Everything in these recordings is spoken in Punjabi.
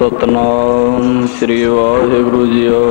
सतनाम श्री वाहिगुरु जीओ।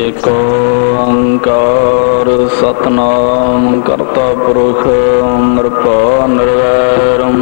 एक ओंकार सतनाम करता पुरख निरभउ निर्वैरम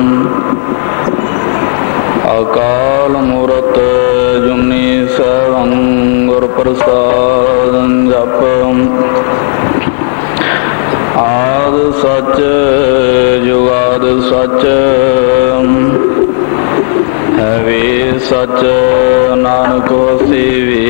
अकाल मूरत जुनी सैभं गुर प्रसाद जप। आद सच जुगाद सच है भी सच नानक होसी भी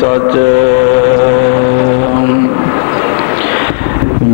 सच।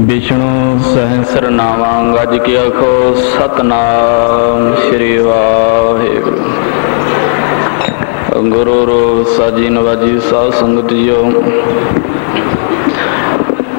विष्णु सहस्र नामा गज के आखो सतनाम श्री वाहिगुरु। गुरु रूप साजी नवाजी साध संगत जीओ,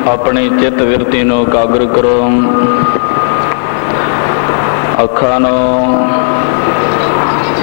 अपनी चित्त विरती ਨੂੰ ਕਾਗਰ ਕਰੋ। ਅੱਖਾਂ ਨੂੰ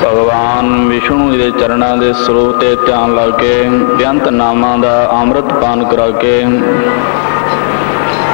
ਭਗਵਾਨ ਵਿਸ਼ਨੂੰ ਜੀ ਦੇ ਚਰਨਾਂ ਦੇ ਸਰੂਪ ਤੇ ਧਿਆਨ ਲਾ ਕੇ ਬੇਅੰਤ ਨਾਮਾਂ ਦਾ ਅੰਮ੍ਰਿਤ ਪਾਨ ਕਰਾ ਕੇ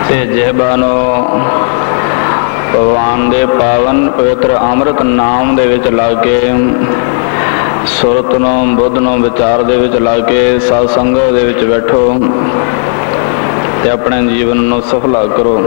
ਤੇ ਜੀਭਾਂ ਨੂੰ ਭਗਵਾਨ ਦੇ ਪਾਵਨ ਪਵਿੱਤਰ ਅੰਮ੍ਰਿਤ ਨਾਮ ਦੇ ਵਿੱਚ ਲਾ ਕੇ ਸੁਰਤ ਨੂੰ ਬੁੱਧ ਨੂੰ ਵਿਚਾਰ ਦੇ ਵਿੱਚ ਲਾ ਕੇ ਸਾਧ ਸੰਗਤ ਦੇ ਵਿੱਚ ਬੈਠੋ ਤੇ ਆਪਣੇ ਜੀਵਨ ਨੂੰ ਸਫਲਾ ਕਰੋ।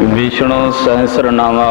ਵਿਸ਼ਨੂੰ ਸਹਸਰਨਾਮਾ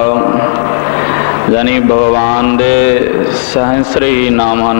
ਯਾਨੀ ਭਗਵਾਨ ਦੇ ਸਹਸਰੀ ਨਾਮ ਹਨ।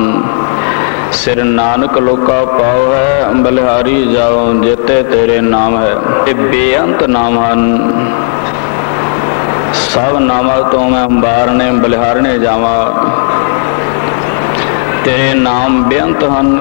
ਸਿਰ ਨਾਨਕ ਲੋਕਾ ਪਾਉ ਹੈ ਬਲਿਹਾਰੀ ਜਾਓ ਜਿਤੇ ਤੇਰੇ ਨਾਮ ਹੈ। ਇਹ ਬੇਅੰਤ ਨਾਮ ਹਨ। ਸਭ ਨਾਮਾਂ ਤੋਂ ਮੈਂ ਅੰਬਾਰਨੇ ਬਲਿਹਾਰਨੇ ਜਾਵਾਂ। ਤੇਰੇ ਨਾਮ ਬੇਅੰਤ ਹਨ,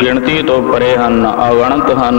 ਗਿਣਤੀ ਤੋਂ ਪਰੇ ਹਨ, ਅਗਣਤ ਹਨ।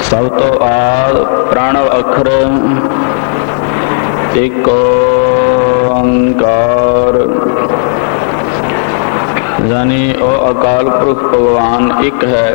ਸਭ ਤੋਂ ਆਦ ਪ੍ਰਣਵ ਅੱਖਰ ਇੱਕ ਓੰਕਾਰ ਯਾਨੀ ਉਹ ਅਕਾਲ ਪੁਰਖ ਭਗਵਾਨ ਇੱਕ ਹੈ।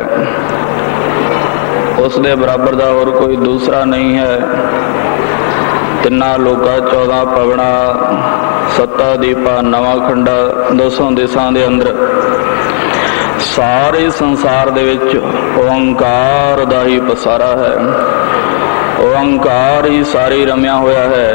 ਉਸ ਦੇ ਬਰਾਬਰ ਦਾ ਹੋਰ ਕੋਈ ਦੂਸਰਾ ਨਹੀਂ ਹੈ। ਤਿੰਨਾਂ ਲੋਕਾਂ 14 ਪਵਣਾ ਸੱਤਾ ਦੀਪਾ ਨਵਾਂ ਖੰਡਾ 200 ਦੇਸ਼ਾਂ ਦੇ ਅੰਦਰ ਸਾਰੇ ਸੰਸਾਰ ਦੇ ਵਿੱਚ ਓੰਕਾਰ ਦਾ ਹੀ ਪਸਾਰਾ ਹੈ। ਓੰਕਾਰ ਹੀ ਸਾਰੀ ਰਮਿਆ ਹੋਇਆ ਹੈ।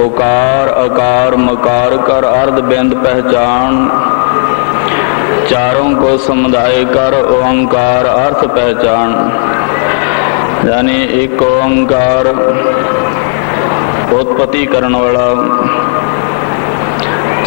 ਓਕਾਰ ਆਕਾਰ ਮਕਾਰ ਕਰ ਅਰਧ ਬਿੰਦ ਪਹਿਚਾਨ ਚਾरों को समुदाय कर ओंकार अर्थ पहचान यानी एक ओंकार उत्पत्ति करने वाला,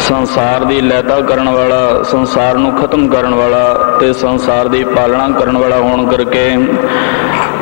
संसार की लैता करने वाला, संसार नूं खत्म करने वाला ते संसार की पालना करने वाला होने करके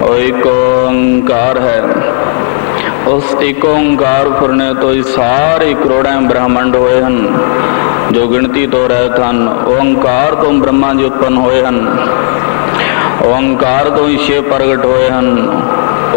वो एक ओंकार है। उस एक ओंकार फुरने तो सारे करोड़ों ब्रह्मंड होए हैं जो गिणती तो रहत हैं। ओंकार तो ब्रह्मा जी उत्पन्न होए हैं। ओंकार तो ही शिव प्रगट होए हैं।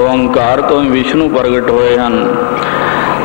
ओंकार तो ही विष्णु प्रगट होए हैं।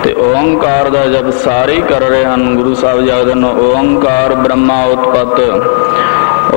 ते ओंकार दा जब सारे कर रहे हैं गुरु साहब जागदन ओंकार ब्रह्मा उत्पत्त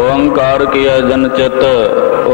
ओंकार किया जन चित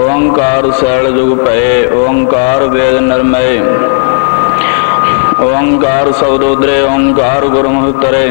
ओंकार सैल जुग भये ओंकार वेद निर्मय ओंकार शब्दोदरे ओंकार गुरमुख तरे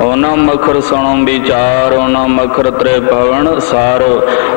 ओनम अखर सुनो विचार ओनम अखर त्रे पवन सार।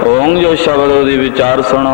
ओंग जो शब्द ओदी विचार सुनो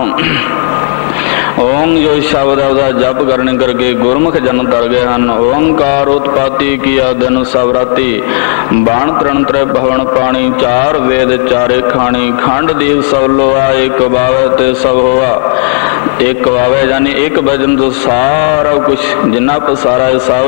ओंग जो शब्द है जप करने करके गुरमुख जन तर गए हैं। ओंकार उत्पत्ति किया दिन सब राती बाण तरण त्रै भवन पानी चार वेद चारे खानी खंड दीप सब लोहा एक बावे ते सब होआ एक बावे यानी एक भजन तो सारा कुछ जिन्ना पसारा है सब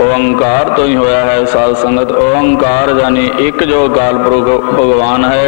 ओंकार तो ही होया है। साध संगत ओंकार यानी एक जो अकाल पुरख भगवान है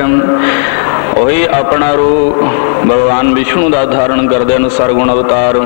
वही अपना रूप भगवान विष्णु का धारण करते हैं सरगुण अवतार।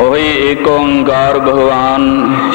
वही एक ओंकार भगवान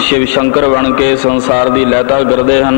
शिव शंकर बन के संसार की लैता करते हैं।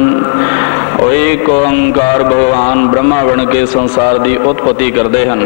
वही एक ओंकार भगवान ब्रह्मा बन के संसार की उत्पत्ति करते हैं।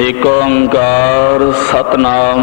एक ओंकार सतनाम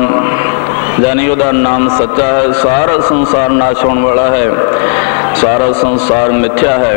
यानी उसका नाम सच्चा है। सारा संसार नाश होने वाला है, सारा संसार मिथ्या है,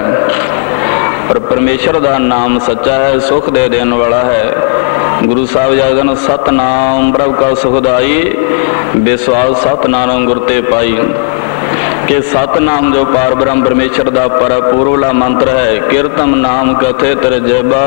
पर परमेश्वर का नाम सच्चा है, सुख दे देने वाला है। गुरु साहब जागन सतनाम प्रभ का सुखदाई विश्वास सतनाम गुर ते पाई कि सतनाम जो पार ब्रह्म परमेश्वर का परपूर्वला मंत्र है। कीर्तन नाम कथे तेरे जेबा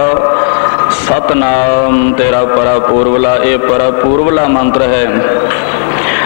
सतनाम तेरा परा पूर्वला, ये परा पूर्वला मंत्र है,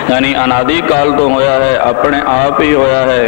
यानी अनादि काल तो होया है, अपने आप ही होया है।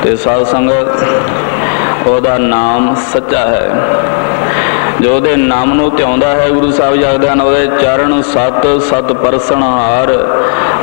ते साध संगत ਉਹਦਾ ਨਾਮ ਸੱਚਾ ਹੈ। ਜੋ ਉਹਦੇ ਨਾਮ ਨੂੰ ਧਿਆਉਂਦਾ ਹੈ, ਗੁਰੂ ਸਾਹਿਬ ਜਗਦੇ ਹਨ, ਉਹਦੇ ਚਰਨ ਸਤ ਸਤ ਪਰਸਣ ਹਾਰ,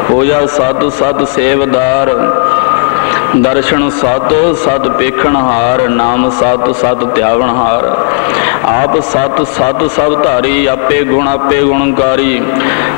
ਪੂਜਾ ਸਤ ਸਤ ਸੇਵਦਾਰ, ਦਰਸ਼ਨ ਸਤ ਸਤ ਪੇਖਣ ਹਾਰ, ਨਾਮ ਸਤ ਸਤ ਧਿਆਵਣ ਹਾਰ। ਆਪ ਸਤ ਸਤ ਸਭ ਧਾਰੀ, ਆਪੇ ਗੁਣਕਾਰੀ,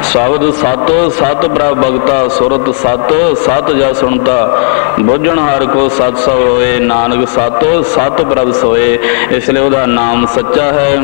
ਸ਼ਬਦ ਸਤ ਸਤ ਪ੍ਰਭ ਭਗਤਾ, ਸੁਰਤ ਸਤ ਸਤ ਜਾ ਸੁਣਤਾ, ਬੁੱਝਣ ਹਾਰ ਕੋ ਸਤ ਸਭ ਹੋਏ, ਨਾਨਕ ਸਤ ਸਤ ਪ੍ਰਭ ਸੋਏ। ਇਸ ਲਈ ਉਹਦਾ ਨਾਮ ਸੱਚਾ ਹੈ,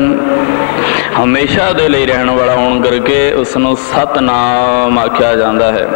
ਹਮੇਸ਼ਾ ਦੇ ਲਈ ਰਹਿਣ ਵਾਲਾ ਹੋਣ ਕਰਕੇ ਉਸ ਨੂੰ ਸਤਨਾਮ ਆਖਿਆ ਜਾਂਦਾ ਹੈ।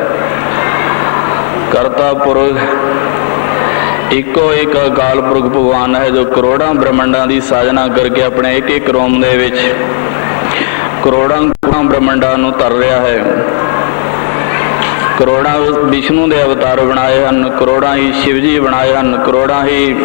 ਕਰਤਾ ਪੁਰਖ ਇੱਕੋ ਇੱਕ ਅਕਾਲ ਪੁਰਖ ਭਗਵਾਨ ਹੈ, ਜੋ ਕਰੋੜਾਂ ਬ੍ਰਹਮੰਡਾਂ ਦੀ ਸਾਜਨਾ ਕਰਕੇ ਆਪਣੇ ਇੱਕ ਇੱਕ ਰੋਮ ਦੇ ਵਿੱਚ ਕਰੋੜਾਂ ਬ੍ਰਹਮੰਡਾਂ ਨੂੰ ਧਰ ਰਿਹਾ ਹੈ। ਕਰੋੜਾਂ ਵਿਸ਼ਨੂੰ ਦੇ ਅਵਤਾਰ ਬਣਾਏ ਹਨ, ਕਰੋੜਾਂ ਹੀ ਸ਼ਿਵ ਜੀ ਬਣਾਏ ਹਨ, ਕਰੋੜਾਂ ਹੀ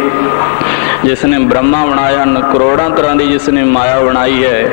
ਜਿਸ ਨੇ ਬ੍ਰਹਮਾ ਬਣਾਏ ਹਨ, ਕਰੋੜਾਂ ਤਰ੍ਹਾਂ ਦੀ ਜਿਸ ਨੇ ਮਾਇਆ ਬਣਾਈ ਹੈ।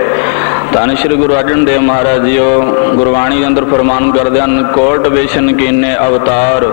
ਧੰਨ ਸ਼੍ਰੀ ਗੁਰੂ ਅਰਜਨ ਦੇਵ ਮਹਾਰਾਜ ਜੀ ਉਹ ਗੁਰਬਾਣੀ ਦੇ ਅੰਦਰ ਫਰਮਾਨ ਕਰਦੇ ਹਨ, ਕੋਟ ਵਿਸ਼ਨ ਕੀਨੇ ਅਵਤਾਰ,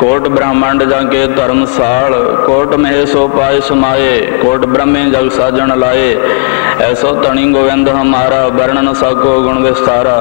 ਕੋਟ ਬ੍ਰਹਮੰਡ ਜਾਂ ਕੇ ਧਰਮਸਾਲ, ਕੋਟ ਮਹਿ ਸੋ ਪਾਏ ਸਮਾਏ, ਕੋਟ ਬ੍ਰਹਮੇ ਜਗ ਸਾਜਣ ਲਾਏ, ਐਸੋ ਧਣੀ ਗੋਵਿੰਦ ਹਮਾਰਾ, ਵਰਣਨ ਸਾਕੋ ਗੁਣ ਵਿਸਤਾਰਾ।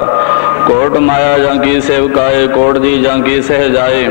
ਕੋਟ ਮਾਇਆ ਜਾਂ ਕੀ ਸੇਵਕਾਏ, ਕੋਟ ਜੀ ਜਾਂ ਕੀ ਸਹਿ ਜਾਏ,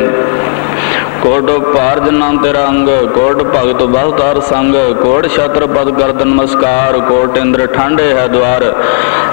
ਕੋਟ ਭਾਰ ਜਨਾਂ ਤੇਰਾ ਅੰਗ, ਕੋਟ ਭਗਤ ਬਹੁਤਾਰ ਸੰਗ, ਕੋਟ ਛਤਰ ਪਦ ਕਰਤ ਨਮਸਕਾਰ, ਕੋਟ ਇੰਦਰ ਠਾਂਡੇ ਹੈ ਦਵਾਰ।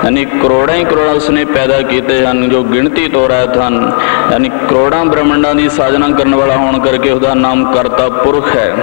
यानी ਕਰੋੜਾਂ ਹੀ ਕਰੋੜਾਂ ਉਸਨੇ ਪੈਦਾ ਕੀਤੇ ਹਨ, ਜੋ ਗਿਣਤੀ ਤੋਂ ਰਹਿਤ ਹਨ। यानी ਕਰੋੜਾਂ ਬ੍ਰਹਮੰਡਾਂ ਦੀ ਸਾਜਨਾ ਕਰਨ ਵਾਲਾ ਹੋਣ ਕਰਕੇ ਉਹਦਾ ਨਾਮ ਕਰਤਾ ਪੁਰਖ ਹੈ।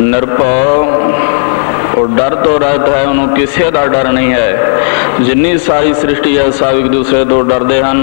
ਨਿਰਭਉ ਉਹ ਡਰ ਤੋਂ ਰਹਿਤ ਹੈ, ਉਹਨੂੰ ਕਿਸੇ ਦਾ ਡਰ ਨਹੀਂ ਹੈ। ਜਿੰਨੀ ਸਾਰੀ ਸ੍ਰਿਸ਼ਟੀ ਹੈ ਸਭ ਇੱਕ ਦੂਸਰੇ ਤੋਂ ਡਰਦੇ ਹਨ,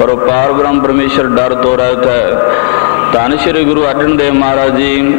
ਪਰ ਉਹ ਪਾਰ ਬ੍ਰਹਮ ਪਰਮੇਸ਼ਰ ਡਰ ਤੋਂ ਰਹਿਤ ਹੈ। ਧੰਨ ਸ਼੍ਰੀ ਗੁਰੂ ਅਰਜਨ ਦੇਵ ਮਹਾਰਾਜ ਜੀ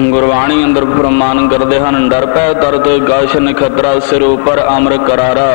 ਗੁਰਬਾਣੀ ਅੰਦਰ ਫਰਮਾਨ ਕਰਦੇ ਹਨ, ਡਰ ਪੈ ਤਰਤ ਗਾਸ਼ ਨਖਤਰਾ, ਸਿਰ ਉਪਰ ਅਮਰ ਕਰਾਰਾ,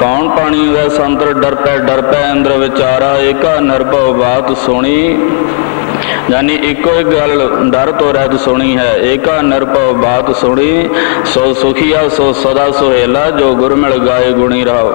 ਕੌਣ ਪਾਣੀ ਵੈ ਸੰਤਰ, ਡਰ ਪੈ ਅੰਦਰ ਵਿਚਾਰਾ, ਏਕਾ ਨਿਰਭਉ ਬਾਤ ਸੁਣੀ। यानी इको एक गल डर तो रहत सुनी है, एका निरभउ बात सुनी, सो सुखिया सो सदा सुहेला, जो गुर मिल गाए गुणी रहो।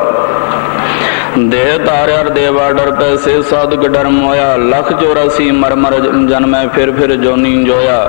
देह तार्या देवा डर पै, से साधक डर मोया, लख 84 मर जन्मै, फिर जोनी जोया।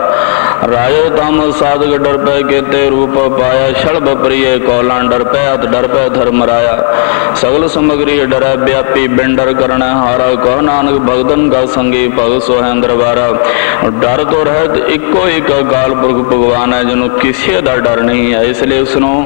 रायो तम साधक डर पै, केते रूप पाया, शलभ प्रिय कौलां डर पै, अत डर पै धर्म राया। सगल समग्री डरै व्यापी, बिन डर करन हारा, कह नानक भगतन का संगी, भगत सोहै दरबारा। डर तो रहत इको एक अकाल पुरख भगवान है, जिन्हों किसी का डर नहीं है, इसलिए उसनों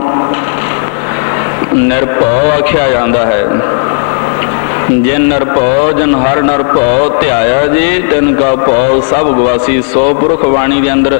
निरभउ आख्या जाता है। जिन निरभउ जन हर निरभउ ध्याया जी, तिनका भौ सब गवासी। सो पुरख बाणी के अंदर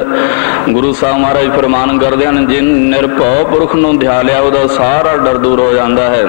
गुरु साहब महाराज फरमान करते हैं, जिन निरभउ पुरख नूं ध्या लिया ਉਹਦਾ सारा डर दूर हो जाता है।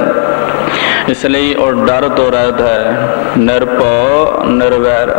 इसलिए और डर तो रहता है। निरभउ निर्वैर,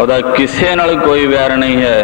ਉਹਦਾ ਕਿਸੇ ਨਾਲ ਕੋਈ ਵੈਰ ਨਹੀਂ ਹੈ।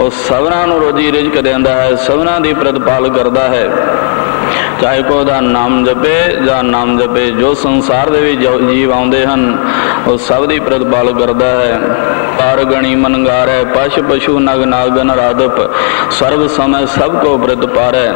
ਉਹ ਸਭਨਾਂ ਨੂੰ ਰੋਜੀ ਰਿਜ਼ਕ ਦਿੰਦਾ ਹੈ, ਸਭਨਾਂ ਦੀ ਪ੍ਰਤਪਾਲ ਕਰਦਾ ਹੈ। ਚਾਹੇ ਕੋ ਉਹਦਾ ਨਾਮ ਜਪੇ ਜਾਂ ਨਾਮ ਜਪੇ, ਜੋ ਸੰਸਾਰ ਦੇ ਵਿੱਚ ਜੀਵ ਆਉਂਦੇ ਹਨ ਉਹ ਸਭ ਦੀ ਪ੍ਰਤਪਾਲ ਕਰਦਾ ਹੈ। ਪਾਰ ਗਣੀ ਮਨਗਾਰ ਹੈ, ਪਸ਼ ਪਸ਼ੂ ਨਗ ਨਾਗਨ ਰਾਧਪ, ਸਰਬ ਸਮੈ ਸਭ ਕੋ ਪ੍ਰਤਪਾਰੈ।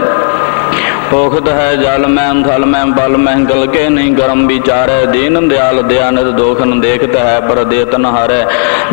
पोखत है जल में थल में बल में गल के नहीं गर्म विचार है। दीन दयाल दयानद दोख न देखत है, पर देत न हारै।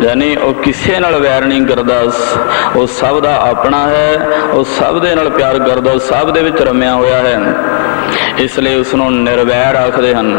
यानी वो किसी नाल वैर नहीं करता, वो सब दा अपना है, वो सब दे नाल प्यार करता, सब दे विच रमिया होया है, इसलिए उसनों निर्वैर आखदे हन।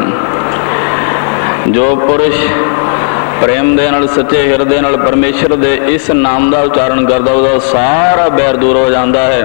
जो पुरुष प्रेम दे नाल सच्चे हिरदे नाल परमेश्वर दे इस नाम का उच्चारण करता, उसका सारा बैर दूर हो जाता है,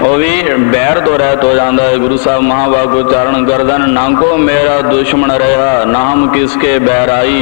वो भी बैर तो रहत हो जाता है। गुरु साहब महावाक्य उच्चारण करदन, ना को मेरा दुश्मन रहा, ना हम किसके बैर आई।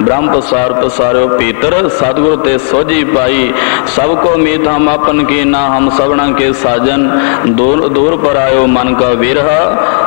ब्रह्म पसार पसारो पीतर, सतगुरु ते सोझी पाई। सबको मीत हम अपन की, ना हम सबना के साजन। दूर दूर पर आयो मन का विरहा,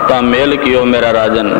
ता मेल कियो मेरा राजन।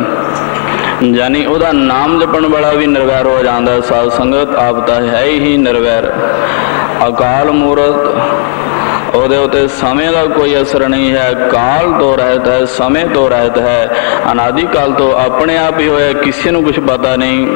यानी ਉਹਦਾ नाम जपण वाला भी निर्वैर हो जाता है। साध संगत आप तो है ही निर्वैर। अकाल मूरत ਉਹਦੇ ਉੱਤੇ ਸਮੇਂ ਦਾ ਕੋਈ ਅਸਰ ਨਹੀਂ ਹੈ। ਕਾਲ ਤੋਂ ਰਹਿਤ ਹੈ, ਸਮੇਂ ਤੋਂ ਰਹਿਤ ਹੈ, ਅਨਾਦਿ ਕਾਲ ਤੋਂ ਆਪਣੇ ਆਪ ਹੀ ਹੋਇਆ, ਕਿਸੇ ਨੂੰ ਕੁਝ ਪਤਾ ਨਹੀਂ।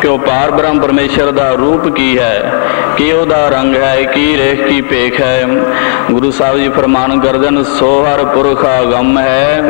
ਕਿ ਉਹ ਪਾਰ ਬ੍ਰਹਮ ਪਰਮੇਸ਼ਰ ਦਾ ਰੂਪ ਕੀ ਹੈ, ਕੀ ਉਹਦਾ ਰੰਗ ਹੈ, ਕੀ ਰੇਖ ਕੀ ਭੇਖ ਹੈ। ਗੁਰੂ ਸਾਹਿਬ ਜੀ ਫਰਮਾਨ ਕਰਦੇ ਹਨ, ਸੋ ਹਰ ਪੁਰਖ ਆਗਮ ਹੈ,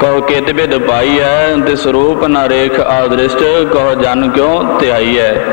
ਕਹੋ ਕਿਤ ਬਿਦ ਪਾਈ ਹੈ, ਤਿਸ ਰੂਪ ਨਾ ਰੇਖ ਆਦ੍ਰਿਸ਼ਟ, ਕਹੋ ਜਨ ਕਿਉਂ ਧਿਆਈ ਹੈ।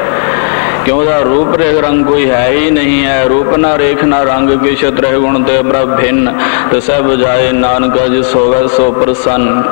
ਕਿਉਂ ਉਹਦਾ ਰੂਪ ਰੇਖ ਰੰਗ ਕੋਈ ਹੈ ਹੀ ਨਹੀਂ ਹੈ। ਰੂਪ ਨਾ ਰੇਖ ਨਾ ਰੰਗ ਕਿਛ ਤ੍ਰਿ ਗੁਣ ਤੇ ਪ੍ਰਭ ਭਿੰਨ, ਤਿਸੈ ਬੁਝਾਏ ਨਾਨਕ ਜਿਸ ਹੋਵੈ ਸੋ ਪ੍ਰਸੰਨ।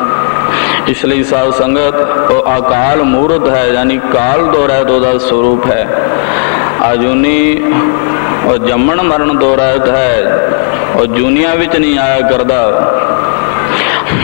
ਇਸ ਲਈ ਸਾਧ ਸੰਗਤ ਉਹ ਅਕਾਲ ਮੂਰਤ ਹੈ, ਯਾਨੀ ਕਾਲ ਤੋਂ ਰਹਿਤ ਉਹਦਾ ਸਰੂਪ ਹੈ। ਆਜੂਨੀ ਉਹ ਜੰਮਣ ਮਰਨ ਤੋਂ ਰਹਿਤ ਹੈ, ਉਹ ਜੂਨੀਆਂ ਵਿੱਚ ਨਹੀਂ ਆਇਆ ਕਰਦਾ,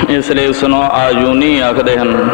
ਇਸ ਲਈ ਉਸਨੂੰ ਆਜੂਨੀ ਆਖਦੇ ਹਨ।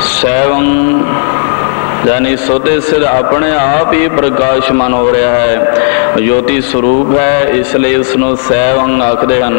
ਸੈਵੰ ਯਾਨੀ ਸੋਤੇ ਸਿਰ ਆਪਣੇ ਆਪ ਹੀ ਪ੍ਰਕਾਸ਼ਮਾਨ ਹੋ ਰਿਹਾ ਹੈ, ਜੋਤੀ ਸਰੂਪ ਹੈ, ਇਸ ਲਈ ਉਸਨੂੰ ਸੈਵੰ ਆਖਦੇ ਹਨ।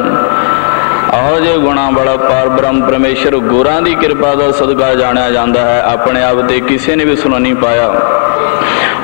ਆਹੋ ਜੇ ਗੁਣਾਂ ਵਾਲਾ ਪਾਰ ਬ੍ਰਹਮ ਪਰਮੇਸ਼ਰ ਗੁਰਾਂ ਦੀ ਕਿਰਪਾ ਦਾ ਸਦਕਾ ਜਾਣਿਆ ਜਾਂਦਾ ਹੈ। ਆਪਣੇ ਆਪ ਤੇ ਕਿਸੇ ਨੇ ਵੀ ਉਸਨੂੰ ਨਹੀਂ ਪਾਇਆ।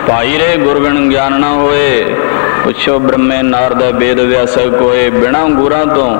ਭਾਈ ਰੇ ਗੁਰਬਿਨ ਗਿਆਨ ਨਾ ਹੋਏ, ਪੁੱਛੋ ਬ੍ਰਹਮੇ ਨਾਰਦ ਵੇਦ ਵਿਆਸ ਕੋਏ। ਬਿਨਾਂ ਗੁਰਾਂ ਤੋਂ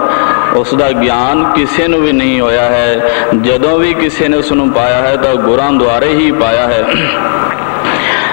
ਉਸ ਦਾ ਗਿਆਨ ਕਿਸੇ ਨੂੰ ਵੀ ਨਹੀਂ ਹੋਇਆ ਹੈ। ਜਦੋਂ ਵੀ ਕਿਸੇ ਨੇ ਉਸ ਨੂੰ ਪਾਇਆ ਹੈ ਤਾਂ ਗੁਰਾਂ ਦੁਆਰੇ ਹੀ ਪਾਇਆ ਹੈ।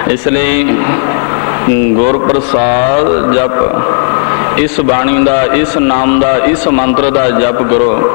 ਇਸ ਲਈ ਗੁਰ ਪ੍ਰਸਾਦ ਜਪ, ਇਸ ਬਾਣੀ ਦਾ, ਇਸ ਨਾਮ ਦਾ, ਇਸ ਮੰਤਰ ਦਾ ਜਪ ਕਰੋ।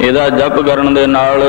ਇਹਦਾ ਜਪ ਕਰਨ ਦੇ ਨਾਲ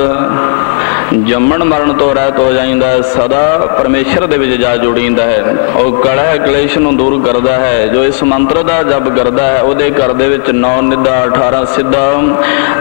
ਜੰਮਣ ਮਰਨ ਤੋਂ ਰਹਿਤ ਹੋ ਜਾਂਦਾ ਹੈ, ਸਦਾ ਪਰਮੇਸ਼ਰ ਦੇ ਵਿੱਚ ਜਾ ਜੁੜੀਂਦਾ ਹੈ। ਉਹ ਕਲਹ ਕਲੇਸ਼ ਨੂੰ ਦੂਰ ਕਰਦਾ ਹੈ। ਜੋ ਇਸ ਮੰਤਰ ਦਾ ਜਪ ਕਰਦਾ ਹੈ ਉਹਦੇ ਘਰ ਦੇ ਵਿੱਚ 9 ਨਿੱਧਾ 18 ਸਿੱਧਾ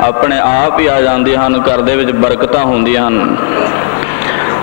ਆਪਣੇ ਆਪ ਹੀ ਆ ਜਾਂਦੀਆਂ ਹਨ, ਘਰ ਦੇ ਵਿੱਚ ਬਰਕਤਾਂ ਹੁੰਦੀਆਂ ਹਨ।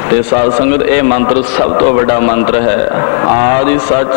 ਤੇ ਸਾਧ ਸੰਗਤ ਇਹ ਮੰਤਰ ਸਭ ਤੋਂ ਵੱਡਾ ਮੰਤਰ ਹੈ। ਆਦਿ ਸੱਚ,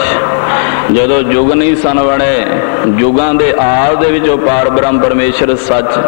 ਜਦੋਂ ਯੁੱਗ ਨਹੀਂ ਸਨ ਬਣੇ, ਯੁਗਾਂ ਦੇ ਆਦ ਦੇ ਵਿੱਚ ਉਹ ਪਾਰ ਬ੍ਰਹਮ ਪਰਮੇਸ਼ਰ ਸੱਚ,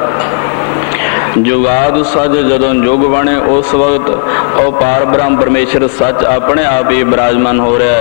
ਜੁਗਾਦ ਸੱਚ, ਜਦੋਂ ਯੁੱਗ ਬਣੇ ਉਸ ਵਕਤ ਉਹ ਪਾਰ ਬ੍ਰਹਮ ਪਰਮੇਸ਼ਰ ਸੱਚ ਆਪਣੇ ਆਪ ਹੀ ਬਿਰਾਜਮਾਨ ਹੋ ਰਿਹਾ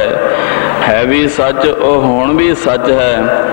ਹੈ ਵੀ ਸੱਚ, ਉਹ ਹੁਣ ਵੀ ਸੱਚ ਹੈ।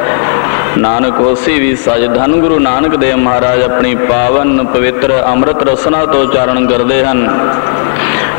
ਨਾਨਕ ਹੋਸੀ ਵੀ ਸੱਚ। ਧੰਨ ਗੁਰੂ ਨਾਨਕ ਦੇਵ ਮਹਾਰਾਜ ਆਪਣੀ ਪਾਵਨ ਪਵਿੱਤਰ ਅੰਮ੍ਰਿਤ ਰਸਨਾ ਤੋਂ ਉਚਾਰਨ ਕਰਦੇ ਹਨ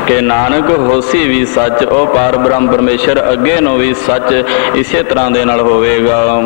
ਕਿ ਨਾਨਕ ਹੋਸੀ ਵੀ ਸੱਚ, ਉਹ ਪਾਰ ਬ੍ਰਹਮ ਪਰਮੇਸ਼ਰ ਅੱਗੇ ਨੂੰ ਵੀ ਸੱਚ ਇਸੇ ਤਰ੍ਹਾਂ ਦੇ ਨਾਲ ਹੋਵੇਗਾ।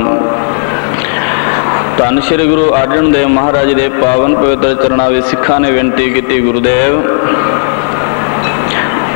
ਧੰਨ ਸ਼੍ਰੀ ਗੁਰੂ ਅਰਜਨ ਦੇਵ ਮਹਾਰਾਜ ਦੇ ਪਾਵਨ ਪਵਿੱਤਰ ਚਰਨਾਂ ਵਿੱਚ ਸਿੱਖਾਂ ਨੇ ਬੇਨਤੀ ਕੀਤੀ, ਗੁਰੂਦੇਵ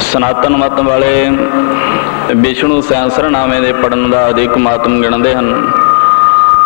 ਸਨਾਤਨ ਮਤ ਵਾਲੇ ਵਿਸ਼ਨੂੰ ਸਹਸਰਨਾਮੇ ਦੇ ਪੜਨ ਦਾ ਅਧਿਕ ਮਹੱਤਵ ਗਿਣਦੇ ਹਨ।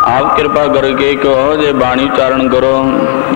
ਆਪ ਕਿਰਪਾ ਕਰਕੇ ਇੱਕ ਉਹ ਜਿਹੇ ਬਾਣੀ ਉਚਾਰਨ ਕਰੋ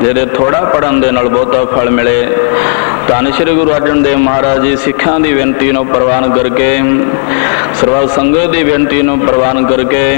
ਜਿਹਦੇ ਥੋੜਾ ਪੜਨ ਦੇ ਨਾਲ ਬਹੁਤਾ ਫਲ ਮਿਲੇ। ਧੰਨ ਸ਼੍ਰੀ ਗੁਰੂ ਅਰਜਨ ਦੇਵ ਮਹਾਰਾਜ ਜੀ ਸਿੱਖਾਂ ਦੀ ਬੇਨਤੀ ਨੂੰ ਪ੍ਰਵਾਨ ਕਰਕੇ, ਸਰਬ ਸੰਗਤ ਦੀ ਬੇਨਤੀ ਨੂੰ ਪ੍ਰਵਾਨ ਕਰਕੇ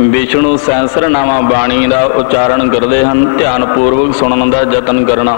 ਵਿਸ਼ਨੂੰ ਸਹਸਰਨਾਮਾ ਬਾਣੀ ਦਾ ਉਚਾਰਨ ਕਰਦੇ ਹਨ। ਧਿਆਨ ਪੂਰਵਕ ਸੁਣਨ ਦਾ ਯਤਨ ਕਰਨਾ।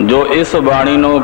ਜੋ ਇਸ ਬਾਣੀ ਨੂੰ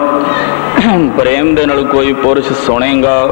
ਪ੍ਰੇਮ ਦੇ ਨਾਲ ਕੋਈ ਪੁਰਸ਼ ਸੁਣੇਗਾ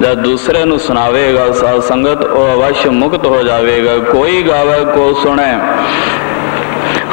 ਜਾਂ ਦੂਸਰੇ ਨੂੰ ਸੁਣਾਵੇਗਾ, ਸਾਧ ਸੰਗਤ ਉਹ ਅਵਸ਼ ਮੁਕਤ ਹੋ ਜਾਵੇਗਾ। ਕੋਈ ਗਾਵੇ ਕੋ ਸੁਣੇ,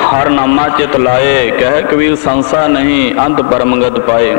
ਹਰ ਨਾਮਾ ਚਿਤ ਲਾਏ, ਕਹਿ ਕਬੀਰ ਸੰਸਾ ਨਹੀਂ, ਅੰਤ ਪਰਮਗਤ ਪਾਏ।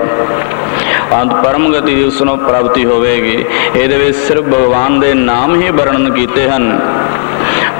ਅੰਤ ਪਰਮਗਤੀ ਦੀ ਉਸ ਨੂੰ ਪ੍ਰਾਪਤੀ ਹੋਵੇਗੀ। ਇਹਦੇ ਵਿੱਚ ਸਿਰਫ ਭਗਵਾਨ ਦੇ ਨਾਮ ਹੀ ਵਰਣਨ ਕੀਤੇ ਹਨ,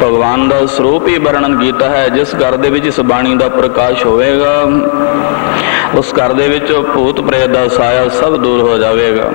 ਭਗਵਾਨ ਦਾ ਸਰੂਪ ਹੀ ਵਰਣਨ ਕੀਤਾ ਹੈ। ਜਿਸ ਘਰ ਦੇ ਵਿੱਚ ਇਸ ਬਾਣੀ ਦਾ ਪ੍ਰਕਾਸ਼ ਹੋਵੇਗਾ ਉਸ ਘਰ ਦੇ ਵਿੱਚ ਭੂਤ ਪ੍ਰੇਤ ਦਾ ਸਾਇਆ ਸਭ ਦੂਰ ਹੋ ਜਾਵੇਗਾ।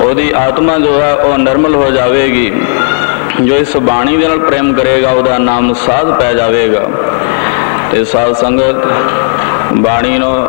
ਉਹਦੀ ਆਤਮਾ ਜੋ ਹੈ ਉਹ ਨਿਰਮਲ ਹੋ ਜਾਵੇਗੀ। ਜੋ ਇਸ ਬਾਣੀ ਦੇ ਨਾਲ ਪ੍ਰੇਮ ਕਰੇਗਾ ਉਹਦਾ ਨਾਮ ਸਾਧ ਪੈ ਜਾਵੇਗਾ। ਤੇ ਸਾਧ ਸੰਗਤ ਬਾਣੀ ਨੂੰ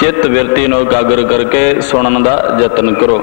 ਚਿੱਤ ਬਿਰਤੀ ਨੂੰ ਇਕਾਗਰ ਕਰਕੇ ਸੁਣਨ ਦਾ ਯਤਨ ਕਰੋ।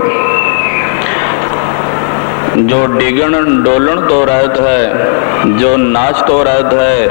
ਜੋ ਡਿਗਣ ਡੋਲਣ ਤੋਂ ਰਹਿਤ ਹੈ, ਜੋ ਨਾਚ ਤੋਂ ਰਹਿਤ ਹੈ,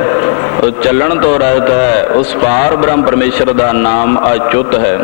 ਉਹ ਚੱਲਣ ਤੋਂ ਰਹਿਤ ਹੈ, ਉਸ ਪਾਰ ਬ੍ਰਹਮ ਪਰਮੇਸ਼ਰ ਦਾ ਨਾਮ ਅਚੁੱਤ ਹੈ।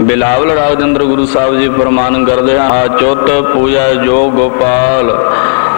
ਬਿਲਾਵਲ ਰਾਗ ਦੇ ਅੰਦਰ ਗੁਰੂ ਸਾਹਿਬ ਜੀ ਫਰਮਾਨ ਕਰਦੇ ਹਨ, ਅਚੁੱਤ ਪੂਜਾ ਜੋ ਗੋਪਾਲ,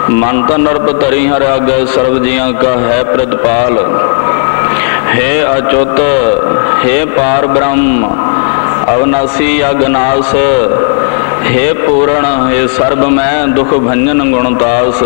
ਮਨ ਤਨ ਅਰਪ ਧਰੀ ਹਰਿ ਆਗੇ, ਸਰਬ ਜੀਆਂ ਕਾ ਹੈ ਪ੍ਰਤਪਾਲ। हे अच्युत, हे पार ब्रह्म अविनाशी अगनास, हे पूर्ण, हे सर्व में दुख भंजन गुणतास।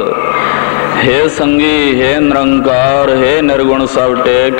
हे संगी, हे निरंकार, हे निर्गुण सब टेक,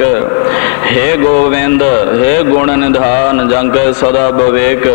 हे गोविंद, हे गुण निधान, जंक सदा विवेक।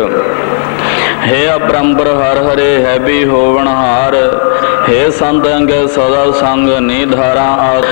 हे अपरंपर हर हरे, है भी होवन हार, हे संत अंग सदा संग निधारा आत।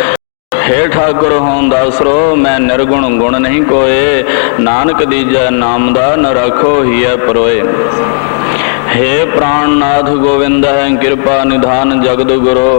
हे ठाकुर हों दासरो, मैं निर्गुण गुण नहीं कोए, नानक दीजै नाम दा न रखो ही है परोए। हे प्राणनाथ गोविंद है कृपा निधान जगद गुरो,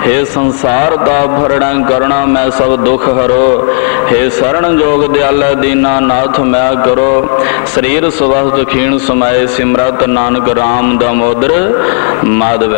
हे संसार ताप हरण करना मैं सब दुख हरो, हे शरण जोग दयाल दीना नाथ मैं करो, शरीर स्वस्थ क्षीण समय सिमरत नानक राम दामोदर माधव।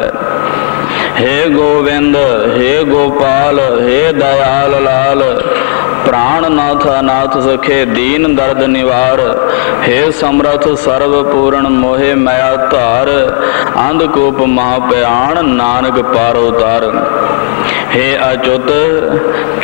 हे गोविंद हे गोपाल हे दयाल लाल, प्राणनाथ नाथ सखे दीन दर्द निवार, हे समर्थ सर्व पूर्ण मोहे माया धार, अंधकूप महाभयान नानक पारो तार। हे अच्युत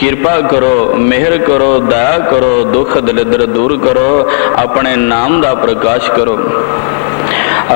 कृपा करो मेहर करो दया करो, दुख दलिद्र दूर करो, अपने नाम दा प्रकाश करो।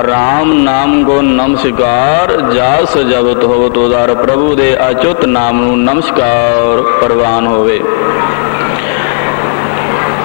राम नाम को नमस्कार जास जगत होवत उदार, प्रभु दे अच्युत नाम नू नमस्कार प्रवान होवे।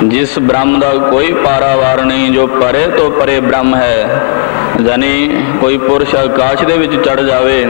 जिस ब्रह्म का कोई पारावार नहीं, जो परे तो परे ब्रह्म है, जानी कोई पुरुष आकाश दे विच चढ़ जावे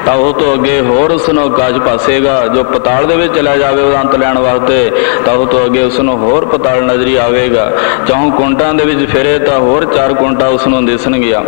तो उस तो अगे होर उसनों आकाश पासेगा, जो पताल दे विच चला जावे अंत लैण वास्ते तो उस तो अगे उसनों होर पताल नजरी आवेगा। चौं कुंटां दे विच फिरे तो होर 4 कुंटा उसनों दिसणगियां।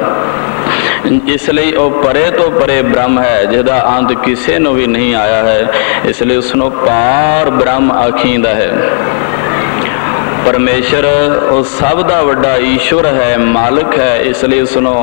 इसलिए वह परे तो परे ब्रह्म है, जिसका अंत किसी नूं भी नहीं आया है, इसलिए उसनों पार ब्रह्म आखींदा है। परमेश्वर वो सब दा वड्डा ईश्वर है, मालिक है, इसलिए उसनों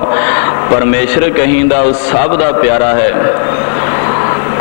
परमेश्वर कहींदा, वो सब दा प्यारा है।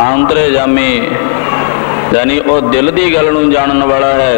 अंतरजामी यानी वो दिल की गल नूं जानन वाला है,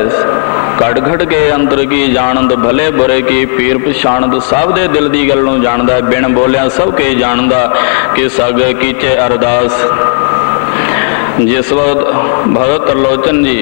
घट घट के अंतर की जानद, भले बुरे की पीर पछाणद, सब दे दिल की गल नूं जानदा है, बिन बोलिया सब के जानदा कि सग कीचे अरदास। जिस वक्त भगत त्रिलोचन जी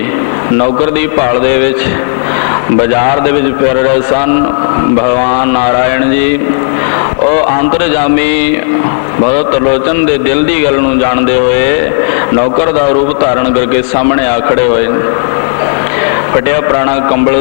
नौकर की भाल दे विच बाजार दे विच फिर रहे सन, भगवान नारायण जी ਉਹ अंतरजामी भगत त्रिलोचन के दिल की गल नूं जानते हुए नौकर का रूप धारण करके सामने आ खड़े होए। फटिया पुराना कंबल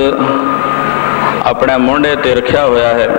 अपने मोढे ते रखा होया है।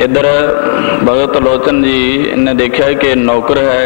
इधर भगत त्रिलोचन जी ने देखा कि नौकर है,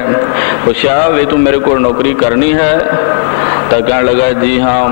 पूछा भी तू मेरे को नौकरी करनी है? तो कहने लगा जी हाँ।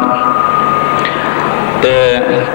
ते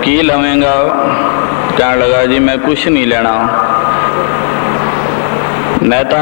की लवेंगा? कहने लगा जी मैं कुछ नहीं लेना, मैं तो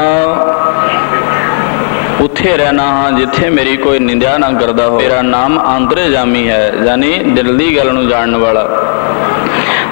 उत्थे रहना हाँ जिथे मेरी कोई निंदा ना करता हो। मेरा नाम अंतरजामी है, यानी दिल की गल नूं जानने वाला।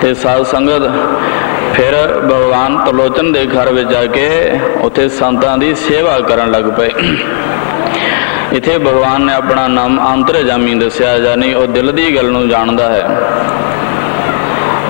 ते साध संगत फिर भगवान त्रिलोचन के घर में जाके उत्थे संतां की सेवा करन लग पे। इत्थे भगवान ने अपना नाम अंतरजामी दस्या, यानी वह दिल की गल नूं जानदा है।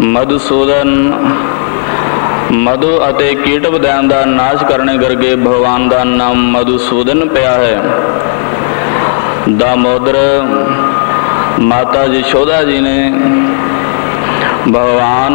मधुसूदन मधु अते कीट वदैन का नाश करने करके भगवान का नाम मधुसूदन पिया है। दामोदर माता यशोदा जी ने भगवान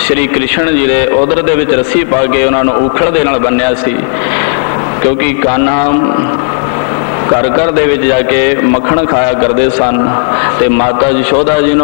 श्री कृष्ण जी ने उदर दे विच रस्सी पा के उन्होंने उखड़ दे नाल बन्निया सी, क्योंकि कान्हा घर घर दे विच जाके मक्खण खाया करते सन। ते माता यशोदा जी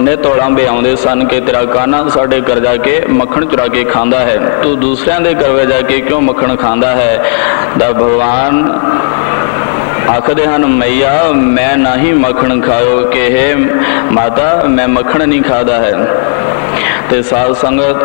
ने तोलांबे आउंदे सन कि तेरा कान्हा साडे घर जाके मक्खण चुरा के खांदा है, तू दूसरिਆਂ ਦੇ घर में जाके क्यों मक्खण खांदा है? दा भगवान आखदे हन मैया मैं ना ही मक्खण खाओ, कि हे माता मैं मक्खण नहीं खाता है। ते साध संगत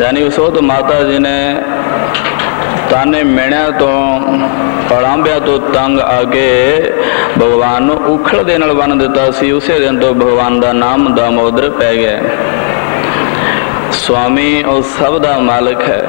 यानी उस वक्त माता जी ने ताने मेणिया तो अलांबिया तो तंग आके भगवान नूं उखड़ दे नाल बन दिता सी। उसे दिन तो भगवान का नाम दामोदर पै गया। स्वामी उस सब दा मालिक है,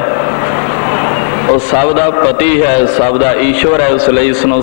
वो सब दा पति है, सब दा ईश्वर है, इसलिए इसनूं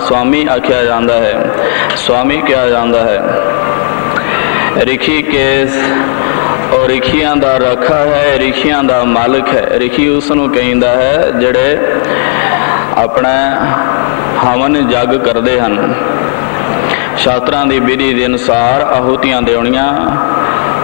स्वामी आख्या जाता है, स्वामी कहा जाता है। ऋषिकेश और ऋषियां दा रखा है, ऋषियां दा मालिक है। ऋषि उसनूं कहिंदा है जिहड़े अपना हवन जग करते हैं, शास्त्रां दी विधि के अनुसार आहुतियां देणियां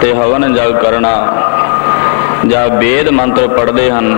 ते हवन जग करना, ਜਾਂ वेद मंत्र पढ़ते हैं,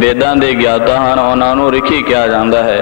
वेदां दे ज्ञाता हैं, उन्होंने ऋषि कहा जाता है।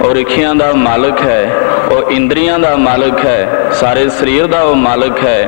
और ऋषियां दा मालिक है, और इंद्रियां दा मालिक है, सारे शरीर का वो मालिक है,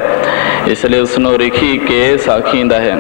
इसलिए उसनों ऋषि के साखींदा है।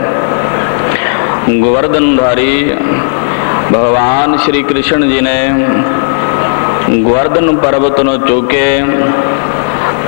गोवर्धनधारी भगवान श्री कृष्ण जी ने गोवर्धन पर्वत नूं चुके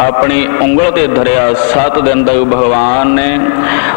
ਆਪਣੀ ਉਂਗਲ ਤੇ ਧਰਿਆ। 7 ਦਿਨ ਤੱਕ ਭਗਵਾਨ ਨੇ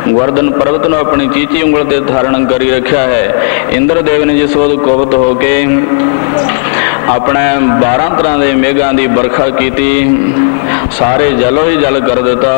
ਗੋਵਰਧਨ ਪਰਬਤ ਨੂੰ ਆਪਣੀ ਚੀਚੀ ਉਂਗਲ ਤੇ ਧਾਰਨ ਕਰੀ ਰੱਖਿਆ ਹੈ। ਇੰਦਰਦੇਵ ਨੇ ਜਿਸ ਵਕਤ ਕੁਪਤ ਹੋ ਕੇ ਆਪਣੇ 12 ਤਰ੍ਹਾਂ ਦੇ ਮੇਘਾਂ ਦੀ ਵਰਖਾ ਕੀਤੀ, ਸਾਰੇ ਜਲੋ ਹੀ ਜਲ ਕਰ ਦਿੱਤਾ।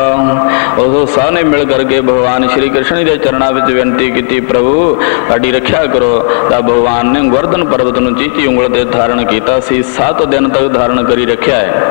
ਉਦੋਂ ਸਭ ਨੇ ਮਿਲ ਕਰਕੇ ਭਗਵਾਨ ਸ਼੍ਰੀ ਕ੍ਰਿਸ਼ਨ ਦੇ ਚਰਨਾਂ ਵਿੱਚ ਬੇਨਤੀ ਕੀਤੀ, ਪ੍ਰਭੂ ਸਾਡੀ ਰੱਖਿਆ ਕਰੋ। ਤਾਂ ਭਗਵਾਨ ਨੇ ਗੋਵਰਧਨ ਪਰਬਤ ਨੂੰ ਚੀਚੀ ਉਂਗਲ ਤੇ ਧਾਰਨ ਕੀਤਾ ਸੀ। 7 ਦਿਨ ਤੱਕ ਧਾਰਨ ਕਰੀ ਰੱਖਿਆ ਹੈ।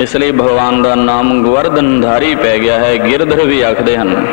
ਇਸ ਲਈ ਭਗਵਾਨ ਦਾ ਨਾਮ ਗੋਵਰਧਨਧਾਰੀ ਪੈ ਗਿਆ ਹੈ। ਗਿਰਧਰ ਵੀ ਆਖਦੇ ਹਨ।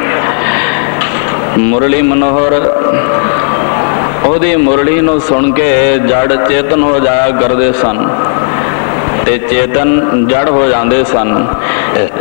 ਮੁਰਲੀ ਮਨੋਹਰ, ਉਹਦੀ ਮੁਰਲੀ ਨੂੰ ਸੁਣ ਕੇ ਜੜ ਚੇਤਨ ਹੋ ਜਾਇਆ ਕਰਦੇ ਸਨ ਤੇ ਚੇਤਨ ਜੜ ਹੋ ਜਾਂਦੇ ਸਨ।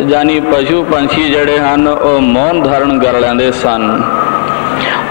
ਜਾਨੀ ਪਸ਼ੂ ਪੰਛੀ ਜਿਹੜੇ ਹਨ ਉਹ ਮੌਨ ਧਾਰਨ ਕਰ ਲੈਂਦੇ ਸਨ।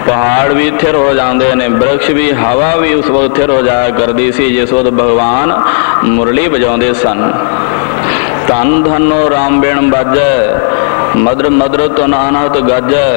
ਪਹਾੜ ਵੀ ਥਿਰ ਹੋ ਜਾਂਦੇ ਨੇ, ਬ੍ਰਿਕਸ਼ ਵੀ, ਹਵਾ ਵੀ ਉਸ ਵਕਤ ਥਿਰ ਹੋ ਜਾਇਆ ਕਰਦੀ ਸੀ ਜਿਸ ਵਕਤ ਭਗਵਾਨ ਮੁਰਲੀ ਵਜਾਉਂਦੇ ਸਨ। ਧੰਨ ਧੰਨੋ ਰਾਮ ਬੇਣ ਬਾਜੈ, ਮਦਰ ਮਦਰ ਧੁਨ ਅਨਹਤ ਗਾਜੈ।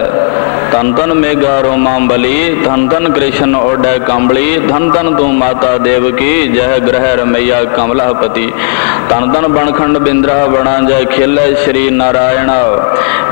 ਧੰਨ ਧੰਨ ਮੇਘਾ ਰੋਮਾਂ ਬਲੀ, ਧੰਨ ਧੰਨ ਕ੍ਰਿਸ਼ਨ ਓਢੈ ਕੰਬਲੀ। ਧੰਨ ਧੰਨ ਤੂੰ ਮਾਤਾ ਦੇਵਕੀ, ਜਹ ਗ੍ਰਹਿ ਰਮਈਆ ਕਮਲਾਪਤੀ। ਧੰਨ ਧੰਨ ਬਣਖੰਡ ਬਿੰਦਰਾ ਬਣਾ, ਜੈ ਖੇਲੇ ਸ਼੍ਰੀ ਨਾਰਾਇਣ।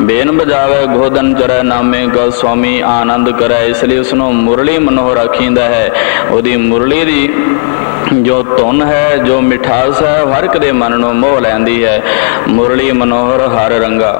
ਬੇਨ ਬਜਾਵੇ ਗੋਧਨ ਚਰੈ, ਨਾਮੇ ਕਾ ਸੁਆਮੀ ਆਨੰਦ ਕਰੈ। ਇਸ ਲਈ ਉਸਨੂੰ ਮੁਰਲੀ ਮਨੋਹਰ ਆਖੀਂਦਾ ਹੈ। ਉਹਦੀ ਮੁਰਲੀ ਦੀ ਜੋ ਧੁਨ ਹੈ, ਜੋ ਮਿਠਾਸ ਹੈ, ਹਰ ਇੱਕ ਦੇ ਮਨ ਨੂੰ ਮੋਹ ਲੈਂਦੀ ਹੈ। ਮੁਰਲੀ ਮਨੋਹਰ ਹਰ ਰੰਗਾ,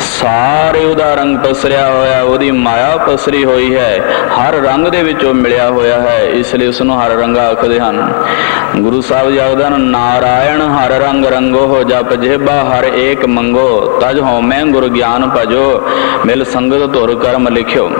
ਸਾਰੇ ਉਹਦਾ ਰੰਗ ਪਸਰਿਆ ਹੋਇਆ, ਉਹਦੀ ਮਾਇਆ ਪਸਰੀ ਹੋਈ ਹੈ, ਹਰ ਰੰਗ ਦੇ ਵਿੱਚ ਉਹ ਮਿਲਿਆ ਹੋਇਆ ਹੈ। ਇਸ ਲਈ ਉਸਨੂੰ ਹਰ ਰੰਗਾ ਆਖਦੇ ਹਨ। ਗੁਰੂ ਸਾਹਿਬ ਜੀ ਆਖਦੇ ਹਨ, ਨਾਰਾਇਣ ਹਰ ਰੰਗ ਰੰਗੋ, ਜਪ ਜੇਬਾ ਹਰ ਏਕ ਮੰਗੋ। ਤਜ ਹਉਮੈ ਗੁਰ ਗਿਆਨ ਭਜੋ, ਮਿਲ ਸੰਗਤ ਧੁਰ ਕਰਮ ਲਿਖਿਓ।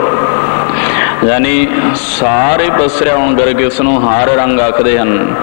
ਯਾਨੀ ਸਾਰੇ ਪਸਰਿਆ ਹੋਣ ਕਰਕੇ ਉਸਨੂੰ ਹਰ ਰੰਗ ਆਖਦੇ ਹਨ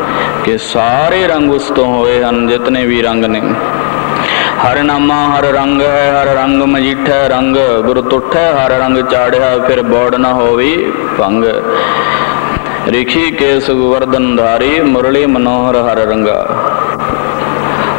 ਕਿ ਸਾਰੇ ਰੰਗ ਉਸ ਤੋਂ ਹੋਏ ਹਨ, ਜਿਤਨੇ ਵੀ ਰੰਗ ਨੇ। ਹਰ ਨਾਮਾ ਹਰ ਰੰਗ ਹੈ, ਹਰ ਰੰਗ ਮਜੀਠੈ ਰੰਗ। ਗੁਰ ਤੁਠੈ ਹਰ ਰੰਗ ਚਾੜਿਆ, ਫਿਰ ਬੋੜ ਨਾ ਹੋਵੀ ਭੰਗ। ਰਿਖੀ ਕੇਸ ਗੋਵਰਧਨ ਧਾਰੀ, ਮੁਰਲੀ ਮਨੋਹਰ ਹਰ ਰੰਗਾ।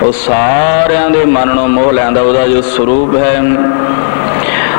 ਉਹ ਸਾਰਿਆਂ ਦੇ ਮਨ ਨੂੰ ਮੋਹ ਲੈਂਦਾ। ਉਹਦਾ ਜੋ ਸਰੂਪ ਹੈ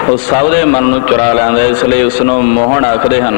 ਉਹ ਸਭ ਦੇ ਮਨ ਨੂੰ ਚੁਰਾ ਲੈਂਦਾ। ਇਸ ਲਈ ਉਸ ਨੂੰ ਮੋਹਨ ਆਖਦੇ ਹਨ।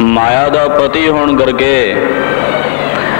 ਮਾਇਆ ਦਾ ਪਤੀ ਹੋਣ ਕਰਕੇ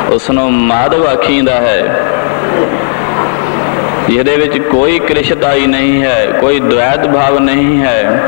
ਉਸ ਨੂੰ ਮਾਧਵ ਆਖੀਂਦਾ ਹੈ। ਜਿਹਦੇ ਵਿੱਚ ਕੋਈ ਕ੍ਰਿਸ਼ਤਾਈ ਨਹੀਂ ਹੈ, ਕੋਈ ਦ્વੈਤ ਭਾਵ ਨਹੀਂ ਹੈ,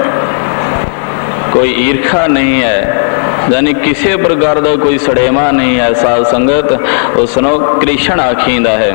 ਕੋਈ ਈਰਖਾ ਨਹੀਂ ਹੈ, ਯਾਨੀ ਕਿਸੇ ਪ੍ਰਕਾਰ ਦਾ ਕੋਈ ਸੜੇਵਾ ਨਹੀਂ ਹੈ। ਸਾਧ ਸੰਗਤ ਉਸ ਨੂੰ ਕ੍ਰਿਸ਼ਨ ਆਖੀਂਦਾ ਹੈ।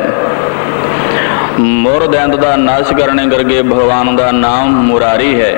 ਮੁਰ ਦੈਂਤ ਦਾ ਨਾਸ਼ ਕਰਨੇ ਕਰਕੇ ਭਗਵਾਨ ਦਾ ਨਾਮ ਮੁਰਾਰੀ ਹੈ।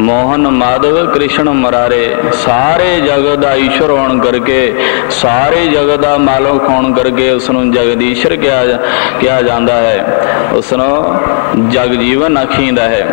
ਮੋਹਨ ਮਾਧਵ ਕ੍ਰਿਸ਼ਨ ਮੁਰਾਰੇ, ਸਾਰੇ ਜਗਤ ਦਾ ਈਸ਼ਵਰ ਹੋਣ ਕਰਕੇ, ਸਾਰੇ ਜਗਤ ਦਾ ਮਾਲਕ ਹੋਣ ਕਰਕੇ ਉਸ ਨੂੰ ਜਗਦੀਸ਼ਰ ਕਿਹਾ ਜਾਂਦਾ ਹੈ। ਉਸ ਨੂੰ ਜਗ ਜੀਵਨ ਆਖੀਂਦਾ ਹੈ।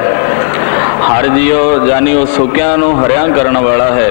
ਹਰ ਜੀਓ ਜਾਨੀ ਉਹ ਸੁੱਕਿਆਂ ਨੂੰ ਹਰਿਆ ਕਰਨ ਵਾਲਾ ਹੈ।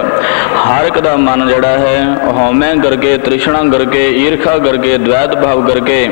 ਹਰ ਇੱਕ ਦਾ ਮਨ ਜਿਹੜਾ ਹੈ ਹਉਮੈ ਕਰਕੇ, ਤ੍ਰਿਸ਼ਨਾ ਕਰਕੇ, ਈਰਖਾ ਕਰਕੇ, ਦ્વੈਤ ਭਾਵ ਕਰਕੇ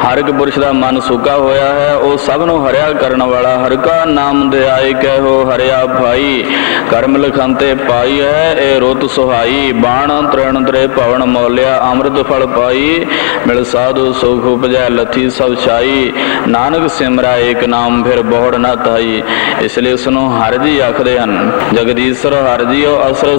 ਹਰ ਇੱਕ ਪੁਰਸ਼ ਦਾ ਮਨ ਸੁੱਕਾ ਹੋਇਆ ਹੈ। ਉਹ ਸਭ ਨੂੰ ਹਰਿਆ ਕਰਨ ਵਾਲਾ, ਹਰ ਕਾ ਨਾਮ ਧਿਆਏ ਕਹਿਓ ਹਰਿਆ ਭਾਈ। ਕਰਮ ਲਖੰਤੇ ਪਾਈ ਹੈ ਇਹ ਰੁੱਤ ਸੁਹਾਈ। ਬਾਣ ਤ੍ਰਿਣ ਤ੍ਰੇ ਭਵਨ ਮੌਲਿਆ, ਅੰਮ੍ਰਿਤ ਫਲ ਪਾਈ। ਮਿਲ ਸਾਧੂ ਸੁਖ ਉਪਜੈ ਲੱਥੀ ਸਭ ਛਾਈ। ਨਾਨਕ ਸਿਮਰਾ ਏਕ ਨਾਮ ਫਿਰ ਬਹੁੜ ਨਾ ਤਾਈ। ਇਸ ਲਈ ਉਸ ਨੂੰ ਹਰ ਜੀ ਆਖਦੇ ਹਨ। ਜਗਦੀਸ਼ਰ ਹਰ ਜੀ ਉਹ ਅਸੁਰ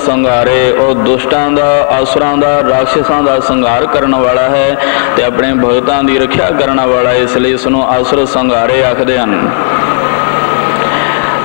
ਸੰਘਾਰੇ, ਉਹ ਦੁਸ਼ਟਾਂ ਦਾ, ਅਸੁਰਾਂ ਦਾ, ਰਾਖਸ਼ਾਂ ਦਾ ਸੰਘਾਰ ਕਰਨ ਵਾਲਾ ਹੈ ਤੇ ਆਪਣੇ ਭਗਤਾਂ ਦੀ ਰੱਖਿਆ ਕਰਨ ਵਾਲਾ। ਇਸ ਲਈ ਉਸ ਨੂੰ ਅਸੁਰ ਸੰਘਾਰੇ ਆਖਦੇ ਹਨ।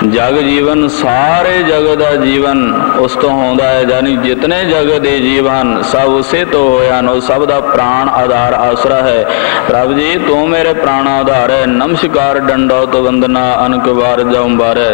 ਜਗ ਜੀਵਨ, ਸਾਰੇ ਜਗਤ ਦਾ ਜੀਵਨ ਉਸ ਤੋਂ ਹੁੰਦਾ ਹੈ। ਜਾਨੀ ਜਿਤਨੇ ਜਗਤ ਦੇ ਜੀਵ ਹਨ ਸਭ ਉਸੇ ਤੋਂ ਹੋਏ ਹਨ। ਉਹ ਸਭ ਦਾ ਪ੍ਰਾਣ ਆਧਾਰ ਆਸਰਾ ਹੈ। ਪ੍ਰਭ ਜੀ ਤੂੰ ਮੇਰੇ ਪ੍ਰਾਣ ਆਧਾਰ ਹੈ। ਨਮਸਕਾਰ ਡੰਡੌਤ ਵੰਦਨਾ ਅਨਕ ਵਾਰ ਜਉਬਾਰੈ।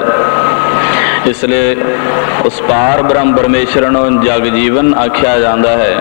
ਇਸ ਲਈ ਉਸ ਪਾਰ ਬ੍ਰਹਮ ਪਰਮੇਸ਼ਰ ਨੂੰ ਜਗ ਜੀਵਨ ਆਖਿਆ ਜਾਂਦਾ ਹੈ।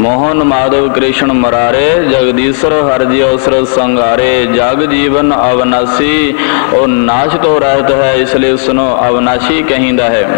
ਮੋਹਨ ਮਾਧਵ ਕ੍ਰਿਸ਼ਨ ਮੁਰਾਰੇ, ਜਗਦੀਸ਼ਰ ਹਰਿ ਜੀ ਅਸੁਰ ਸੰਘਾਰੇ। ਜਗ ਜੀਵਨ ਅਵਨਾਸੀ, ਉਹ ਨਾਸ਼ ਤੋਂ ਰਹਿਤ ਹੈ। ਇਸ ਲਈ ਉਸ ਨੂੰ ਅਵਨਾਸ਼ੀ ਕਹਿੰਦਾ ਹੈ।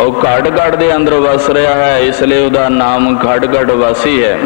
ਉਹ ਘਟ ਘਟ ਦੇ ਅੰਦਰ ਵਸ ਰਿਹਾ ਹੈ। ਇਸ ਲਈ ਉਹਦਾ ਨਾਮ ਘਟ ਘਟ ਵਾਸੀ ਹੈ।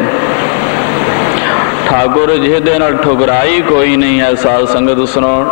ਠਾਕੁਰ ਜਿਹਦੇ ਨਾਲ ਠੁਕਰਾਈ ਕੋਈ ਨਹੀਂ ਹੈ। ਸਾਧ ਸੰਗਤ ਉਸ ਨੂੰ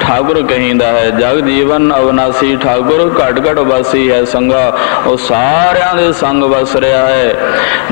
ਠਾਕੁਰ ਕਹਿੰਦਾ ਹੈ। ਜਗ ਜੀਵਨ ਅਵਨਾਸੀ, ਠਾਕੁਰ ਘਟ ਘਟ ਵਾਸੀ ਹੈ। ਸੰਗਾ ਉਹ ਸਾਰਿਆਂ ਦੇ ਸੰਗ ਵਸ ਰਿਹਾ ਹੈ।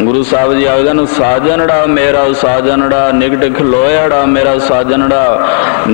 ਗੁਰੂ ਸਾਹਿਬ ਜੀ ਆਖਦੇ ਹਨ, ਸਾਜਨੜਾ ਮੇਰਾ ਸਾਜਨੜਾ, ਨਿਕਟ ਖਲੋਇਆੜਾ ਮੇਰਾ ਸਾਜਨੜਾ।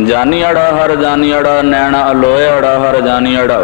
ਜਾਨੀਆੜਾ ਹਰ ਜਾਨੀਆੜਾ, ਨੈਣਾ ਅਲੋਇਆੜਾ ਹਰ ਜਾਨੀਆੜਾ।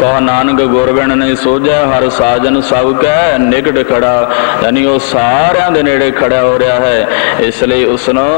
कहो नानक गुरबिन नहीं सोझै हर साजन सब कै निकट खड़ा। यानी वो सारिਆਂ ਦੇ ਨੇੜੇ खड़ा हो रहा है, इसलिए उसनों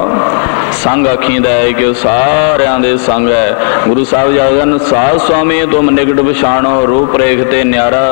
संग आखींदा है कि सारिਆਂ ਦੇ संग है। गुरु साहब जागन साध स्वामी तुम निकट पछाणो रूप रेख ते न्यारा।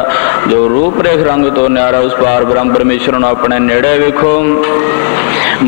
जो रूप रेख रंग तो न्यारा उस पार ब्रह्म परमेश्वर ਨੂੰ अपने नेड़े वेखो।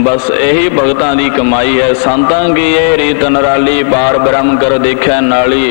बस यही भगतां दी कमाई है। संतां की ये रीत नराली पार ब्रह्म कर देखै नाली।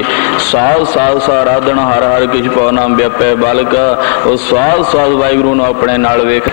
साध साध साराधन हर हर किछ पौ नाम व्यापै बालक। उस स्वाद स्वाद वाहिगुरू ਨੂੰ अपने नाल वेख।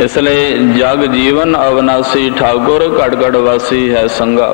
इसलिए जग जीवन अविनाशी ठाकुर घट घट वासी है संगा।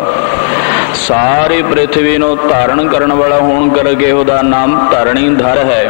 सारी पृथ्वी ਨੂੰ धारण ਕਰਨ वाला होण करके ਉਹਦਾ नाम धरणी धर है।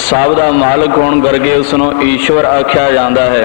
सब दा मालक होण करके उस ਨੂੰ ईश्वर आख्या ਜਾਂਦਾ है।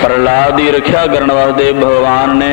प्रहलाद की रक्षा करने वास्ते भगवान ने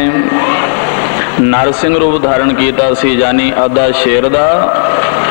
नरसिंह रूप धारण किया सी, यानी अद्धा शेर का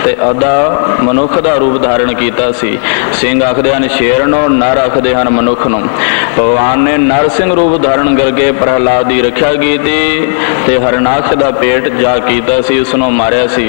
ते अद्धा मनुख का रूप धारण किया सी। सिंह आखदे हन शेर नूं, नर आखदे हन मनुख नूं। भगवान ने नरसिंह रूप धारण करके प्रहलाद की रक्षा की ते हरनाक्ष का पेट जा किया सी, उसनों मारिया सी।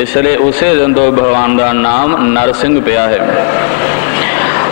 इसलिए उसे दिन तो भगवान का नाम नरसिंह पिया है।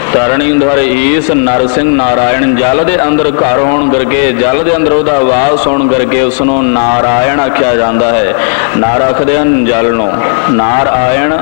धरणी धर ईस नरसिंह नारायण। जल के अंदर घर होने करके, जल के अंदर उसका वास होने करके उसनों नारायण आख्या जाता है। नार आखदे हन जल नूं, नारायण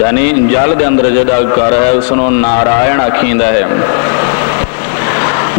यानी जल के अंदर जिहड़ा घर है उसनों नारायण आखींदा है।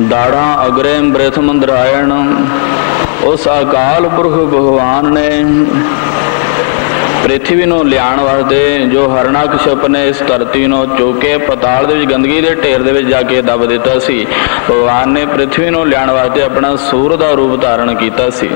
दाड़ा अग्रेम प्रथम नारायण। उस अकाल पुरख भगवान ने पृथ्वी ਨੂੰ ਲਿਆਉਣ ਵਾਸਤੇ ਜੋ ਹਰਨਾਕਸ਼ਪ ਨੇ ਇਸ ਧਰਤੀ ਨੂੰ ਚੁੱਕ ਕੇ ਪਤਾਲ ਦੇ ਵਿੱਚ ਗੰਦਗੀ ਦੇ ਢੇਰ ਦੇ ਵਿੱਚ ਜਾ ਕੇ ਦੱਬ ਦਿੱਤਾ ਸੀ। ਭਗਵਾਨ ਨੇ ਪ੍ਰਿਥਵੀ ਨੂੰ ਲਿਆਉਣ ਵਾਸਤੇ ਆਪਣਾ ਸੂਰ ਦਾ ਰੂਪ ਧਾਰਨ ਕੀਤਾ ਸੀ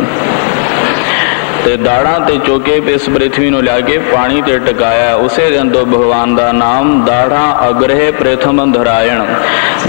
ਤੇ ਦਾੜਾਂ ਤੇ ਚੁੱਕ ਕੇ ਇਸ ਪ੍ਰਿਥਵੀ ਨੂੰ ਲਿਆ ਕੇ ਪਾਣੀ ਤੇ ਟਿਕਾਇਆ। ਉਸੇ ਦਿਨ ਤੋਂ ਭਗਵਾਨ ਦਾ ਨਾਮ ਦਾੜਾਂ ਅਗਰੇ ਪ੍ਰਥਮ ਧਰਾਇਣ,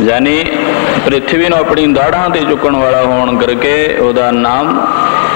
ਯਾਨੀ ਪ੍ਰਿਥਵੀ ਨੂੰ ਆਪਣੀ ਦਾੜਾਂ ਤੇ ਚੁੱਕਣ ਵਾਲਾ ਹੋਣ ਕਰਕੇ ਉਹਦਾ ਨਾਮ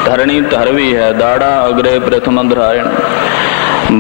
धरणी धर भी है। दाड़ा अग्रे प्रथम धरायण।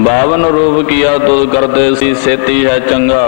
52 रूप किया तुद करते सी सेती है चंगा।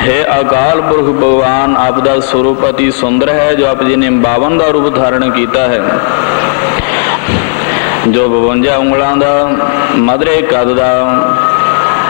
हे अकाल पुरख भगवान आपदा स्वरूप अति सुंदर है, जो आप जी ने 52 का रूप धारण किया है। जो 52 ਉਂਗਲਾਂ ਦਾ ਮਧਰੇ ਕੱਦ ਦਾ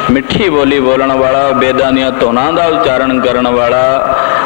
मिठी बोली बोलने वाला, वेदां दीआं धुनां दा उच्चारण करन वाला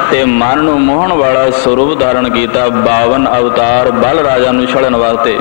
ते मन नूं मोहण वाला स्वरूप धारण किया। 52 अवतार बल राजा नूं छड़न वास्ते,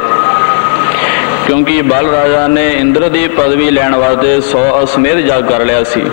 क्योंकि बल राजा ने इंद्र की पदवी लैण वास्ते 100 अश्वमेध जग कर लिया सी।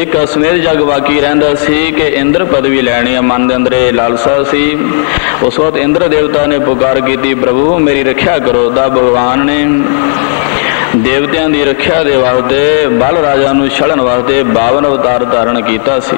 एक अश्वमेध जग बाकी रहिंदा सी कि इंद्र पदवी लैनी है। मन के अंदर लालसा सी। उस वक्त इंद्र देवता ने पुकार की, प्रभु मेरी रक्षा करो। दा भगवान ने देवतियां की रक्षा के वास्ते बल राजा नूं छड़न वास्ते 52 अवतार धारण किया सी।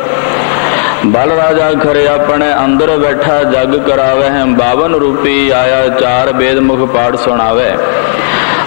बल राजा खरे अपने अंदर बैठा जग करावे है। 52 रूपी आया चार वेद मुख पाठ सुनावे।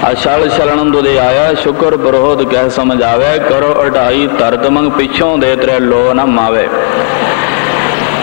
अछल छलन तुदे आया शुक्र बरोध कह समझ आवे। करो अढ़ाई तरत मंग पिछों दे तेरे लो न मावे।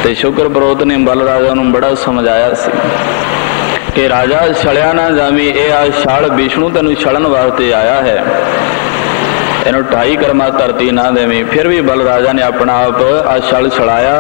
ते शुक्र बरोध ने बल राजा नूं बड़ा समझाया सी कि राजा छलिया ना जावी, ये आ छल विष्णु तेनू छलन वास्ते आया है, इन्हू 2.5 कर्मा धरती ना देवी। फिर भी बल राजा ने अपना आप आ छल छड़ाया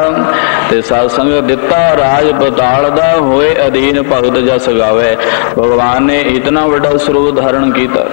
ते सत्संग दिता। राज पताल दा होए अधीन भगत जस गावे। भगवान ने इतना बड़ा स्वरूप धारण किया।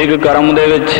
एक कर्म दे विच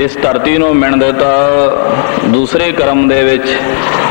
इस धरती नूं मिण दिता, दूसरे कर्म दे विच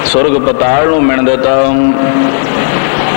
सुरग पताल नूं मिण दिता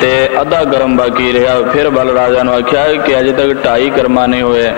ते अद्धा कर्म बाकी रहा। फिर बल राजा ने आख्या कि अजे तक 2.5 कर्मा नहीं हुए।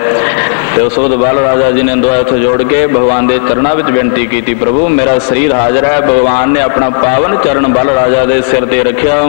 तो उस वक्त बल राजा जी ने 2 हथ जोड़ के भगवान के चरणों में बेनती की, प्रभु मेरा शरीर हाजिर है। भगवान ने अपना पावन चरण बल राजा के सिर ते रखिया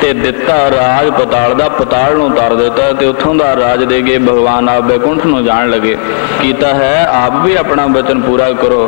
ते दिता राज पताल दा। पताल नूं तार दिता ते उत्थों दा राज दे के भगवान आप बैकुंठ नूं जाण लगे। कीता है आप भी अपना वचन पूरा करो।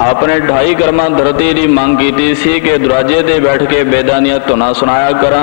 आपने 2.5 कर्मा धरती की मंग की सी कि दरवाजे ते बैठ के वेदां दीआं धुनां सुनाया करा।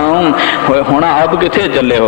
हुण आप किथे चले हो?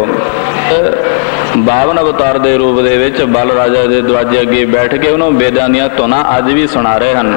52 अवतार के रूप दे विच बल राजा के दरवाजे अगे बैठ के उन्होंने वेदां दीआं धुनां अज भी सुना रहे हैं।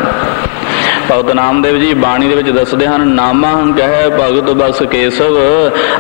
भगत नामदेव जी बाणी दे विच दसदे हन, नामा कह भगत बस केसव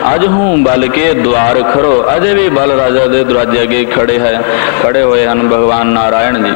अज हूँ बल के द्वार खरो। अजे भी बल राजा के दरवाजे अगे खड़े हुए हैं भगवान नारायण जी।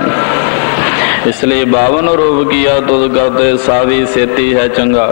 इसलिए 52 रूप किया तुद करते सावी सेती है चंगा।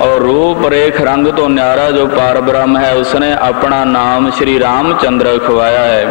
और रूप रेख रंग तो न्यारा जो पार ब्रह्म है उसने अपना नाम श्री रामचंद्र खवाया है।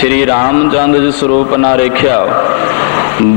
श्री रामचंद्र जी स्वरूप ना रेखिया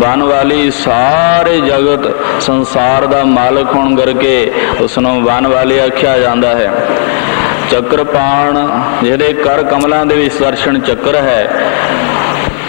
बन वाली सारे जगत संसार का मालक होने करके उसनों बन वाली आख्या जाता है। चक्रपाण जिहदे कर कमलों के विच दर्शन चक्र है,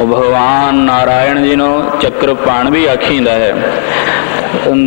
भगवान नारायण जी नो चक्रपाण भी आखींदा है।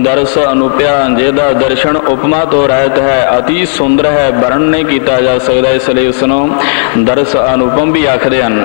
दरस अनुप्या जिहदा दर्शन उपमा तो रहत है, अति सुंदर है, वर्णन नहीं किया जा सकता, इसलिए उसनों दरस अनुपम भी आखदे हन।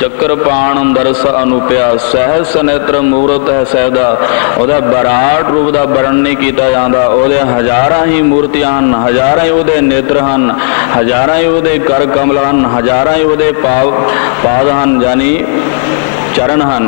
चक्रपाण दरस अनुप्या सहस नेत्र मूरत है सहदा, ਉਹਦਾ ਵਿਰਾਟ रूप का वर्णन नहीं किया जाता। ਉਹਦੇ हजारां ही मूर्तियां ਹਨ, हजारां ही ਉਹਦੇ नेत्र ਹਨ, हजारां ही ਉਹਦੇ कर कमल ਹਨ, हजारां ही ਉਹਦੇ पाद ਹਨ, यानी चरण ਹਨ।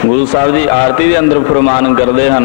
गुरु साहब जी आरती के अंदर फरमान करते हैं,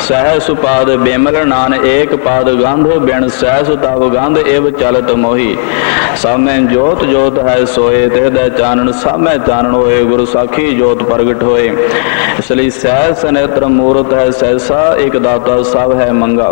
सहस पाद बेमल नान एक पाद गंध बिन सहस तब गंध एव चलत मोही, सब में जोत जोत है सोए तेह चानन, सब में चानन होए गुरु साखी जोत प्रगट होए। इसलिए सहस नेत्र मूरत है सहसा, एक दाता सब है मंगा।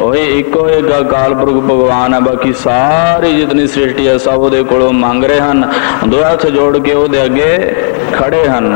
वही इको एक अकाल पुरख भगवान है, बाकी सारी जितनी सृष्टि है सब ਉਹਦੇ ਕੋਲੋਂ ਮੰਗ ਰਹੇ ਹਨ, दो हथ जोड़ के ਉਹਦੇ ਅੱਗੇ खड़े ਹਨ।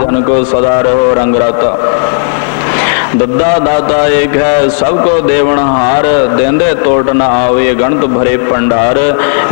जन को सदा रहो रंगराता, दद्दा दाता एक है सबको देवन हार, देंदे तोट न आवे गणत भरे भंडार।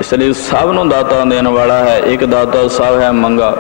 इसलिए सब नूं दाता देने वाला है, एक दाता सब है मंगा।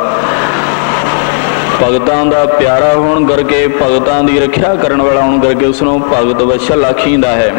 भगतां दा प्यारा होण करके, भगतां दी रखिया करन वाला होण करके उसनों भगत वशल आखींदा है,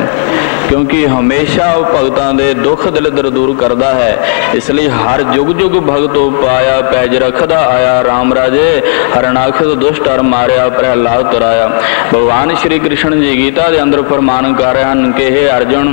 क्योंकि हमेशा वो भगतां दे दुख दलिद्र दूर करदा है। इसलिए हर जुग जुग भगतो पाया, पैज रखदा आया राम राजे, हरणाखत दुष्ट हर मारिया प्रहलाद तराया। भगवान श्री कृष्ण जी गीता के अंदर फरमान कर रहे हैं कि हे अर्जुन,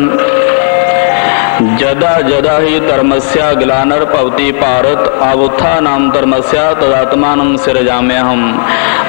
जदा जदा ही धर्मस्या ग्लानर भवति भारत, अवुत्था नाम धर्मस्या तदात्मानं सिरजाम्यहम्,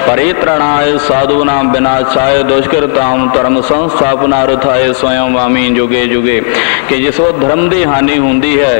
परित्रणाय साधूनां विनाशाय दुष्कृतां धर्म संस्थापनार्थाय स्वयं वामी जुगे जुगे। कि जिस वक्त धर्म की हानि होंदी है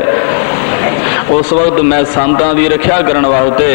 उस वक्त मैं संतां की रखिया करने वास्ते,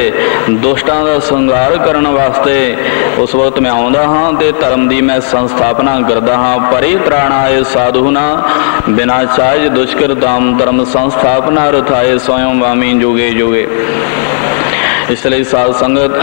दुष्टां का संघार करने वास्ते उस वक्त मैं आउंदा हाँ ते धर्म की मैं संस्थापना करदा हाँ। परित्राणाय साधूना विनाशाय दुष्कृताम धर्म संस्थापना रथाय स्वयं वामी जुगे जुगे। इसलिए साध संगत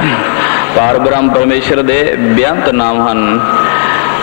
पार ब्रह्म परमेश्वर दे बेअंत नाम हन।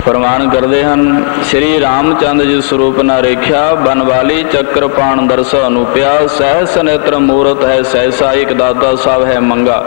प्रमाण करते हैं, श्री रामचंद्र जी स्वरूप न रेख्या बनवाली चक्रपाण दरस अनुप्या, सहस नेत्र मूरत है सहसा, एक दाता सब है मंगा।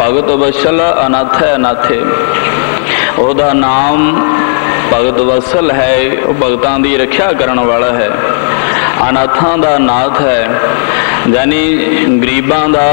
भगत वत्सल अनाथ है अनाथे, ओदा नाम भगत वत्सल है, वो भगतां दी रखिया करने वाला है। अनाथां दा नाथ है, यानी गरीबां दा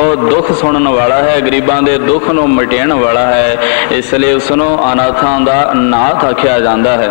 और दुख सुनने वाला है, गरीबां दे दुख नूं मिटाण वाला है। इसलिए उसनों अनाथां दा नाथ आख्या जाता है।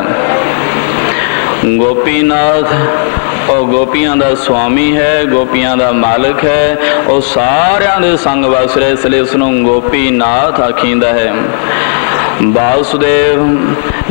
गोपीनाथ और गोपियां दा स्वामी है, गोपियां दा मालिक है, और सारियां दे संग वस रहे, इसलिए उसनों गोपीनाथ आखींदा है। वासुदेव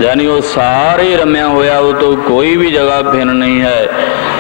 यानी वो सारे रमया होया, वो तो कोई भी जगह भिन्न नहीं है,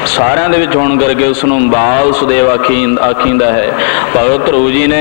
सारियां दे विच होण करके उसनों वासुदेव आखींदा है। भगत ध्रुव जी ने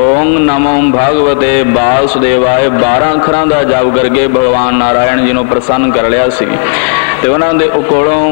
ओम नमो भगवते वासुदेवाय 12 अखरां दा जाप करके भगवान नारायण जी नूं प्रसन्न कर लिया सी, ते उन्हां दे कोलों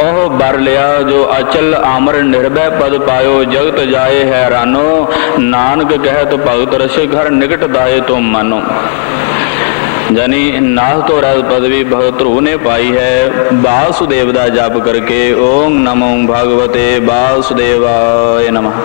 ओह वर लिया जो अचल आमर निर्भय पद पायो, जगत जाए हैरानो, नानक कहत भगत रसिक हर निकट दाए तो मानो। यानी नाथ तो राज पदवी भगत ध्रुव ने पाई है वासुदेव का जाप करके। ओम नमो भगवते वासुदेवाय नमः।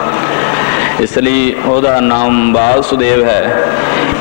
इसलिए ओदा नाम वासुदेव है।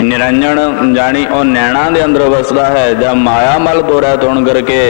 निरंजन जानी और नैना के अंदर वसदा है, जब माया मल तो रहत होने करके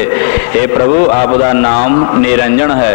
हे प्रभु आपका नाम निरंजन है।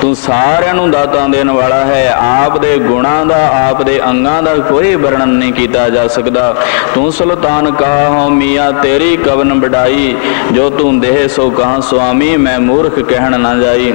तू सारियां नूं दाता देने वाला है, आप दे गुणां दा आप दे अंगां दा कोई वर्णन नहीं किया जा सकता। तू सुल्तान कहा हो मियाँ तेरी कवन बढ़ाई, जो तू देह सो कहा स्वामी मैं मूर्ख कहन ना जाई।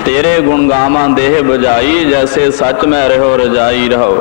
तेरे गुण गावा देह बजाई, जैसे सच में रहो रजाई रहो।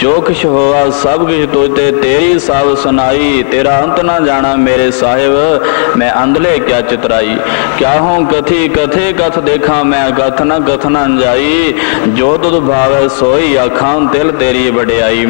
जो कुछ होआ सब कुछ तोते तेरी साव सुनाई, तेरा अंत ना जाना मेरे साहिब मैं अंधले क्या चितराई। क्या हूँ कथी कथे कथ देखा मैं कथ न कथ न जाई, जो तुद भावे सोई आखां तिल तेरी वडियाई।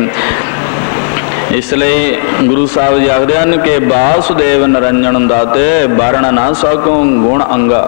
इसलिए गुरु साहब जी आखदे हन कि वासुदेव निरंजन दाते वर्ण ना सकूं गुण अंगा।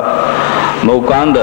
ਮੁਕੰਦ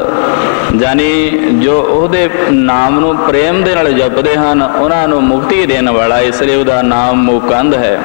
ਜਾਨੀ ਜੋ ਉਹਦੇ ਨਾਮ ਨੂੰ ਪ੍ਰੇਮ ਦੇ ਨਾਲ ਜਪਦੇ ਹਨ ਉਹਨਾਂ ਨੂੰ ਮੁਕਤੀ ਦੇਣ ਵਾਲਾ, ਇਸ ਲਈ ਉਹਦਾ ਨਾਮ ਮੁਕੰਦ ਹੈ।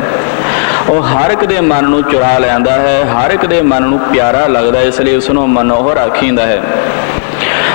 ਉਹ ਹਰ ਇੱਕ ਦੇ ਮਨ ਨੂੰ ਚੁਰਾ ਲੈਂਦਾ ਹੈ, ਹਰ ਇੱਕ ਦੇ ਮਨ ਨੂੰ ਪਿਆਰਾ ਲੱਗਦਾ, ਇਸ ਲਈ ਉਸ ਨੂੰ ਮਨੋਹਰ ਆਖੀਂਦਾ ਹੈ।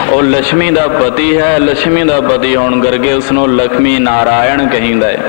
ਉਹ ਲక్ష్ਮੀ ਦਾ ਪਤੀ ਹੈ, ਲక్ష్ਮੀ ਦਾ ਪਤੀ ਹੋਣ ਕਰਕੇ ਉਸ ਨੂੰ ਲక్ష్ਮੀ ਨਾਰਾਇਣ ਕਹੀਂਦਾ ਹੈ।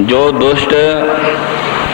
ਜੋ ਦੁਸ਼ਟ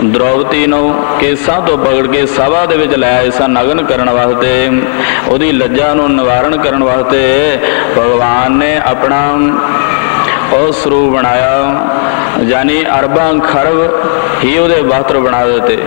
ਦ੍ਰੋਪਦੀ ਨੂੰ ਕੇਸਾਂ ਤੋਂ ਪਕੜ ਕੇ ਸਭਾ ਦੇ ਵਿੱਚ ਲੈ ਆਏ ਸਨ ਨਗਨ ਕਰਨ ਵਾਸਤੇ, ਉਹਦੀ ਲੱਜਾ ਨੂੰ ਨਿਵਾਰਨ ਕਰਨ ਵਾਸਤੇ ਭਗਵਾਨ ਨੇ ਆਪਣਾ ਉਹ ਸਰੂਪ ਬਣਾਇਆ, ਯਾਨੀ ਅਰਬਾਂ ਖਰਬ ਹੀ ਉਹਦੇ ਵਸਤਰ ਬਣਾ ਦਿੱਤੇ।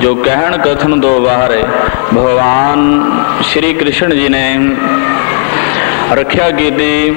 ਜੋ ਕਹਿਣ ਕਥਨ ਤੋਂ ਬਾਹਰ ਹੈ। ਭਗਵਾਨ ਸ਼੍ਰੀ ਕ੍ਰਿਸ਼ਨ ਜੀ ਨੇ ਰੱਖਿਆ ਕੀਤੀ।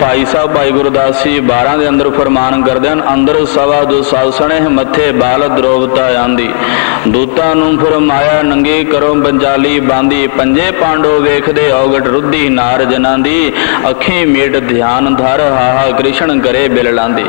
ਭਾਈ ਸਾਹਿਬ ਭਾਈ ਗੁਰਦਾਸ ਜੀ 12 ਦੇ ਅੰਦਰ ਫਰਮਾਨ ਕਰਦੇ ਹਨ, ਅੰਦਰ ਸਵਾ ਦੁਸਾਸਣੇ ਮੱਥੇ ਬਾਲ ਦ੍ਰੋਪਤਾ ਆਂਦੀ, ਦੂਤਾਂ ਨੂੰ ਫਰਮਾਇਆ ਨੰਗੀ ਕਰੋ ਬੰਜਾਲੀ ਬਾਂਦੀ, ਪੰਜੇ ਪਾਂਡੋ ਵੇਖਦੇ ਔਗਟ ਰੁੱਧੀ ਨਾਰ ਜਨਾਂ ਦੀ, ਅੱਖੀ ਮੀਟ ਧਿਆਨ ਧਰ ਹਾਹਾ ਕ੍ਰਿਸ਼ਨ ਕਰੇ ਬਿਲ ਲਾਂਦੀ,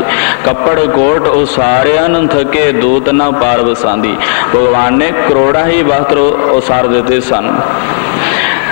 ਕੱਪੜ ਕੋਟ ਉਸਾਰਿਆਂ ਨੂੰ ਥਕੇ ਦੂਤ ਨਾ ਪਾਰ ਵਸਾਂਦੀ। ਭਗਵਾਨ ਨੇ ਕਰੋੜਾਂ ਹੀ ਵਸਤਰ ਉਸਾਰ ਦਿੱਤੇ ਸਨ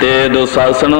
ਤੇ ਦੁਸਾਸਨ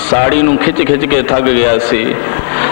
ਸਾੜੀ ਨੂੰ ਖਿੱਚ ਖਿੱਚ ਕੇ ਥੱਕ ਗਿਆ ਸੀ।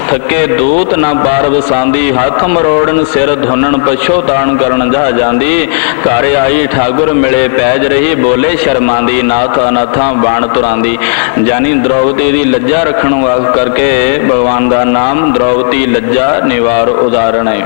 ਥੱਕੇ ਦੂਤ ਨਾ ਪਾਰ ਵਸਾਂਦੀ, ਹੱਥ ਮਰੋੜਨ ਸਿਰ ਧੁੰਨਣ ਪਛੋ ਤਾਣ ਕਰਨ ਜਾ ਜਾਂਦੀ, ਘਰ ਆਈ ਠਾਕੁਰ ਮਿਲੇ ਪੈਜ ਰਹੀ ਬੋਲੇ ਸ਼ਰਮਾਂਦੀ, ਨਾਥ ਅਨਾਥਾਂ ਬਾਣ ਤੁਰਾਂਦੀ। ਜਾਨੀ ਦ੍ਰੋਪਦੀ ਦੀ ਲੱਜਾ ਰੱਖਣ ਵਾਸਤੇ ਕਰਕੇ ਭਗਵਾਨ ਦਾ ਨਾਮ ਦ੍ਰੋਪਦੀ ਲੱਜਾ ਨਿਵਾਰ ਉਦਾਹਰਣ ਹੈ।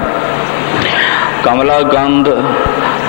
ਕਮਲਾ ਗੰਧ,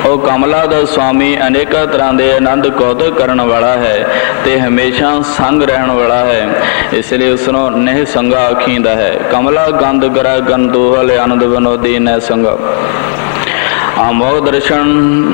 ਉਹ ਕਮਲਾ ਦਾ ਸਵਾਮੀ ਅਨੇਕਾਂ ਤਰ੍ਹਾਂ ਦੇ ਆਨੰਦ ਕੌਤਕ ਕਰਨ ਵਾਲਾ ਹੈ ਤੇ ਹਮੇਸ਼ਾ ਸੰਗ ਰਹਿਣ ਵਾਲਾ ਹੈ, ਇਸ ਲਈ ਉਸ ਨੂੰ ਨਹਿ ਸੰਗਾ ਆਖੀਂਦਾ ਹੈ। ਕਮਲਾ ਗੰਧ ਕਰਾ ਗੰਦੂਹਲ ਆਨੰਦ ਵਿਨੋਦੀ ਨਹਿ ਸੰਗਾ। ਆਮੋਗ ਦਰਸ਼ਨ,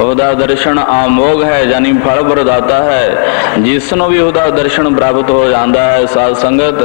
ਉਹਦਾ ਦਰਸ਼ਨ ਆਮੋਗ ਹੈ ਯਾਨੀ ਫਲ ਪ੍ਰਦਾਤਾ ਹੈ। ਜਿਸ ਨੂੰ ਵੀ ਉਹਦਾ ਦਰਸ਼ਨ ਪ੍ਰਾਪਤ ਹੋ ਜਾਂਦਾ ਹੈ ਸਾਧ ਸੰਗਤ,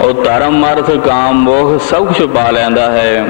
ਉਹ ਧਰਮ ਅਰਥ ਕਾਮ ਮੋਹ ਸਭ ਕੁਛ ਪਾ ਲੈਂਦਾ ਹੈ,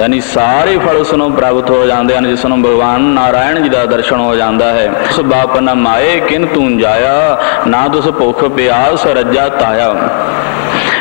ਯਾਨੀ ਸਾਰੇ ਫਲ ਉਸ ਨੂੰ ਪ੍ਰਾਪਤ ਹੋ ਜਾਂਦੇ ਹਨ। ਜਿਸ ਨੂੰ ਭਗਵਾਨ ਨਾਰਾਇਣ ਜੀ ਦਾ ਦਰਸ਼ਨ ਹੋ ਜਾਂਦਾ ਹੈ। ਉਸ ਬਾਪ ਨ ਮਾਏ ਕਿਨ ਤੂੰ ਜਾਇਆ, ਨਾ ਤੁਸ ਭੁੱਖ ਪਿਆਸ ਰੱਜਾ ਤਾਇਆ।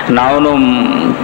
ਨਾ ਉਹਨੂੰ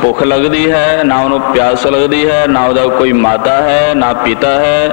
ਭੁੱਖ ਲੱਗਦੀ ਹੈ, ਨਾ ਉਹਨੂੰ ਪਿਆਸ ਲੱਗਦੀ ਹੈ, ਨਾ ਉਹਦਾ ਕੋਈ ਮਾਤਾ ਹੈ ਨਾ ਪਿਤਾ ਹੈ,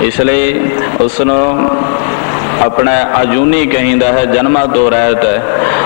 ਇਸ ਲਈ ਉਸ ਨੂੰ ਆਪਣਾ ਅਜੂਨੀ ਕਹਿੰਦਾ ਹੈ, ਜਨਮਾਂ ਤੋਂ ਰਹਿਤ ਹੈ।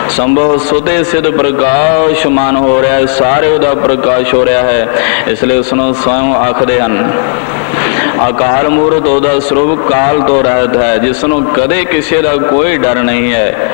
ਸੰਭਵ ਸੁਦੇ ਸਿੱਧ ਪ੍ਰਕਾਸ਼ਮਾਨ ਹੋ ਰਿਹਾ ਹੈ, ਸਾਰੇ ਉਹਦਾ ਪ੍ਰਕਾਸ਼ ਹੋ ਰਿਹਾ ਹੈ, ਇਸ ਲਈ ਉਸ ਨੂੰ ਸਵੈਂ ਆਖਦੇ ਹਨ। ਅਕਾਲ ਮੂਰਤ ਉਹਦਾ ਸਰੂਪ ਕਾਲ ਤੋਂ ਰਹਿਤ ਹੈ, ਜਿਸ ਨੂੰ ਕਦੇ ਕਿਸੇ ਦਾ ਕੋਈ ਡਰ ਨਹੀਂ ਹੈ।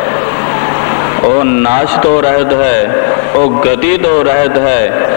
ਉਹ ਨਾਸ਼ ਤੋਂ ਰਹਿਤ ਹੈ, ਉਹ ਗਤੀ ਤੋਂ ਰਹਿਤ ਹੈ।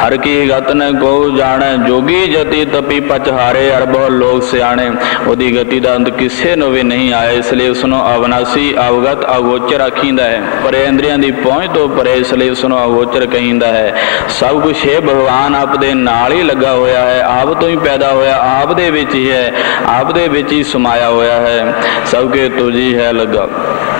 ਹਰ ਕੀ ਗਤ ਨ ਕੋ ਜਾਣੈ, ਜੋਗੀ ਜਤੀ ਤਪੀ ਪਚਹਾਰੇ ਅਰਬੋ ਲੋਕ ਸਿਆਣੇ। ਉਹਦੀ ਗਤੀ ਦਾ ਅੰਤ ਕਿਸੇ ਨੂੰ ਵੀ ਨਹੀਂ ਆਇਆ, ਇਸ ਲਈ ਉਸ ਨੂੰ ਅਵਨਾਸੀ ਅਵਗਤ ਅਗੋਚਰ ਆਖੀਂਦਾ ਹੈ। ਪਰੇ ਇੰਦਰੀਆਂ ਦੀ ਪਹੁੰਚ ਤੋਂ ਪਰੇ, ਇਸ ਲਈ ਉਸ ਨੂੰ ਅਗੋਚਰ ਕਹਿੰਦਾ ਹੈ। ਸਭ ਕੁਛ ਇਹ ਭਗਵਾਨ ਆਪ ਦੇ ਨਾਲ ਹੀ ਲੱਗਾ ਹੋਇਆ ਹੈ, ਆਪ ਤੋਂ ਹੀ ਪੈਦਾ ਹੋਇਆ, ਆਪ ਦੇ ਵਿੱਚ ਹੀ ਹੈ, ਆਪ ਦੇ ਵਿੱਚ ਹੀ ਸਮਾਇਆ ਹੋਇਆ ਹੈ। ਸਭ ਕੇ ਤੁਝੀ ਹੈ ਲੱਗਾ।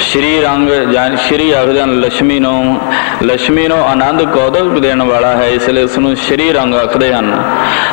ਸ਼੍ਰੀ ਰੰਗ ਜਾਂ ਸ਼੍ਰੀ ਆਖਦੇ ਹਨ ਲక్ష్ਮੀ ਨੂੰ, ਲక్ష్ਮੀ ਨੂੰ ਆਨੰਦ ਕੌਤਕ ਦੇਣ ਵਾਲਾ ਹੈ, ਇਸ ਲਈ ਉਸ ਨੂੰ ਸ਼੍ਰੀ ਰੰਗ ਆਖਦੇ ਹਨ।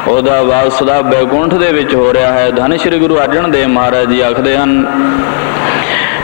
ਉਹਦਾ ਵਾਸ ਸਦਾ ਬੈਕੁੰਠ ਦੇ ਵਿੱਚ ਹੋ ਰਿਹਾ ਹੈ। ਧੰਨ ਸ਼੍ਰੀ ਗੁਰੂ ਅਰਜਨ ਦੇਵ ਮਹਾਰਾਜ ਜੀ ਆਖਦੇ ਹਨ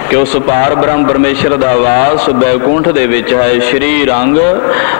ਕਿ ਉਸ ਪਾਰ ਬ੍ਰਹਮ ਪਰਮੇਸ਼ਰ ਦਾ ਵਾਸ ਬੈਕੁੰਠ ਦੇ ਵਿੱਚ ਹੈ। ਸ਼੍ਰੀ ਰੰਗ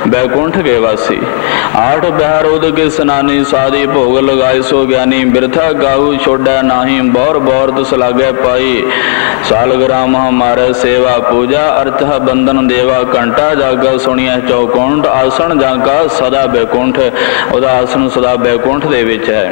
ਬੈਕੁੰਠ ਕੇ ਵਾਸੀ, ਆਠ ਬਹਿਰ ਉਦਕ ਸਨਾਨੀ, ਸਾਦੀ ਭੋਗ ਲਗਾਏ ਸੋ ਗਿਆਨੀ, ਬਿਰਥਾ ਗਾਉ ਛੋੜੈ ਨਾਹੀ, ਬੌਰ ਬੌਰ ਤੁਸ ਲਾਗੇ ਪਾਈ, ਸਾਲਗ੍ਰਾਮ ਹਮਾਰੇ ਸੇਵਾ ਪੂਜਾ, ਅਰਥ ਬੰਧਨ ਦੇਵਾ, ਘੰਟਾ ਜਾਗਾ ਸੁਣੀਐ ਚੌਕੁੰਠ, ਆਸਣ ਜਾਗਾ ਸਦਾ ਬੈਕੁੰਠ। ਉਹਦਾ ਆਸਣ ਸਦਾ ਬੈਕੁੰਠ ਦੇ ਵਿੱਚ ਹੈ।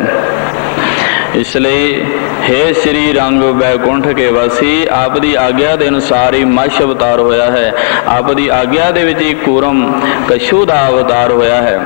ਇਸ ਲਈ ਹੇ ਸ਼੍ਰੀ ਰੰਗ ਬੈਕੁੰਠ ਕੇ ਵਾਸੀ, ਆਪ ਦੀ ਆਗਿਆ ਦੇ ਅਨੁਸਾਰ ਹੀ ਮੱਛ ਅਵਤਾਰ ਹੋਇਆ ਹੈ। ਆਪ ਦੀ ਆਗਿਆ ਦੇ ਵਿੱਚ ਹੀ ਕੂਰਮ ਕਛੂ ਦਾ ਅਵਤਾਰ ਹੋਇਆ ਹੈ।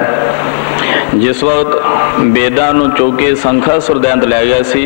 ਜਿਸ ਵਕਤ ਵੇਦਾਂ ਨੂੰ ਚੁੱਕ ਕੇ ਸੰਖਾਸੁਰ ਦੇ ਅੰਦਰ ਲੈ ਗਿਆ ਸੀ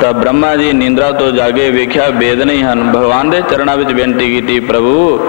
ਤਾਂ ਬ੍ਰਹਮਾ ਜੀ ਨਿੰਦਰਾ ਤੋਂ ਜਾਗੇ, ਵੇਖਿਆ ਵੇਦ ਨਹੀਂ ਹਨ। ਭਗਵਾਨ ਦੇ ਚਰਨਾਂ ਵਿੱਚ ਬੇਨਤੀ ਕੀਤੀ, ਪ੍ਰਭੂ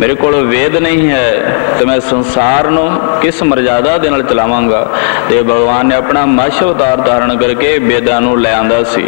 ਮੇਰੇ ਕੋਲ ਵੇਦ ਨਹੀਂ ਹੈ ਤੇ ਮੈਂ ਸੰਸਾਰ ਨੂੰ ਕਿਸ ਮਰਜ਼ਾਦਾ ਦੇ ਨਾਲ ਚਲਾਵਾਂਗਾ। ਤੇ ਭਗਵਾਨ ਨੇ ਆਪਣਾ ਮੱਛ ਅਵਤਾਰ ਧਾਰਨ ਕਰਕੇ ਵੇਦਾਂ ਨੂੰ ਲੈ ਆਂਦਾ ਸੀ।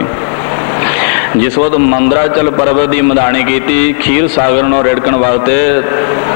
ਜਿਸ ਵਕਤ ਮੰਦਰਾਚਲ ਪਰਬਤ ਦੀ ਮਦਾਣੀ ਕੀਤੀ ਖੀਰ ਸਾਗਰ ਨੂੰ ਰਿੜਕਣ ਵਾਸਤੇ,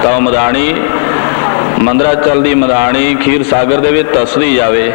ਤਾਂ ਮਦਾਣੀ ਮੰਦਰਾਚਲ ਦੀ ਮਦਾਣੀ ਖੀਰ ਸਾਗਰ ਦੇ ਵਿੱਚ ਧੱਸਦੀ ਜਾਵੇ।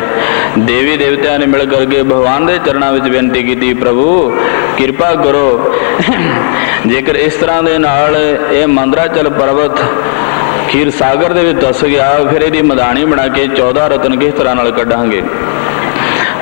ਦੇਵੀ ਦੇਵਤਿਆਂ ਨੇ ਮਿਲ ਕਰਕੇ ਭਗਵਾਨ ਦੇ ਚਰਨਾਂ ਵਿੱਚ ਬੇਨਤੀ ਕੀਤੀ, ਪ੍ਰਭੂ ਕਿਰਪਾ ਕਰੋ, ਜੇਕਰ ਇਸ ਤਰ੍ਹਾਂ ਦੇ ਨਾਲ ਇਹ ਮੰਦਰਾਚਲ ਪਰਬਤ ਖੀਰ ਸਾਗਰ ਦੇ ਵਿੱਚ ਧੱਸ ਗਿਆ, ਫਿਰ ਇਹਦੀ ਮਦਾਣੀ ਬਣਾ ਕੇ 14 ਰਤਨ ਕਿਸ ਤਰ੍ਹਾਂ ਨਾਲ ਕੱਢਾਂਗੇ।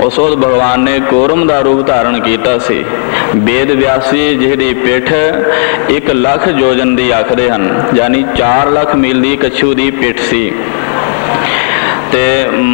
ਉਸ ਵਕਤ ਭਗਵਾਨ ਨੇ ਕੂਰਮ ਦਾ ਰੂਪ ਧਾਰਨ ਕੀਤਾ ਸੀ। ਵੇਦ ਵਿਆਸ ਜੀ ਜਿਹਦੀ ਪਿੱਠ 1 ਲੱਖ ਯੋਜਨ ਦੀ ਆਖਦੇ ਹਨ, ਯਾਨੀ 4 ਲੱਖ ਮੀਲ ਦੀ ਕੱਛੂ ਦੀ ਪਿੱਠ ਸੀ। ਤੇ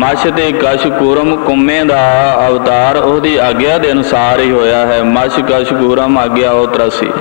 ਮੱਛ ਤੇ ਕਛ ਕੂਰਮ ਕੁੰਮੇ ਦਾ ਅਵਤਾਰ ਉਹਦੀ ਆਗਿਆ ਦੇ ਅਨੁਸਾਰ ਹੀ ਹੋਇਆ ਹੈ। ਮੱਛ ਕਛ ਕੂਰਮ ਆਗਿਆ ਉਹ 83।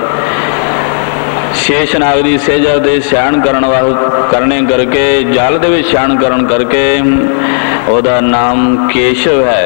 ਸ਼ੇਸ਼ਨਾਗ ਦੀ ਸੇਜਾ ਦੇ ਸ਼ਾਨ ਕਰਨੇ ਕਰਕੇ, ਜਲ ਦੇ ਵਿੱਚ ਸ਼ਾਨ ਕਰਨ ਕਰਕੇ ਉਹਦਾ ਨਾਮ ਕੇਸ਼ਵ ਹੈ।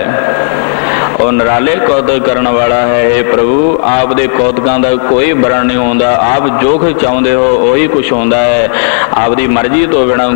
ਉਹ ਨਿਰਾਲੇ ਕੌਤਕ ਕਰਨ ਵਾਲਾ ਹੈ। हे ਪ੍ਰਭੂ, ਆਪ ਦੇ ਕੌਤਕਾਂ ਦਾ ਕੋਈ ਵਰਣ ਨਹੀਂ ਹੁੰਦਾ। ਆਪ ਜੋ ਕੁਝ ਚਾਹੁੰਦੇ ਹੋ ਉਹੀ ਕੁਛ ਹੁੰਦਾ ਹੈ। ਆਪ ਦੀ ਮਰਜ਼ੀ ਤੋਂ ਬਿਨਾਂ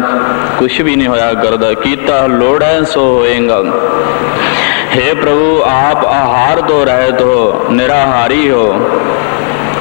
ਕੁਛ ਵੀ ਨਹੀਂ ਹੋਇਆ ਕਰਦਾ। ਕੀਤਾ ਲੋੜ ਹੈ ਸੋ ਹੋਏਗਾ। हे ਪ੍ਰਭੂ, ਆਪ ਆਹਾਰ ਤੋਂ ਰਹਿਤ ਹੋ, ਨਿਰਾਹਾਰੀ ਹੋ,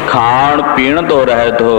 ਖਾਣ ਪੀਣ ਤੋਂ ਰਹਿਤ ਹੋ,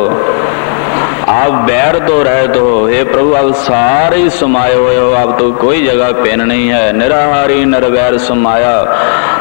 आप बैर तो रहत हो। हे प्रभु, आप सारे समाये हुए हो, आप तो कोई जगह पेन नहीं है। निराहारी निरवैर समाया,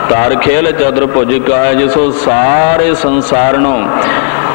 तार खेल चतुर भुज का है, जिसको सारे संसार नो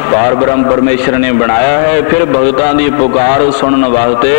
पार ब्रह्म परमेश्वर ने बनाया है। फिर भगतां दी पुकार सुनने वास्ते,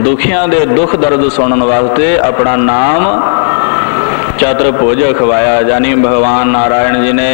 दुखियां दे दुख दर्द सुनने वास्ते अपना नाम चतुर्भुज खवाया। यानी भगवान नारायण जी ने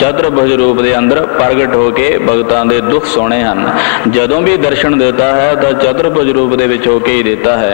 चतुर्भुज रूप के अंदर प्रगट होके भगतां दे दुख सुने हैं। जदों भी दर्शन देता है तो चतुर्भुज रूप दे विच होके ही देता है।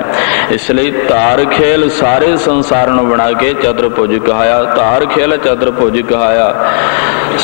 इसलिए तार खेल सारे संसार नूं बना के चतुर्भुज कहाया। तार खेल चतुर्भुज कहाया।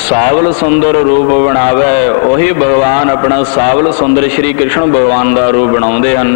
सावल सुंदर रूप बनावे, वही भगवान अपना सावल सुंदर श्री कृष्ण भगवान का रूप बनाउंदे हन।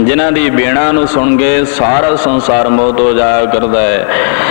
जिन्हां दी बेणा नूं सुन के सारा संसार मोह तो जाया करता है।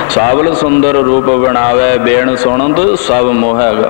सावल सुंदर रूप बनावे, बेण सुन सब मोहेगा।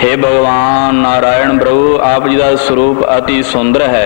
हे भगवान नारायण प्रभु, आप जी का स्वरूप अति सुंदर है।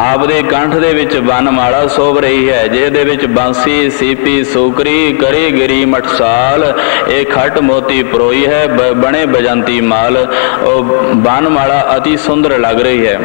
आप दे कंठ दे विच बनमाला शोभ रही है, जिहदे विच बांसी सीपी सूकरी करी गिरी मटसाल, एक खट मोती परोई है, बने बजंती माल। और बनमाला अति सुंदर लग रही है।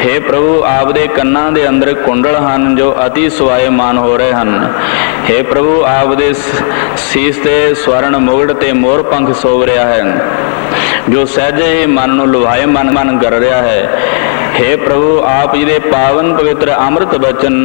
हे प्रभु, आप दे कन्नां दे अंदर कुंडल हन जो अति सुवायमान हो रहे हन। हे प्रभु, आप दे सीस ते स्वर्ण मुगट ते मोर पंख शोभ रहा है, जो सहजे ही मन नूं लुभाए मन कर रहा है। हे प्रभु, आप जी दे पावन पवित्र अमृत बचन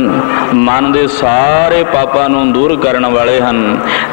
मन दे सारे पापां नूं दूर करन वाले हन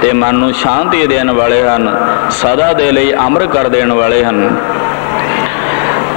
ते मन नूं शांति देण वाले हन, सदा दे लई अमर कर देण वाले हन।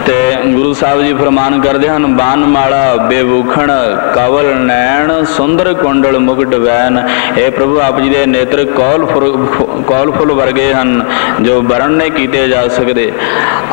ते गुरु साहब जी फरमान करते हैं, बानमाला बेभूखण कवल नैन सुंदर कुंडल मुकुट वैन। हे प्रभु, आप जी के नेत्र कौल फुल वर्गे हैं, जो वरण नहीं किए जा सकते।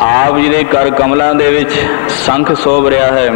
आप जी के कर कमलों दे विच शंख शोभ रहा है।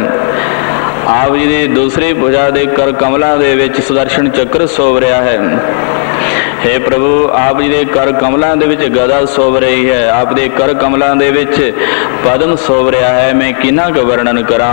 आप जी की दूसरी भुजा के कर कमलों दे विच सुदर्शन चक्र शोभ रहा है। हे प्रभु, आप जी के कर कमलों दे विच गदा शोभ रही है। आप दे कर कमलों दे विच पद्म शोभ रहा है। मैं किन्ना क वर्णन करां।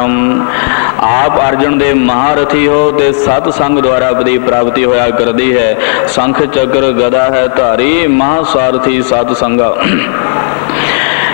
आप अर्जुन दे महारथी हो ते सत संग द्वारा आपकी प्राप्ति होया करती है। शंख चक्र गदा है धारी, महासारथी सत संगा।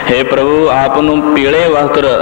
हे प्रभु, आपनू पीले वस्त्र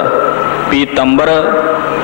पीतंबर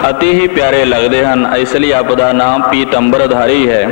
अति ही प्यारे लगते हैं, इसलिए आपका नाम पीतंबरधारी है।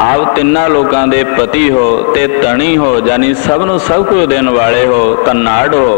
आप तिन्ना लोगों के पति हो ते तणी हो, यानी सबनों सब कुछ देने वाले हो, धनाढ़ हो।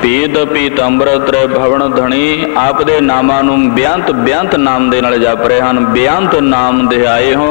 पीत पीतंबर त्रै भवन धनी, आप दे नामां नूं बेअंत बेअंत नाम दे नाल जप रहे हैं। बेअंत नाम ध्याए हो,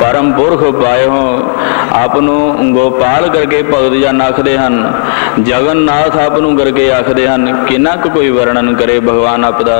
परम पुरख पाए हो। आपनूं गोपाल करके भगत जन आखदे हन, जगन्नाथ आपनूं करके आखदे हन। किन्ना कोई वर्णन करे भगवान आपदा।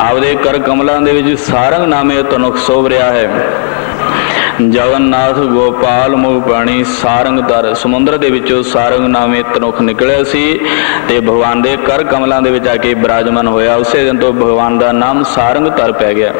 आपदे कर कमलों दे विच सारंग नामे तनुख शोभ रहा है। जगन्नाथ गोपाल मुख पाणी सारंग तर, समुद्र दे विचों सारंग नामे तनुख निकले सी ते भगवान दे कर कमलों दे विच आके विराजमान होया। उसे दिन तो भगवान का नाम सारंग तर पै गया।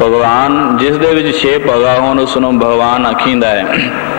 भगवान जिस दे विच 6 पगा होण उसनूं भगवान आखींदा है।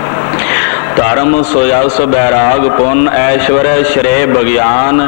धर्म सुजस बैराग पुन ऐश्वर्य श्रेय बगियान,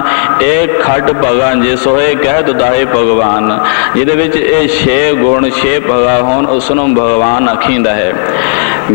एक खट पगा जे सोहे कहत दाहे भगवान। जिहदे विच ये 6 गुण 6 पगा होण उसनूं भगवान आखींदा है।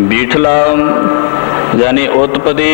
बीठला यानी उत्पत्ति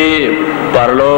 परलो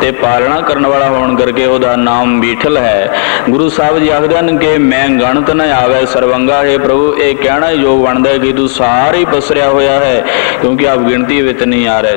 ते पालना करने वाला होने करके उसका नाम बीठल है। गुरु साहब जी आखदे हन कि मैं गणत न आवे सरवंगा। है प्रभु, ये कहना योग बनता है कि तू सारी पसरिया होया है, क्योंकि आप गिनती विच नहीं आ रहे।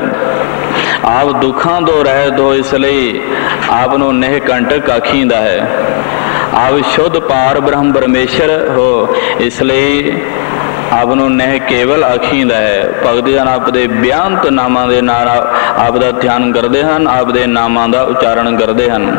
आप दुखों तो रहत हो, इसलिए आपनों नेह कंटक आखींदा है। आप शुद्ध पार ब्रह्म परमेश्वर हो, इसलिए ਆਪ ਨੂੰ ਨਹਿ ਕੇਵਲ ਆਖੀਂਦਾ ਹੈ। ਭਗਤ ਜਨ ਆਪ ਦੇ ਬਿਆੰਤ ਨਾਮਾਂ ਦੇ ਨਾਲ ਆਪ ਦਾ ਧਿਆਨ ਕਰਦੇ ਹਨ, ਆਪ ਦੇ ਨਾਮਾਂ ਦਾ ਉਚਾਰਨ ਕਰਦੇ ਹਨ।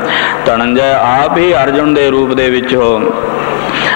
ਧਨੰਜੈ ਆਪ ਹੀ ਅਰਜੁਨ ਦੇ ਰੂਪ ਦੇ ਵਿੱਚ ਹੋ।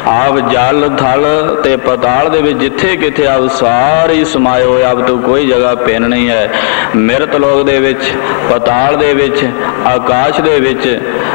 ਆਪ ਜਲ ਥਲ ਤੇ ਪਤਾਲ ਦੇ ਵਿੱਚ ਜਿੱਥੇ ਕਿਥੇ ਆਪ ਸਾਰੇ ਸਮਾਏ ਹੋਏ, ਆਪ ਤੋਂ ਕੋਈ ਜਗ੍ਹਾ ਭਿੰਨ ਨਹੀਂ ਹੈ। ਮਿਰਤ ਲੋਕ ਦੇ ਵਿੱਚ, ਪਤਾਲ ਦੇ ਵਿੱਚ, ਆਕਾਸ਼ ਦੇ ਵਿੱਚ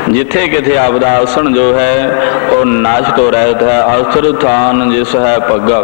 ਜਿੱਥੇ ਕਿਥੇ ਆਪ ਦਾ ਆਸਣ ਜੋ ਹੈ ਉਹ ਨਾਸ਼ ਤੋਂ ਰਹਿਤ ਹੈ। ਅਸਰ ਥਾਨ ਜਿਸ ਹੈ ਪੱਗਾ।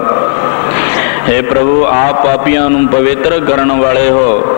हे ਪ੍ਰਭੂ ਆਪ ਪਾਪੀਆਂ ਨੂੰ ਪਵਿੱਤਰ ਕਰਨ ਵਾਲੇ ਹੋ।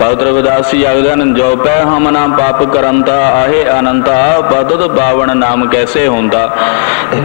ਭਗਤ ਰਵਿਦਾਸ ਜੀ ਆਖਦੇ ਹਨ, ਜੋ ਪੈ ਹਮ ਨਾ ਪਾਪ ਕਰੰਤਾ ਆਹੇ ਅਨੰਤਾ ਪਤਿਤ ਪਾਵਨ ਨਾਮ ਕੈਸੇ ਹੁੰਦਾ।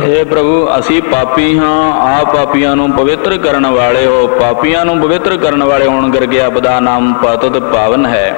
हे ਪ੍ਰਭੂ ਅਸੀਂ ਪਾਪੀ ਹਾਂ, ਆਪ ਪਾਪੀਆਂ ਨੂੰ ਪਵਿੱਤਰ ਕਰਨ ਵਾਲੇ ਹੋ। ਪਾਪੀਆਂ ਨੂੰ ਪਵਿੱਤਰ ਕਰਨ ਵਾਲੇ ਹੋਣ ਕਰਕੇ ਆਪ ਦਾ ਨਾਮ ਪਤਿਤ ਪਾਵਨ ਹੈ।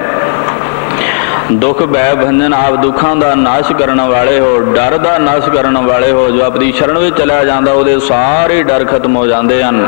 ਦੁੱਖ ਭੈ ਭੰਜਨ ਆਪ ਦੁੱਖਾਂ ਦਾ ਨਾਸ਼ ਕਰਨ ਵਾਲੇ ਹੋ, ਡਰ ਦਾ ਨਾਸ਼ ਕਰਨ ਵਾਲੇ ਹੋ। ਜੋ ਆਪਣੀ ਸ਼ਰਨ ਵਿੱਚ ਚਲਿਆ ਜਾਂਦਾ ਉਹਦੇ ਸਾਰੇ ਡਰ ਖਤਮ ਹੋ ਜਾਂਦੇ ਹਨ।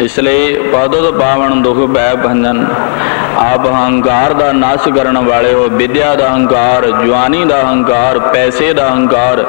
ਇਸ ਲਈ ਪਤਿਤ ਪਾਵਨ ਦੁੱਖ ਭੈ ਭੰਜਨ ਆਪ ਹੰਕਾਰ ਦਾ ਨਾਸ਼ ਕਰਨ ਵਾਲੇ ਹੋ। ਵਿਦਿਆ ਦਾ ਹੰਕਾਰ, ਜਵਾਨੀ ਦਾ ਹੰਕਾਰ, ਪੈਸੇ ਦਾ ਹੰਕਾਰ,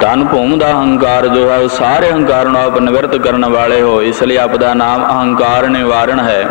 ਧਨ ਭੂਮ ਦਾ ਹੰਕਾਰ ਜੋ ਹੈ ਸਾਰੇ ਹੰਕਾਰ ਨੂੰ ਆਪ ਨਿਵਰਤ ਕਰਨ ਵਾਲੇ ਹੋ। ਇਸ ਲਈ ਆਪ ਦਾ ਨਾਮ ਅਹੰਕਾਰ ਨਿਵਾਰਣ ਹੈ।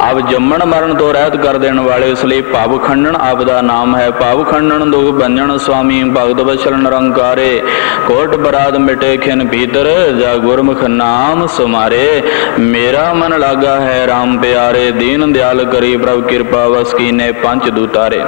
ਆਪ ਜੰਮਣ ਮਰਨ ਤੋਂ ਰਹਿਤ ਕਰ ਦੇਣ ਵਾਲੇ, ਇਸ ਲਈ ਭਵ ਖੰਡਨ ਆਪ ਦਾ ਨਾਮ ਹੈ। ਭਵ ਖੰਡਨ ਦੁਖ ਭੰਜਨ ਸੁਆਮੀ ਭਗਤ ਵਛਲ ਨਿਰੰਕਾਰੇ। ਕੋਟ ਬਰਾਦ ਮਿਟੇ ਖਿਨ ਭੀਤਰ ਜਾ ਗੁਰਮੁਖ ਨਾਮ ਸੁਮਾਰੇ। ਮੇਰਾ ਮਨ ਲਾਗਾ ਹੈ ਰਾਮ ਪਿਆਰੇ ਦੀਨ ਦਿਆਲ ਕਰੀ ਪ੍ਰਭ ਕਿਰਪਾ ਵਸ ਕੀਨੇ ਪੰਚ ਦੂਤਾਰੇ।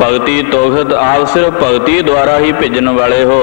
ਭਗਤੀ ਤੋਖਤ ਆਪ ਸਿਰਫ ਭਗਤੀ ਦੁਆਰਾ ਹੀ ਭੇਜਣ ਵਾਲੇ ਹੋ।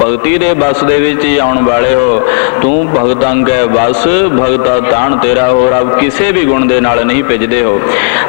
ਭਗਤੀ ਦੇ ਬਸ ਦੇ ਵਿੱਚ ਹੀ ਆਉਣ ਵਾਲੇ ਹੋ। ਤੂੰ ਭਗਤਾਂ ਕੈ ਬਸ ਭਗਤਾ ਤਾਣ ਤੇਰਾ ਹੋ। ਰੱਬ ਕਿਸੇ ਵੀ ਗੁਣ ਦੇ ਨਾਲ ਨਹੀਂ ਭੇਜਦੇ ਹੋ।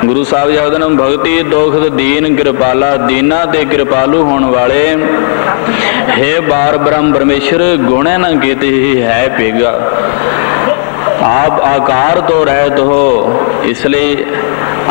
ਗੁਰੂ ਸਾਹਿਬ ਜੀ ਆਖਦੇ ਨੇ, ਭਗਤੀ ਤੋਖਤ ਦੀਨ ਕਿਰਪਾਲਾ। ਦੀਨਾ ਤੇ ਕਿਰਪਾਲੂ ਹੋਣ ਵਾਲੇ ਹੈ ਬਾਰ ਬ੍ਰਹਮ ਪਰਮੇਸ਼ਰ ਗੁਣੇ ਨਾ ਕੀਤੇ ਹੀ ਹੈ ਭੇਗਾ। ਆਪ ਆਕਾਰ ਤੋਂ ਰਹਿਤ ਹੋ, ਇਸ ਲਈ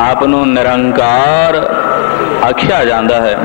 ਆਪ ਨੂੰ ਨਿਰੰਕਾਰ ਆਖਿਆ ਜਾਂਦਾ ਹੈ।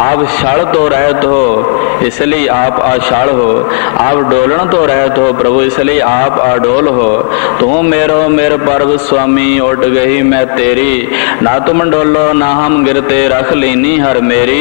ਆਪ ਛਲ ਤੋਂ ਰਹਿਤ ਹੋ, ਇਸ ਲਈ ਆਪ ਅਛਲ ਹੋ। ਆਪ ਡੋਲਣ ਤੋਂ ਰਹਿਤ ਹੋ ਪ੍ਰਭੂ, ਇਸ ਲਈ ਆਪ ਅਡੋਲ ਹੋ। ਤੂੰ ਮੇਰੋ ਮੇਰ ਪਰਬ ਸੁਆਮੀ ਉਟ ਗਈ ਮੈਂ ਤੇਰੀ। ਨਾ ਤੁਮ ਡੋਲੋ ਨਾ ਹਮ गिरते रख लीनी हर मेरी।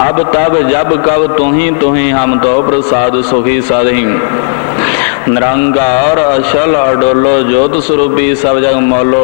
अब तब जब कब तू ही हम तो प्रसाद सुखी साधही। निरंकार अचल अडोलो ज्योत स्वरूपी सब जग मौलो।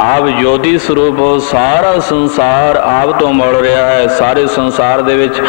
आप ज्योति स्वरूप हो। सारा संसार आप तो मोल रहा है। सारे संसार दे विच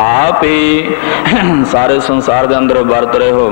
आप ही सारे संसार दे अंदर वरत रहे हो।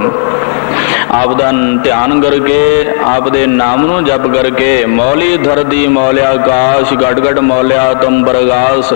आप दा ध्यान करके आप दे नाम नू जप करके मौली धरती मौलिया आकाश गट गट मौलिया तुम प्रगास।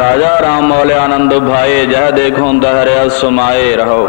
राजा राम मौलिया आनंद भाए जह देखो दहरिया सुमाए रहो।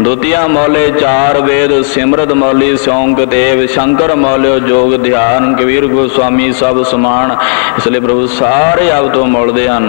द्वितीय मौले चार वेद सिमरत मौली सौंक देव। शंकर मौलियो जोग ध्यान कबीर गोस्वामी सब समान। इसलिए प्रभु सारे आप तो मोलते हैं।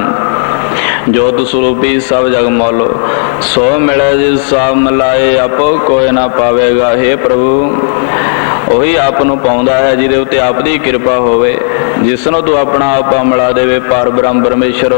जोत स्वरूपी सब जग मौलो सो मिले जिस सब मिलाए आपो कोई ना पावेगा। हे प्रभु ਉਹੀ ਆਪ ਨੂੰ ਪਾਉਂਦਾ ਹੈ ਜਿਹਦੇ ਉੱਤੇ ਆਪ ਦੀ ਕਿਰਪਾ ਹੋਵੇ। ਜਿਸ ਨੂੰ ਤੂੰ ਆਪਣਾ ਆਪ ਮਿਲਾ ਦੇਵੇ ਪਰ ਬ੍ਰਹਮ ਪਰਮੇਸ਼ਰ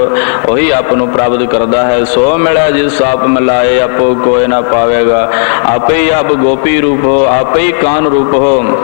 ਉਹੀ ਆਪ ਨੂੰ ਪ੍ਰਾਪਤ ਕਰਦਾ ਹੈ। ਸੋ ਮਿਲਿਆ ਜਿਸ ਆਪ ਮਿਲਾਏ ਆਪੋ ਕੋਈ ਨਾ ਪਾਵੇਗਾ। ਆਪੇ ਹੀ ਆਪ ਗੋਪੀ ਰੂਪ ਹੋ, ਆਪੇ ਹੀ ਕਾਨ ਰੂਪ ਹੋ,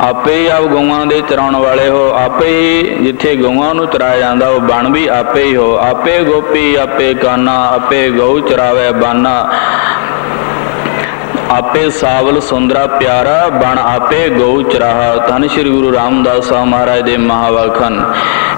ਆਪੇ ਹੀ ਆਪ ਗਊਆਂ ਦੇ ਚਰਾਉਣ ਵਾਲੇ ਹੋ। ਆਪੇ ਹੀ ਜਿੱਥੇ ਗਊਆਂ ਨੂੰ ਚਰਾਇਆ ਜਾਂਦਾ ਉਹ ਬਣ ਵੀ ਆਪੇ ਹੀ ਹੋ। ਆਪੇ ਗੋਪੀ ਆਪੇ ਕਾਨਾ ਆਪੇ ਗਊ ਚਰਾਵੇ ਬਾਨਾ। आपे सावल सुंदरा प्यारा बण आपे गौ चराहा। धन श्री गुरु रामदास महाराज दे महावाखन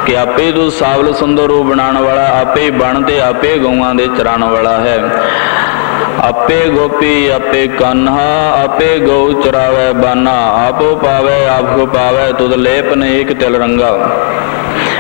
कि आपे तू सावल सुंदर रूप बनाने वाला, आपे बण ते आपे गौआं दे चराने वाला है। आपे गोपी आपे कान्हा आपे गौ चरावे बाना। आपो पावे आपको पावे तुद लेप ने एक तिल रंगा।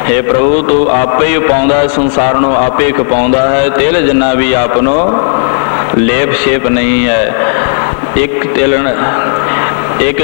हे प्रभु तू आपे ही पाउंदा है संसार नूं, आपे खपाउंदा है। तिल जिन्ना भी आप नूं लेप शेप नहीं है। एक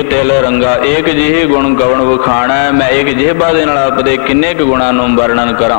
तिल रंगा एक जिहे गुण गवन विखाणा है। मैं एक जिहबा दे नाल आपदे किन्ने क गुणां नूं वर्णन करां।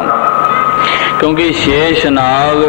क्योंकि शेष नाग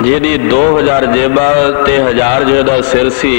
जिहदी 2000 जेबा ते 1000 जिहदा सिर सी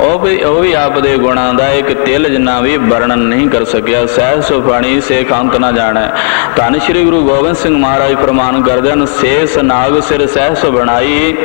ਉਹ ਵੀ ਆਪ ਦੇ ਗੁਣਾਂ ਦਾ ਇੱਕ ਤਿਲ ਜਿੰਨਾ ਵੀ ਵਰਣਨ ਨਹੀਂ ਕਰ ਸਕਿਆ। ਸਹਿਜ ਸੁਫਾਣੀ ਸੇਖ ਅੰਤ ਨਾ ਜਾਣੈ। ਧੰਨ ਸ਼੍ਰੀ ਗੁਰੂ ਗੋਬਿੰਦ ਸਿੰਘ ਮਹਾਰਾਜ ਫਰਮਾਨ ਕਰਦੇ ਹਨ, ਸੇਸ ਨਾਗ ਸਿਰ ਸਹਿਸ ਬਣਾਈ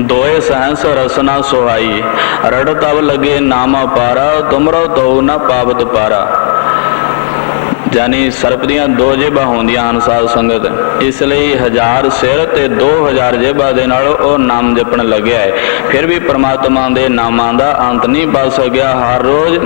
दोए सहस रसना सुहाई। रड़ तब लगे नामा पारा तुमरो तो न पावत पारा। ਜਾਨੀ ਸਰਪ ਦੀਆਂ 2 ਜੇਬਾਂ ਹੁੰਦੀਆਂ ਹਨ ਸਾਧ ਸੰਗਤ। ਇਸ ਲਈ 1000 ਸਿਰ ਤੇ 2000 ਜੇਬਾਂ ਦੇ ਨਾਲ ਉਹ ਨਾਮ ਜਪਣ ਲੱਗਿਆ ਹੈ। ਫਿਰ ਵੀ ਪ੍ਰਮਾਤਮਾ ਦੇ ਨਾਮਾਂ ਦਾ ਅੰਤ ਨਹੀਂ ਪਾ ਸਕਿਆ। ਹਰ ਰੋਜ਼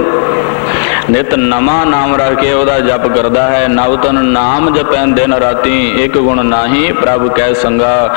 ਨਿਤ ਨਵਾਂ ਨਾਮ ਰੱਖ ਕੇ ਉਹਦਾ ਜਪ ਕਰਦਾ ਹੈ। ਨਵਤਨ ਨਾਮ ਜਪੈ ਦਿਨ ਰਾਤੀ, ਇੱਕ ਗੁਣ ਨਾਹੀ ਪ੍ਰਭ ਕੈ ਸੰਗਾ।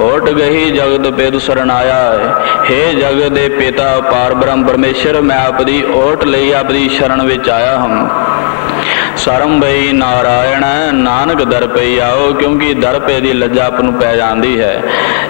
ਓਟ ਗਈ ਜਗਤ ਪੇਦ ਸਰਣ ਆਇਆ, ਹੇ ਜਗਤ ਦੇ ਪਿਤਾ ਪਾਰ ਬ੍ਰਹਮ ਪਰਮੇਸ਼ਰ, ਮੈਂ ਆਪਦੀ ਓਟ ਲਈ ਆਪਦੀ ਸ਼ਰਨ ਵਿੱਚ ਆਇਆ ਹਾਂ। ਸਰਮ ਬਈ ਨਾਰਾਇਣ ਨਾਨਕ ਦਰ ਪਈ ਆਓ, ਕਿਉਂਕਿ ਦਰ ਪੇ ਦੀ ਲੱਜਾ ਆਪ ਨੂੰ ਪੈ ਜਾਂਦੀ ਹੈ,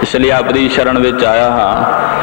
ਇਸ ਲਈ ਆਪਦੀ ਸ਼ਰਨ ਵਿੱਚ ਆਇਆ ਹਾਂ।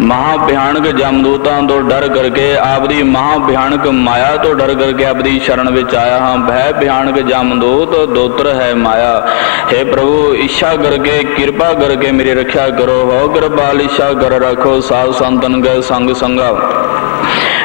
ਮਹਾ ਭਿਆਨਕ ਜਮਦੂਤਾਂ ਤੋਂ ਡਰ ਕਰਕੇ, ਆਪਦੀ ਮਹਾ ਭਿਆਨਕ ਮਾਇਆ ਤੋਂ ਡਰ ਕਰਕੇ ਆਪਦੀ ਸ਼ਰਨ ਵਿੱਚ ਆਇਆ ਹਾਂ। ਭੈ ਭਿਆਨਕ ਜਮਦੂਤ ਦੋਤਰ ਹੈ ਮਾਇਆ, हे ਪ੍ਰਭੂ ਇੱਛਾ ਕਰਕੇ ਕਿਰਪਾ ਕਰਕੇ ਮੇਰੀ ਰੱਖਿਆ ਕਰੋ। ਹੋ ਕਿਰਪਾਲ ਇੱਛਾ ਕਰ ਰੱਖੋ, ਸਾਧ ਸੰਤਨ ਗਏ ਸੰਗ ਸੰਗਾ,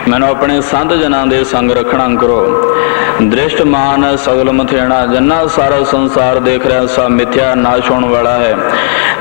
ਮੈਨੂੰ ਆਪਣੇ ਸੰਤ ਜਨਾਂ ਦੇ ਸੰਗ ਰੱਖਣਾ ਕਰੋ। ਦ੍ਰਿਸ਼ਟ ਮਾਨ ਸਗਲ ਮਥੇਣਾ, ਜੰਨਾ ਸਾਰਾ ਸੰਸਾਰ ਦੇਖ ਰਿਹਾ ਸਭ ਮਿਥਿਆ ਨਾਸ਼ ਹੋਣ ਵਾਲਾ ਹੈ।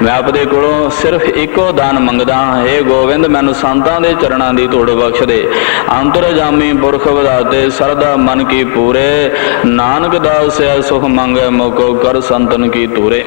ਮੈਂ ਆਪਦੇ ਕੋਲੋਂ ਸਿਰਫ ਇੱਕੋ ਦਾਨ ਮੰਗਦਾ ਹਾਂ, हे ਗੋਬਿੰਦ ਮੈਨੂੰ ਸੰਤਾਂ ਦੇ ਚਰਨਾਂ ਦੀ ਧੂੜ ਬਖਸ਼ ਦੇ। ਅੰਤਰਜਾਮੀ ਪੁਰਖ ਵਧਾਤੇ ਸਰਦਾ ਮਨ ਕੀ ਪੂਰੇ, ਨਾਨਕ ਦਾਸ ਐ ਸੁਖ ਮੰਗੈ ਮੋਕੋ ਕਰ ਸੰਤਨ ਕੀ ਤੂਰੇ।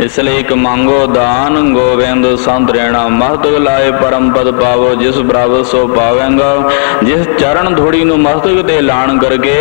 ਇਸ ਲਈ ਇੱਕ ਮੰਗੋ ਦਾਨ ਗੋਬਿੰਦ ਸੰਤ ਰਹਿਣਾ, ਮਸਤਕ ਲਾਏ ਪਰਮ ਪਦ ਪਾਵੋ, ਜਿਸ ਬਰਾਬਰ ਸੋ ਪਾਵੇਂਗਾ। ਜਿਸ ਚਰਨ ਧੂੜੀ ਨੂੰ ਮਸਤਕ ਤੇ ਲਾਣ ਕਰਕੇ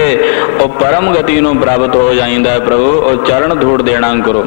ਉਹ ਪਰਮ ਗਤੀ ਨੂੰ ਪ੍ਰਾਪਤ ਹੋ ਜਾਂਦਾ ਹੈ। ਪ੍ਰਭੂ ਉਹ ਚਰਨ ਧੂੜ ਦੇਣਾ ਕਰੋ।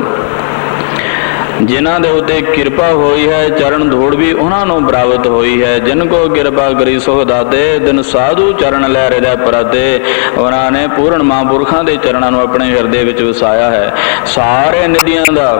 ਜਿਨ੍ਹਾਂ ਦੇ ਉੱਤੇ ਕਿਰਪਾ ਹੋਈ ਹੈ ਚਰਨ ਧੂੜ ਵੀ ਉਹਨਾਂ ਨੂੰ ਪ੍ਰਾਪਤ ਹੋਈ ਹੈ। ਜਿਨ ਕੋ ਕਿਰਪਾ ਕਰੀ ਸੋ ਦਾਤੇ, ਦਿਨ ਸਾਧੂ ਚਰਨ ਲੈ ਹਿਰਦੈ ਪਰਾਤੇ। ਉਹਨਾਂ ਨੇ ਪੂਰਨ ਮਹਾਂਪੁਰਖਾਂ ਦੇ ਚਰਨਾਂ ਨੂੰ ਆਪਣੇ ਹਿਰਦੇ ਵਿੱਚ ਵਸਾਇਆ ਹੈ। ਸਾਰੇ ਨਿਧੀਆਂ ਦਾ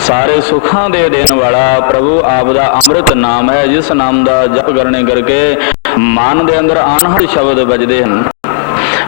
ਸਾਰੇ ਸੁੱਖਾਂ ਦੇ ਦੇਣ ਵਾਲਾ ਪ੍ਰਭੂ ਆਪ ਦਾ ਅੰਮ੍ਰਿਤ ਨਾਮ ਹੈ, ਜਿਸ ਨਾਮ ਦਾ ਜਪ ਕਰਨੇ ਕਰਕੇ ਮਨ ਦੇ ਅੰਦਰ ਅਨਹਦ ਸ਼ਬਦ ਵੱਜਦੇ ਹਨ।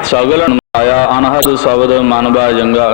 ਸਗਲ ਆਇਆ ਅਨਹਦ ਸ਼ਬਦ ਮਨ ਬਾ ਜੰਗਾ।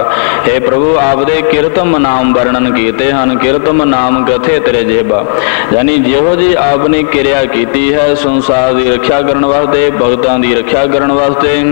हे ਪ੍ਰਭੂ ਆਪਦੇ ਕੀਰਤਮ ਨਾਮ ਵਰਣਨ ਕੀਤੇ ਹਨ, ਕੀਰਤਮ ਨਾਮ ਕਥੇ ਤੇਰੇ ਜੇਬਾ। ਯਾਨੀ ਜਿਹੋ ਜੀ ਆਪ ਨੇ ਕਿਰਿਆ ਕੀਤੀ ਹੈ ਸੰਸਾਰ ਦੀ ਰੱਖਿਆ ਕਰਨ ਵਾਸਤੇ, ਭਗਤਾਂ ਦੀ ਰੱਖਿਆ ਕਰਨ ਵਾਸਤੇ,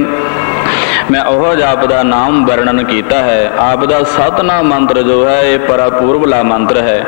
ਮੈਂ ਉਹ ਜਾਪ ਦਾ ਨਾਮ ਵਰਣਨ ਕੀਤਾ ਹੈ। ਆਪ ਦਾ ਸਤਨਾਮ ਮੰਤਰ ਜੋ ਹੈ ਇਹ ਪਰਾਪੂਰਬਲਾ ਮੰਤਰ ਹੈ।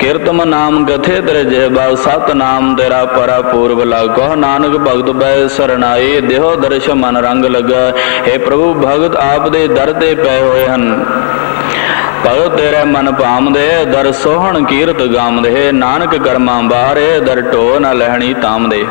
ਕੀਰਤਮ ਨਾਮ ਕਥੇ ਤੇਰੇ ਜੇਬਾ, ਸਤ ਨਾਮ ਤੇਰਾ ਪਰਾਪੂਰਬਲਾ। ਕਹ ਨਾਨਕ ਭਗਤ ਬੈ ਸਰਨਾਈ, ਦੇਹੋ ਦਰਸ਼ ਮਨ ਰੰਗ ਲਗਾ। हे ਪ੍ਰਭੂ ਭਗਤ ਆਪ ਦੇ ਦਰ ਤੇ ਪਏ ਹੋਏ ਹਨ, ਭਗਤ ਤੇਰੇ ਮਨ ਭਾਮਦੇ, ਦਰ ਸੋਹਣ ਕੀਰਤ ਗਾਮਦੇ। ਨਾਨਕ ਕਰਮਾਂ ਬਾਹਰੇ, ਦਰ ਢੋ ਨਾ ਲਹਿਣੀ ਤਾਮਦੇ।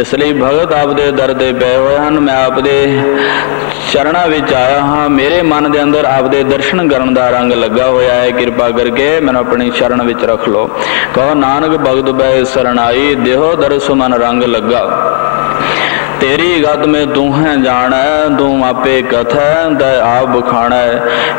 ਇਸ ਲਈ ਭਗਤ ਆਪਦੇ ਦਰ ਤੇ ਪਏ ਹੋਏ ਹਨ, ਮੈਂ ਆਪਦੇ ਚਰਨਾਂ ਵਿੱਚ ਆਇਆ ਹਾਂ। ਮੇਰੇ ਮਨ ਦੇ ਅੰਦਰ ਆਪਦੇ ਦਰਸ਼ਨ ਕਰਨ ਦਾ ਰੰਗ ਲੱਗਾ ਹੋਇਆ ਹੈ, ਕਿਰਪਾ ਕਰਕੇ ਮੈਨੂੰ ਆਪਣੀ ਸ਼ਰਨ ਵਿੱਚ ਰੱਖ ਲਓ। ਕਹੋ ਨਾਨਕ ਭਗਤ ਬੈ ਸਰਨਾਈ, ਦੇਹੋ ਦਰਸ ਮਨ ਰੰਗ ਲੱਗਾ। ਤੇਰੀ ਗਤ ਮੈਂ ਤੂੰ ਹੈ ਜਾਣੈ, ਤੂੰ ਆਪੇ ਕਥੈ ਤੈ ਆਪ ਬਖਾਣੈ।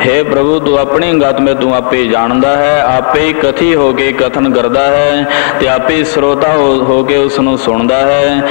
हे ਪ੍ਰਭੂ ਤੂੰ ਆਪਣੀ ਗਤ ਮੈਂ ਤੂੰ ਆਪੇ ਜਾਣਦਾ ਹੈ, ਆਪੇ ਹੀ ਕਥੀ ਹੋ ਕੇ ਕਥਨ ਕਰਦਾ ਹੈ ਤੇ ਆਪੇ ਸਰੋਤਾ ਹੋ ਕੇ ਉਸ ਨੂੰ ਸੁਣਦਾ ਹੈ।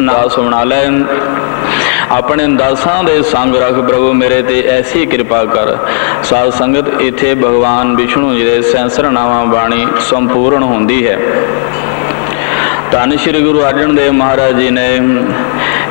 ਨਾ ਸੁਣਾ ਲੈ ਆਪਣੇ ਦਾਸਾਂ ਦੇ ਸੰਗ ਰੱਖ ਪ੍ਰਭੂ, ਮੇਰੇ ਤੇ ਐਸੀ ਕਿਰਪਾ ਕਰ। ਸਾਧ ਸੰਗਤ ਇੱਥੇ ਭਗਵਾਨ ਵਿਸ਼ਨੂੰ ਜੀ ਦੇ ਸਹਿਸਰਨਾਮਾ ਬਾਣੀ ਸੰਪੂਰਨ ਹੁੰਦੀ ਹੈ। ਧੰਨ ਸ਼੍ਰੀ ਗੁਰੂ ਅਰਜਨ ਦੇਵ ਮਹਾਰਾਜ ਜੀ ਨੇ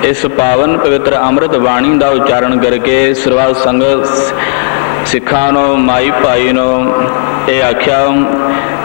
ਇਸ ਪਾਵਨ ਪਵਿੱਤਰ ਅੰਮ੍ਰਿਤ ਬਾਣੀ ਦਾ ਉਚਾਰਨ ਕਰਕੇ ਸਰਬੱਤ ਸੰਗਤ ਸਿੱਖਾਂ ਨੂੰ, ਮਾਈ ਭਾਈ ਨੂੰ ਇਹ ਆਖਿਆ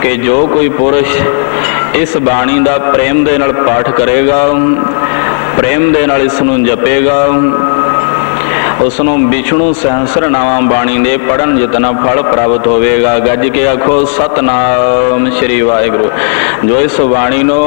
ਕਿ ਜੋ ਕੋਈ ਪੁਰਸ਼ ਇਸ ਬਾਣੀ ਦਾ ਪ੍ਰੇਮ ਦੇ ਨਾਲ ਪਾਠ ਕਰੇਗਾ, ਪ੍ਰੇਮ ਦੇ ਨਾਲ ਇਸ ਨੂੰ ਜਪੇਗਾ, ਉਸ ਨੂੰ ਵਿਸ਼ਨੂੰ ਸਹਸਰਨਾਮਾ ਬਾਣੀ ਦੇ ਪੜਨ ਜਿਤਨਾ ਫਲ ਪ੍ਰਾਪਤ ਹੋਵੇਗਾ। ਗੱਜ ਕੇ ਆਖੋ ਸਤਨਾਮ ਸ਼੍ਰੀ ਵਾਹਿਗੁਰੂ। ਜੋ ਇਸ ਬਾਣੀ ਨੂੰ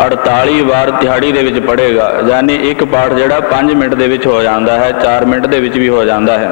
48 ਵਾਰ ਦਿਹਾੜੀ ਦੇ ਵਿੱਚ ਪੜ੍ਹੇਗਾ, ਯਾਨੀ ਇੱਕ ਪਾਠ ਜਿਹੜਾ 5 ਮਿੰਟ ਦੇ ਵਿੱਚ ਹੋ ਜਾਂਦਾ ਹੈ, 4 ਮਿੰਟ ਦੇ ਵਿੱਚ ਵੀ ਹੋ ਜਾਂਦਾ ਹੈ।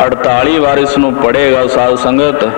48 ਵਾਰ ਇਸ ਨੂੰ ਪੜ੍ਹੇਗਾ ਸਾਧ ਸੰਗਤ,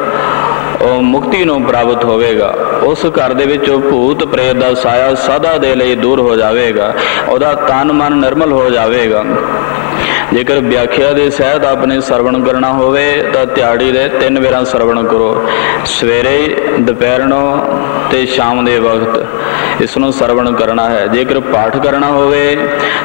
ਉਹ ਮੁਕਤੀ ਨੂੰ ਪ੍ਰਾਪਤ ਹੋਵੇਗਾ। ਉਸ ਘਰ ਦੇ ਵਿੱਚ ਉਹ ਭੂਤ ਪ੍ਰੇਤ ਦਾ ਸਾਇਆ ਸਦਾ ਦੇ ਲਈ ਦੂਰ ਹੋ ਜਾਵੇਗਾ, ਉਹਦਾ ਤਨ ਮਨ ਨਿਰਮਲ ਹੋ ਜਾਵੇਗਾ। ਜੇਕਰ ਵਿਆਖਿਆ ਦੇ ਸਹਿਤ ਆਪਣੇ ਸਰਵਣ ਕਰਨਾ ਹੋਵੇ ਤਾਂ ਦਿਹਾੜੀ ਦੇ 3 ਵੇਰਾਂ ਸਰਵਣ ਕਰੋ, ਸਵੇਰੇ, ਦੁਪਹਿਰ ਨੂੰ ਤੇ ਸ਼ਾਮ ਦੇ ਵਕਤ ਇਸ ਨੂੰ ਸਰਵਣ ਕਰਨਾ ਹੈ। ਜੇਕਰ ਪਾਠ ਕਰਨਾ ਹੋਵੇ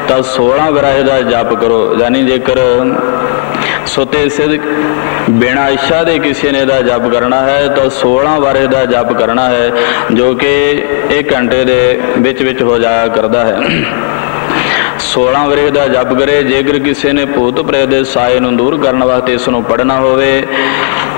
ਤਾਂ 16 ਵੇਰਾਂ ਇਹਦਾ ਜਪ ਕਰੋ, ਯਾਨੀ ਜੇਕਰ ਸੁਤੇ ਸਿੱਧ ਬਿਨਾਂ ਇੱਛਾ ਦੇ ਕਿਸੇ ਨੇ ਦਾ ਜਪ ਕਰਨਾ ਹੈ ਤਾਂ 16 ਵਾਰ ਇਹਦਾ ਜਪ ਕਰਨਾ ਹੈ, ਜੋ ਕਿ 1 ਘੰਟੇ ਦੇ ਵਿੱਚ ਹੋ ਜਾਇਆ ਕਰਦਾ ਹੈ। 16 ਵਾਰ ਇਹਦਾ ਜਪ ਕਰੇ। ਜੇਕਰ ਕਿਸੇ ਨੇ ਭੂਤ ਪ੍ਰੇਤ ਦੇ ਸਾਏ ਨੂੰ ਦੂਰ ਕਰਨ ਵਾਸਤੇ ਇਸ ਨੂੰ ਪੜ੍ਹਨਾ ਹੋਵੇ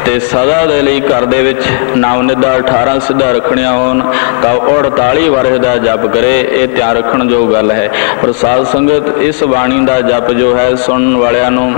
ਤੇ ਸਦਾ ਦੇ ਲਈ ਘਰ ਦੇ ਵਿੱਚ ਨਵਨਿਧਾ 18 ਸਿੱਧਾ ਰੱਖਣੀਆਂ ਹੋਣ ਤਾਂ 48 ਵਰ੍ਹੇ ਦਾ ਜਪ ਕਰੇ। ਇਹ ਧਿਆਨ ਰੱਖਣ ਜੋ ਗੱਲ ਹੈ। ਪਰ ਸਾਧ ਸੰਗਤ ਇਸ ਬਾਣੀ ਦਾ ਜਪ ਜੋ ਹੈ ਸੁਣਨ ਵਾਲਿਆਂ ਨੂੰ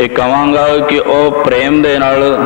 ਇਹ ਕਹਾਂਗਾ ਕਿ ਉਹ ਪ੍ਰੇਮ ਦੇ ਨਾਲ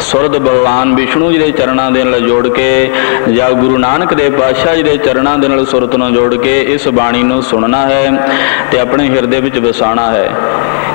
ਸੁਰਦ ਭਗਵਾਨ ਵਿਸ਼ਨੂੰ ਜੀ ਦੇ ਚਰਨਾਂ ਦੇ ਨਾਲ ਜੋੜ ਕੇ ਜਾਂ ਗੁਰੂ ਨਾਨਕ ਦੇਵ ਪਾਤਸ਼ਾਹ ਜੀ ਦੇ ਚਰਨਾਂ ਦੇ ਨਾਲ ਸੁਰਤ ਨੂੰ ਜੋੜ ਕੇ ਇਸ ਬਾਣੀ ਨੂੰ ਸੁਣਨਾ ਹੈ ਤੇ ਆਪਣੇ ਹਿਰਦੇ ਵਿੱਚ ਵਸਾਉਣਾ ਹੈ।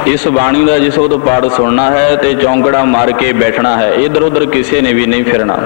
ਇਸ ਬਾਣੀ ਦਾ ਜਿਸ ਉਦੋਂ ਪਾਠ ਸੁਣਨਾ ਹੈ ਤੇ ਚੌਂਕੜਾ ਮਾਰ ਕੇ ਬੈਠਣਾ ਹੈ, ਇੱਧਰ ਉੱਧਰ ਕਿਸੇ ਨੇ ਵੀ ਨਹੀਂ ਫਿਰਨਾ।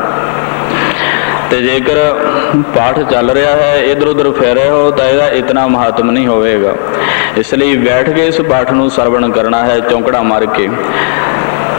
ਤੇ ਜੇਕਰ ਪਾਠ ਚੱਲ ਰਿਹਾ ਹੈ ਇੱਧਰ ਉੱਧਰ ਫਿਰ ਰਹੇ ਹੋ ਤਾਂ ਇਹਦਾ ਇਤਨਾ ਮਹੱਤਵ ਨਹੀਂ ਹੋਵੇਗਾ। ਇਸ ਲਈ ਬੈਠ ਕੇ ਇਸ ਪਾਠ ਨੂੰ ਸਰਵਣ ਕਰਨਾ ਹੈ ਚੌਂਕੜਾ ਮਾਰ ਕੇ।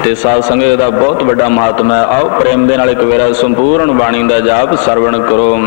ਤੇ ਸਾਧ ਸੰਗਤ ਦਾ ਬਹੁਤ ਵੱਡਾ ਮਹੱਤਵ ਹੈ। ਆਓ ਪ੍ਰੇਮ ਦੇ ਨਾਲ ਇੱਕ ਵਾਰ ਸੰਪੂਰਨ ਬਾਣੀ ਦਾ ਜਾਪ ਸਰਵਣ ਕਰੋ।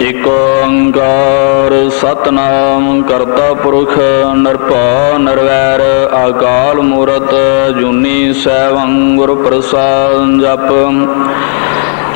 ਇਕ ਓੰਕਾਰ ਸਤਨਾਮ ਕਰਤਾ ਪੁਰਖ ਨਿਰਭਉ ਨਿਰਵੈਰ ਅਕਾਲ ਮੂਰਤ ਜੂਨੀ ਸੈਭੰ ਗੁਰ ਪ੍ਰਸਾਦਿ ਜਪ।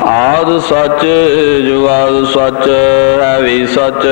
ਆਦਿ ਸੱਚ ਜੁਗਾਦਿ ਸੱਚ ਹੈ ਵੀ ਸੱਚ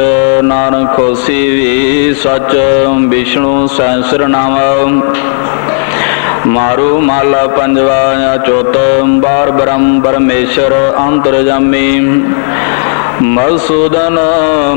ਨਾਨਕ ਹੋਸੀ ਵੀ ਸੱਚ ਵਿਸ਼ਨੂੰ ਸਹਿਸ੍ਰ ਨਾਮ। ਮਾਰੂ ਮਾਲਾ ਪੰਜਵਾ ਚੌਥ ਬਾਰ ਬ੍ਰਹਮ ਪਰਮੇਸ਼ਰ ਅੰਤਰਜਾਮੀ। ਮਧੂਸੂਦਨ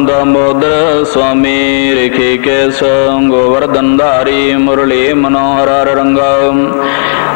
ਦਮੋਦਰ ਸੁਆਮੀ ਰਿਖੀਕੇਸ਼ ਗੋਵਰਧਨ ਧਾਰੀ ਮੁਰਲੀ ਮਨੋਹਰ ਰੰਗਾ।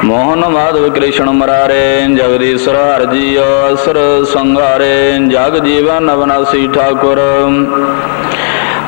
ਮੋਹਨ ਮਾਧਵ ਕ੍ਰਿਸ਼ਨ ਮਰਾਰੇ ਜਗਦੀਸ਼ਰ ਹਰਿ ਜੀਉ ਅਸਰ ਸੰਘਾਰੇ। ਜਗ ਜੀਵਨ ਅਵਨਾਸੀ ਠਾਕੁਰ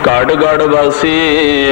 ਘਟ ਘਟ ਵਾਸੀ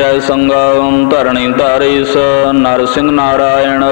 ਐ ਸੰਗਮ। ਧਰਣੀ ਧਾਰੀਸ ਨਰ ਸਿੰਘ ਨਾਰਾਇਣ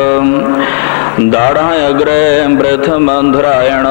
ਦਾੜਾ ਅਗਰੇ ਪ੍ਰਥਮ ਧਰਾਇਣ।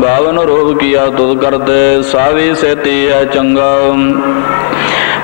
ਬਾਵਨ ਰੂਪ ਕੀਆ ਤੁਧ ਕਰਤੇ ਸਾਵੀ ਸੇਤੀ ਹੈ ਚੰਗਾ।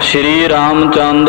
ਸ਼੍ਰੀ ਰਾਮਚੰਦ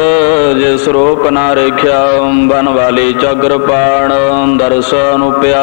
ਜਿਸ ਰੂਪ ਨਾ ਰੇਖਿਆ ਬਨ ਵਾਲੀ ਚਕਰਪਾਣ ਦਰਸ਼ਨ ਉਪਿਆ।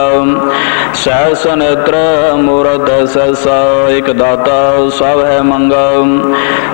ਸਹਿਸ ਨੇਤਰ ਮੂਰਤ ਸੈਸਾ ਇਕ ਦਾਤਾ ਸਭ ਹੈ ਮੰਗਾ।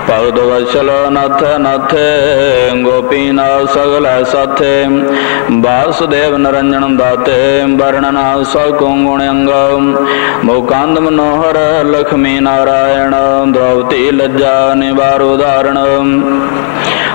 ਭਗਤ ਵਸ਼ਲ ਨਾਥ ਨਾਥੇ ਗੋਪੀਨਾਥ ਸਗਲ ਹੈ ਸਾਥੇ। ਵਾਸੁਦੇਵ ਨਰੰਜਨ ਦਾਤੇ ਵਰਣਨਾ ਸਕੋ ਗੁਣ ਅੰਗਾ। ਮੁਕੰਦ ਮਨੋਹਰ ਲక్ష్ਮੀ ਨਾਰਾਇਣ ਦ੍ਰੋਪਦੀ ਲੱਜਾ ਨਿਵਾਰ ਉਦਾਹਰਣ।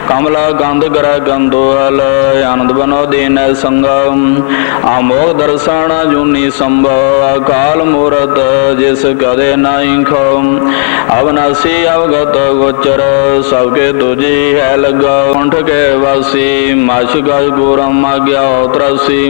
ਕਮਲਾ ਗੰਧ ਗ੍ਰਹਿ ਗੰਦੋਹਲ ਆਨੰਦ ਬਨੋ ਦੀਨ ਸੰਗਮ। ਆਮੋਗ ਦਰਸ਼ਨ ਜੂਨੀ ਸੰਭਵ ਅਕਾਲ ਮੂਰਤ ਜਿਸ ਕਦੇ ਨਾਹੀ ਖਮ। ਅਵਨਾਸੀ ਅਵਗਤ ਗੋਚਰ ਸਭ ਕੇ ਤੁਝੀ ਹੈ ਲਗਾ। ਕੰਠ ਕੇ ਵਾਸੀ ਮਾਸ਼ਿਕ ਗੁਰਮ ਆਗਿਆ ਉਤਰਾਸੀ।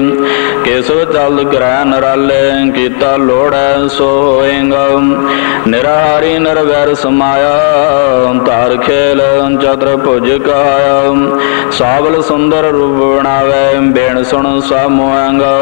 ਕੇਸਵ ਚਲ ਗ੍ਰਹਿ ਨਰਾਲੇ ਕੀਤਾ ਲੋੜੈ ਸੋ ਹੋਏਗਾ। ਨਿਰਾਹਾਰੀ ਨਿਰਵੈਰ ਸਮਾਇਆ ਧਾਰ ਖੇਲ ਚਤੁਰ ਭੁਜ ਕਹਾਇਆ। ਸਾਵਲ ਸੁੰਦਰ ਰੂਪ ਬਣਾਵੇ ਬੇਣ ਸੁਣ ਸਭ ਮੋਹਾਂਗਾ।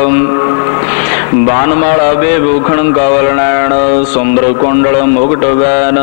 ਬਾਨਮਾਲਾ ਬੇਭੂਖਣ ਕਵਲ ਨੈਣ ਸੁੰਦਰ ਕੁੰਡਲ ਮੁਕਟ ਬੈਨ।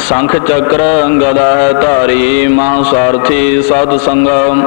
ਸ਼ੰਖ ਚੱਕਰ ਗਦਾ ਹੈ ਧਾਰੀ ਮਹਾ ਸਾਰਥੀ ਸਾਧ ਸੰਗਮ।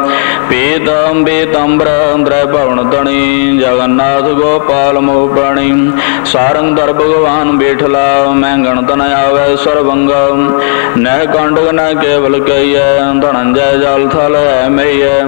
ਪੀਤਮ ਪੀਤੰਬਰ ਅੰਦਰੈ ਭਵਨ ਤਣੀ ਜਗਨਨਾਥ ਗੋਪਾਲ ਮੋਹਪਣੀ। ਸਾਰੰਗ ਦਰ ਭਗਵਾਨ ਬੈਠਲਾ ਮੈਂ ਗਣਤ ਨ ਆਵੈ ਸਰਬੰਗਮ। ਨਹਿ ਕੰਡਕ ਨ ਕੇਵਲ ਕਹੀਐ ਧਨੰਜੈ ਜਲ ਥਲ ਹੈ ਮਈਐ।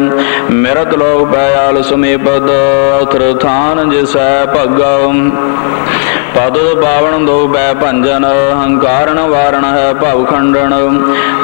ਮਿਰਤ ਲੋਕ ਪਇਆਲ ਸਮੀਪਤ ਅਥਰ ਥਾਨ ਜਿਸੈ ਭਗਮ। ਪਦ ਪਾਵਨ ਦੋ ਬੈ ਭੰਜਨ ਹੰਕਾਰਨ ਵਾਰਨ ਹੈ ਭਵ ਖੰਡਨ।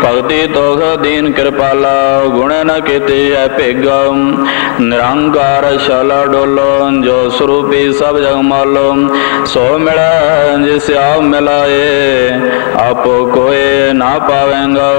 ਭਗਤੀ ਤੋਖ ਦੀਨ ਕਿਰਪਾਲਾ ਗੁਣ ਨ ਕੀਤੀ ਹੈ ਭੇਗਮ। ਨਿਰੰਕਾਰ ਸ਼ਾਲਾ ਡੋਲੋ ਜੋ ਸਰੂਪੀ ਸਭ ਜਗ ਮਾਲੋ। ਸੋ ਮਿਲੈ ਜਿਸ ਆਪ ਮਿਲਾਏ ਆਪੋ ਕੋਏ ਨਾ ਪਾਵੇਂਗਾ।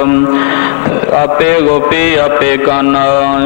ਆਪੇ ਗੋਪੀ ਆਪੇ ਕਾਨਾ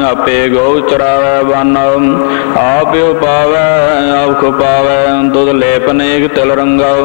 ਆਪੇ ਗਊ ਚਰਾਵੈ ਬਨ। ਆਪ ਉਪਾਵੈ ਆਪ ਖੁਪਾਵੈ ਤੁਧ ਲੇਪ ਨੇਕ ਤਿਲ ਰੰਗਾ।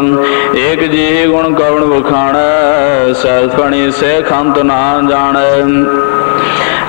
ਏਕ ਜੀ ਗੁਣ ਕਵਣ ਵਖਾਣੈ ਸਹਿਜ ਫਣੀ ਸੇ ਖੰਤ ਨਾ ਜਾਣੈ।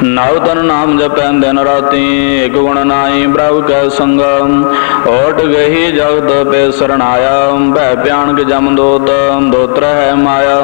ਨਵ ਤਨ ਨਾਮ ਜਪੈ ਦਿਨ ਰਾਤੀ ਇਕ ਗੁਣ ਨਾਈ ਪ੍ਰਭ ਕੈ ਸੰਗਮ। ਓਟ ਗਹੀ ਜਗਤ ਪੇ ਸਰਣਾਇਆ ਭੈ ਭਿਆਨਕ ਜਮ ਦੋਤ ਦੋਤਰ ਹੈ ਮਾਇਆ।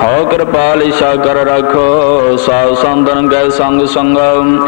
ਹਉ ਕਿਰਪਾਲ ਇਛਾ ਕਰ ਰਖੋ ਸਾਧ ਸੰਤਨ ਕੈ ਸੰਗ ਸੰਗਮ।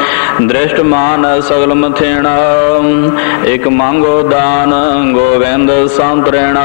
ਦ੍ਰਿਸ਼ਟ ਮਾਨ ਸਗਲ ਮਥੇਣਾ ਇਕ ਮੰਗੋ ਦਾਨ ਗੋਵਿੰਦ ਸੰਤਰੇਣਾ।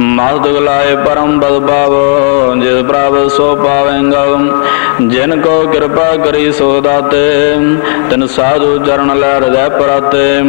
ਮਦ ਗਲਾਏ ਪਰਮ ਬਦ ਪਾਵੋ ਜਿਸ ਪ੍ਰਭ ਸੋ ਪਾਵੇਂਗਾ। ਜਿਨ ਕੋ ਕਿਰਪਾ ਕਰੀ ਸੋ ਦਾਤੇ ਤਿਨ ਸਾਧੂ ਚਰਨ ਲੈ ਹਿਰਦੈ ਪਰਾਤੇ।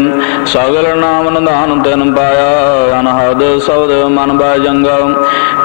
ਸਗਲ ਨਾਮ ਨਿਧਾਨ ਤਿਨ ਪਾਇਆ ਅਨਹਦ ਸ਼ਬਦ ਮਨ ਬਾਜੰਗਾ।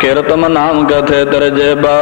ਕੀਰਤਮ ਨਾਮ ਕਥੇ ਤਰ ਜੇਬਾ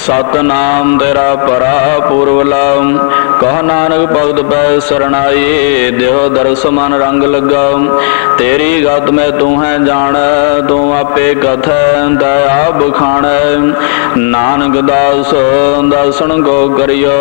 सतनाम तेरा परा पूर्वला, कह नानक भगत पै सरनाई, देह दरस मन रंग लगा, तेरी गत में तू है जान, तू आपे कथ दया बखान, नानक दास दर्शन को करियो,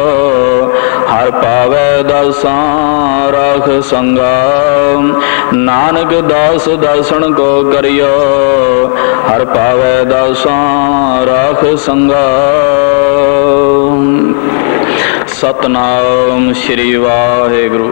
हर पावे दासा राख संगा, नानक दास दर्शन को करियो, हर पावे दासा राख संगा। सतनाम श्री वाहेगुरु।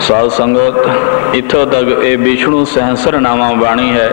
साध संगत, इत्थों तक ये विष्णु सहस्रनामा बाणी है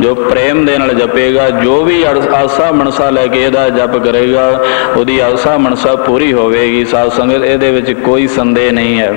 जो प्रेम दे नाल जपेगा, जो भी आसा मनसा लैके इहदा जप करेगा उहदी आसा मनसा पूरी होवेगी। साध संगत, इहदे विच कोई संदेह नहीं है,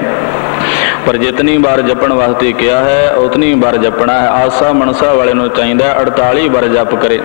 पर जितनी बार जपण वास्ते किया है उतनी बार जपना है। आसा मनसा वाले नूं चाहीदा 48 बार जप करे,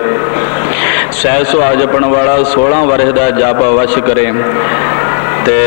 सह सुहा जपण वाला 16 वर्ष का जप अवश्य करे। ते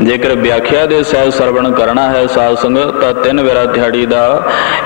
जेकर व्याख्या दे सह सरवण करना है साध संगत, तो 3 वेरा दिहाड़ी का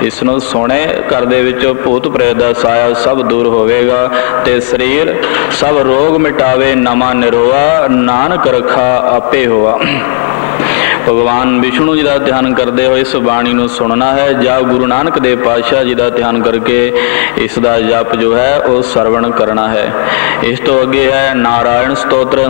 इसनूं सोने घर दे विच भूत प्रेत दा साया सब दूर होवेगा, ते शरीर सब रोग मिटावे नवा निरोआ, नानक रखा आपे होआ। भगवान विष्णु जी का ध्यान करते हुए इस बाणी को सुनना है, या गुरु नानक देव पातशाह जी का ध्यान करके इसका जप जो है वो सरवण करना है। इस तो अगे है नारायण स्तोत्र।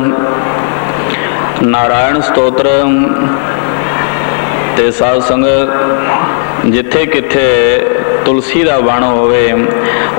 नारायण स्तोत्र ते साध संगत, जिथे किथे तुलसी का बण होवे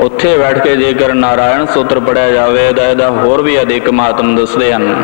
उत्थे बैठ के जेकर नारायण स्तोत्र पढ़िया जाए तो इसका होर भी अधिक महत्व दसदे हैं।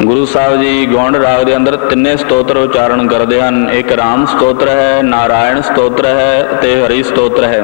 गुरु साहब जी गौंड राग के अंदर 3 स्तोत्र उच्चारण करते हैं। एक राम स्तोत्र है, नारायण स्तोत्र है ते हरि स्तोत्र है।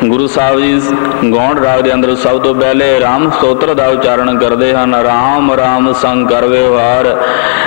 गुरु साहब जी गौंड राग के अंदर सब तो पहले राम स्तोत्र का उच्चारण करते हैं। राम राम संग कर व्यवहार,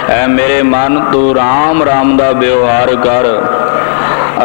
ऐ मेरे मन तू राम राम का व्यवहार कर,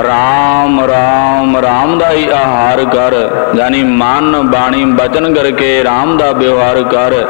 राम राम राम का ही आहार कर, यानी मन बाणी बचन करके राम का व्यवहार कर,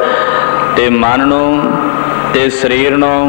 ते मन नूं ते शरीर नूं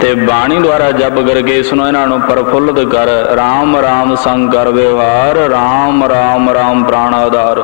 ते बाणी द्वारा जप करके इसनों इन्हों प्रफुल्लित कर। राम राम संग कर व्यवहार, राम राम राम प्राण आधार,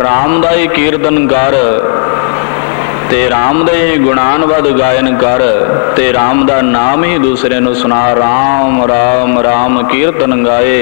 राम दा ही कीर्तन कर, ते राम दे ही गुणानवद गायन कर, ते राम दा नाम ही दूसरे नूं सुना। राम राम राम कीर्तन गाए,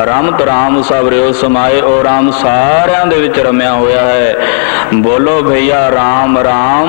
रमत राम सब रिओ समाए। और राम सारियां दे विच रमिया होया है। बोलो भैया राम राम।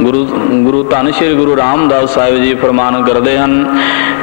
गुरु धन श्री गुरु रामदास साहिब जी फरमान करते हैं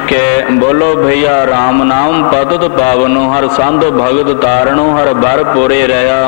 कि बोलो भैया राम नाम पतत पावनो, हर संत भगत तारणो, हर बर पुरे रहा,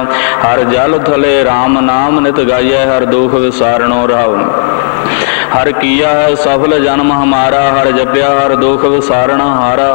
हर जल थले राम नाम नित गाइया, हर दुख विसारणो राव। हर किया है सफल जन्म हमारा, हर जप्या हर दुख विसारण हारा,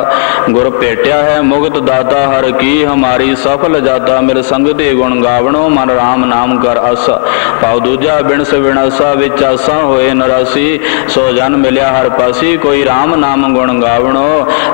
गुर भेटिया है मुक्त दाता, हर की हमारी सफल जाता, मेरे संगति गुण गावणो, मन राम नाम कर आसा। पाव दूजा बिनस विनासा, विच आसा होए नरासी, सो जन मिलिया हर पासी, कोई राम नाम गुण गावणो,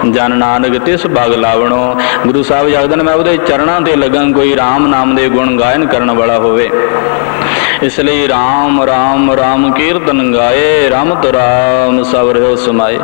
जन नानक तिस भाग लावणो। गुरु साहब जगदन मैं उहदे चरणों ते लगा, कोई राम नाम दे गुण गायन करने वाला होवे। इसलिए राम राम राम कीर्तन गाए, रमत राम सब रहो समाए।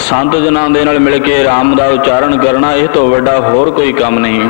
संत जनां दे नाल मिल के राम का उच्चारण करना इस तो वड्डा होर कोई काम नहीं।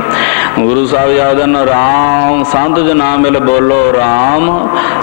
गुरु साहब यादन राम संत जना मिल बोलो राम,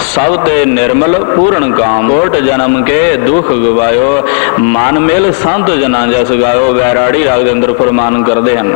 सब ते निर्मल पूर्ण काम, कोट जन्म के दुख गवायो, मन मिल संत जना जस गायो। वैराड़ी राग के अंदर फरमान करते हैं।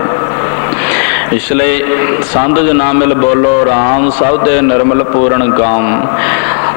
इसलिए संत जना मिल बोलो राम, सब ते निर्मल पूर्ण काम।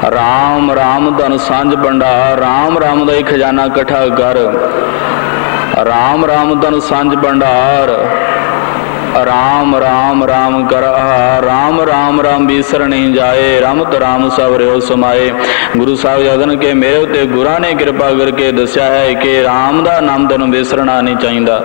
राम राम धन सांझ भंडार, राम राम दा खजाना इकट्ठा कर। राम राम धन सांझ भंडार, राम राम राम कर आहार, राम राम राम बिसर नहीं जाए, रमत राम सब रहो समाए। गुरु साहब जदन के मेरे उत्ते गुरा ने कृपा करके दस्या है कि राम दा नाम तेन बिसरना नहीं चाहिए।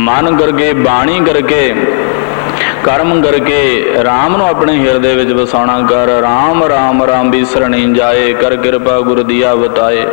मन करके बाणी करके कर्म करके राम नूं अपने हिरदे विच वसाउणा कर। राम राम राम बिसर नहीं जाए, कर कृपा गुरु दिया बताए।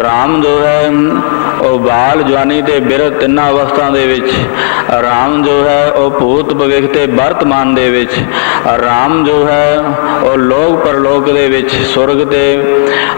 राम जो है वह बाल जवानी ते बिरत 3 अवस्था दे विच ਰਾਮ ਜੋ ਹੈ ਉਹ ਭੂਤ ਭਵਿੱਖ ਤੇ ਵਰਤਮਾਨ ਦੇ ਵਿੱਚ, ਰਾਮ ਜੋ ਹੈ ਉਹ ਲੋਕ ਪਰਲੋਕ ਦੇ ਵਿੱਚ, ਸੁਰਗ ਤੇ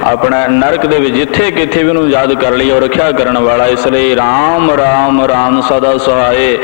ਆਪਣਾ ਨਰਕ ਦੇ ਵਿੱਚ, ਜਿੱਥੇ ਕਿੱਥੇ ਵੀ ਉਹਨੂੰ ਯਾਦ ਕਰ ਲਈ ਉਹ ਰੱਖਿਆ ਕਰਨ ਵਾਲਾ। ਇਸ ਲਈ ਰਾਮ ਰਾਮ ਰਾਮ ਸਦਾ ਸਹਾਏ,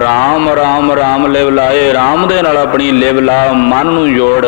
ਰਾਮ ਰਾਮ ਰਾਮ ਲਿਵ ਲਾਏ, ਰਾਮ ਦੇ ਨਾਲ ਆਪਣੀ ਲਿਵ ਲਾ, ਮਨ ਨੂੰ ਜੋੜ।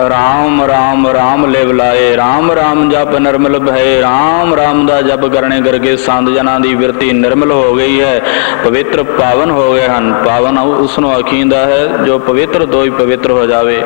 ਰਾਮ ਰਾਮ ਰਾਮ ਲਿਵ ਲਾਏ, ਰਾਮ ਰਾਮ ਜਪ ਨਿਰਮਲ ਭਏ। ਰਾਮ ਰਾਮ ਦਾ ਜਪ ਕਰਨੇ ਕਰਕੇ ਸੰਤ ਜਨਾਂ ਦੀ ਬਿਰਤੀ ਨਿਰਮਲ ਹੋ ਗਈ ਹੈ, ਪਵਿੱਤਰ ਪਾਵਨ ਹੋ ਗਏ ਹਨ। ਪਾਵਨ ਉਸ ਨੂੰ ਆਖੀਂਦਾ ਹੈ ਜੋ ਪਵਿੱਤਰ ਤੋਂ ਹੀ ਪਵਿੱਤਰ ਹੋ ਜਾਵੇ।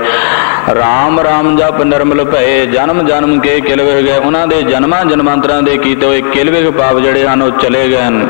ਰਾਮ ਰਾਮ ਜਪ ਨਿਰਮਲ ਭਏ, ਜਨਮ ਜਨਮ ਕੇ ਕਿਲ ਵਿਖ ਗਏ। ਉਹਨਾਂ ਦੇ ਜਨਮਾਂ ਜਨਮਾਂਤਰਾਂ ਦੇ ਕੀਤੇ ਹੋਏ ਕਿਲ ਵਿਖ ਪਾਪ ਜਿਹੜੇ ਹਨ ਉਹ ਚਲੇ ਗਏ ਹਨ।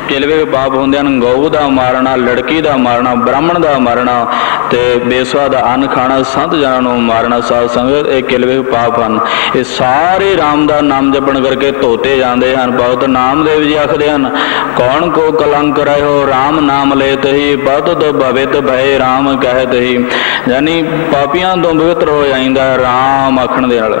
ਕਿਲਵੇ ਪਾਪ ਹੁੰਦੇ ਹਨ ਗਊ ਦਾ ਮਾਰਨਾ, ਲੜਕੀ ਦਾ ਮਾਰਨਾ, ਬ੍ਰਾਹਮਣ ਦਾ ਮਾਰਨਾ ਤੇ ਬੇਸਵਾ ਦਾ ਅੰਨ ਖਾਣਾ, ਸੰਤ ਜਨਾਂ ਨੂੰ ਮਾਰਨਾ, ਸਾਧ ਸੰਗਤ, ਇਹ ਕਿਲਵੇ ਪਾਪ ਹਨ। ਇਹ ਸਾਰੇ ਰਾਮ ਦਾ ਨਾਮ ਜਪਣ ਕਰਕੇ ਧੋਤੇ ਜਾਂਦੇ ਹਨ। ਭਗਤ ਨਾਮਦੇਵ ਜੀ ਆਖਦੇ ਹਨ, ਕੌਣ ਕੋ ਕਲੰਕ ਰਹਿਓ ਰਾਮ ਨਾਮ ਲੇਤ ਹੀ, ਪਤਿਤ ਭਵਿਤ ਭਏ ਰਾਮ ਕਹਿਤ ਹੀ। ਯਾਨੀ ਪਾਪੀਆਂ ਤੋਂ ਪਵਿੱਤਰ ਹੋ ਜਾਂਦਾ ਰਾਮ ਆਖਣ ਦੇ ਨਾਲ।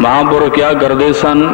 ਮਹਾਂਪੁਰਖ ਕਿਆ ਕਰਦੇ ਸਨ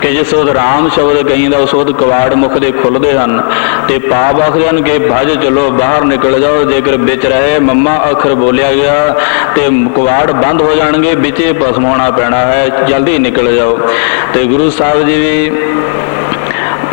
ਕਿ ਜਿਸ ਵਕਤ ਰਾਮ ਸ਼ਬਦ ਕਹਿੰਦਾ ਉਸ ਵਕਤ ਕਵਾੜ ਮੁਖ ਦੇ ਖੁੱਲ੍ਹਦੇ ਹਨ ਤੇ ਪਾਪ ਆਖਦੇ ਹਨ ਕਿ ਭੱਜ ਚਲੋ, ਬਾਹਰ ਨਿਕਲ ਜਾਓ। ਜੇਕਰ ਵਿੱਚ ਰਹੇ ਮੰਮਾ ਅੱਖਰ ਬੋਲਿਆ ਗਿਆ ਤੇ ਕਵਾੜ ਬੰਦ ਹੋ ਜਾਣਗੇ, ਵਿੱਚੇ ਭਸਮ ਹੋਣਾ ਪੈਣਾ ਹੈ, ਜਲਦੀ ਨਿਕਲ ਜਾਓ। ਤੇ ਗੁਰੂ ਸਾਹਿਬ ਜੀ ਵੀ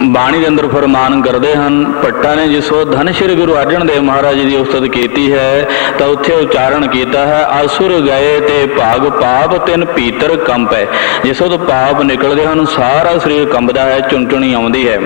ਬਾਣੀ ਦੇ ਅੰਦਰ ਫਰਮਾਨ ਕਰਦੇ ਹਨ। ਭੱਟਾ ਨੇ ਜਿਸ ਵਕਤ ਧੰਨ ਸ਼੍ਰੀ ਗੁਰੂ ਅਰਜਨ ਦੇਵ ਮਹਾਰਾਜ ਜੀ ਦੀ ਉਸਤਤ ਕੀਤੀ ਹੈ ਤਾਂ ਉੱਥੇ ਉਚਾਰਨ ਕੀਤਾ ਹੈ, ਅਸੁਰ ਗਏ ਤੇ ਭਾਗ ਪਾਪ ਤਿੰਨ ਭੀਤਰ ਕੰਪੈ। ਜਿਸ ਵਕਤ ਪਾਪ ਨਿਕਲਦੇ ਹਨ ਸਾਰਾ ਸਰੀਰ ਕੰਬਦਾ ਹੈ, ਚੁਣਚੁਣੀ ਆਉਂਦੀ ਹੈ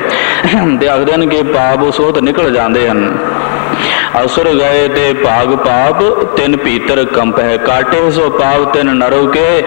ਤੇ ਆਖਦੇ ਹਨ ਕਿ ਪਾਪ ਉਸ ਵਕਤ ਨਿਕਲ ਜਾਂਦੇ ਹਨ। ਅਸੁਰ ਗਏ ਤੇ ਭਾਗ ਪਾਪ ਤਿੰਨ ਭੀਤਰ ਕੰਪ ਹੈ, ਕਾਟੇ ਸੋ ਪਾਪ ਤਿੰਨ ਨਰੋ ਕੇ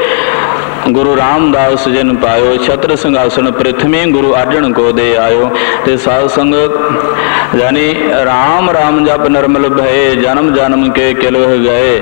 ਗੁਰੂ ਰਾਮਦਾਸ ਜਿਨ ਪਾਇਓ, ਛਤਰ ਸਿੰਘਾਸਨ ਪ੍ਰਿਥਵੀ ਗੁਰੂ ਅਰਜਨ ਕੋ ਦੇ ਆਇਓ। ਤੇ ਸਾਧ ਸੰਗਤ ਯਾਨੀ ਰਾਮ ਰਾਮ ਜਪ ਨਿਰਮਲ ਭਏ, ਜਨਮ ਜਨਮ ਕੇ ਕਿਲ ਵਿਖ ਗਏ,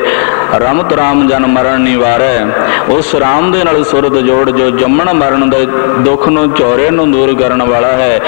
ਰਮਤ ਰਾਮ ਜਨ ਮਰਨ ਨਿਵਾਰੈ। ਉਸ ਰਾਮ ਦੇ ਨਾਲ ਸੁਰਤ ਜੋੜ ਜੋ ਜੰਮਣ ਮਰਨ ਦੇ ਦੁੱਖ ਨੂੰ, ਚੌਰੇ ਨੂੰ ਦੂਰ ਕਰਨ ਵਾਲਾ ਹੈ।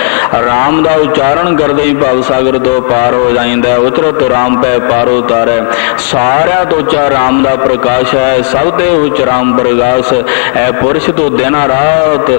ਰਾਮ ਦਾ ਉਚਾਰਨ ਕਰਦੇ ਹੀ ਭਵ ਸਾਗਰ ਤੋਂ ਪਾਰ ਹੋ ਜਾਂਦਾ। ਉਤਰਤ ਰਾਮ ਪੈ ਪਾਰੋ ਤਾਰੈ। ਸਾਰਿਆਂ ਤੋਂ ਉੱਚਾ ਰਾਮ ਦਾ ਪ੍ਰਕਾਸ਼ ਹੈ, ਸਭ ਤੇ ਉੱਚ ਰਾਮ ਪ੍ਰਗਾਸ। ਐ ਪੁਰਸ਼ ਤੋਂ ਦਿਨ ਰਾਤ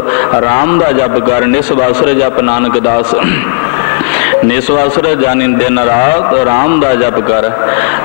ਰਾਮ ਦਾ ਜਪ ਕਰ, ਨਿਸਵਾਸਰ ਜਪ ਨਾਨਕ ਦਾਸ। ਨਿਸਵਾਸਰ ਜਾਨੀ ਦਿਨ ਰਾਤ ਰਾਮ ਦਾ ਜਪ ਕਰ।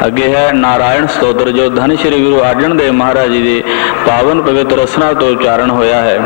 ਅੱਗੇ ਹੈ ਨਾਰਾਇਣ ਸਤੋਤਰ ਜੋ ਧੰਨ ਸ਼੍ਰੀ ਗੁਰੂ ਅਰਜਨ ਦੇਵ ਮਹਾਰਾਜ ਜੀ ਦੇ ਪਾਵਨ ਪਵਿੱਤਰ ਰਸਨਾ ਤੋਂ ਉਚਾਰਨ ਹੋਇਆ ਹੈ।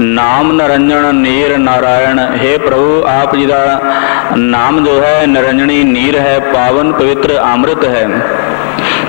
ਨਾਮ ਨਿਰੰਜਨ ਨੀਰ ਨਾਰਾਇਣ। हे ਪ੍ਰਭੂ ਆਪ ਜੀ ਦਾ ਨਾਮ ਜੋ ਹੈ ਨਿਰੰਜਣੀ ਨੀਰ ਹੈ, ਪਾਵਨ ਪਵਿੱਤਰ ਅੰਮ੍ਰਿਤ ਹੈ।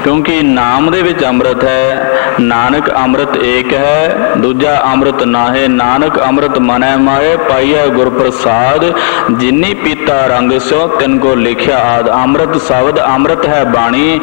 ਕਿਉਂਕਿ ਨਾਮ ਦੇ ਵਿੱਚ ਅੰਮ੍ਰਿਤ ਹੈ। ਨਾਨਕ ਅੰਮ੍ਰਿਤ ਏਕ ਹੈ, ਦੂਜਾ ਅੰਮ੍ਰਿਤ ਨਾਹੇ। ਨਾਨਕ ਅੰਮ੍ਰਿਤ ਮਨੈ ਮਾਏ, ਪਾਈਐ ਗੁਰ ਪ੍ਰਸਾਦ। ਜਿਨੀ ਪੀਤਾ ਰੰਗ ਸਿਓ ਤਿਨ ਕੋ ਲਿਖਿਆ ਆਦ। ਅੰਮ੍ਰਿਤ ਸ਼ਬਦ, ਅੰਮ੍ਰਿਤ ਹੈ ਬਾਣੀ।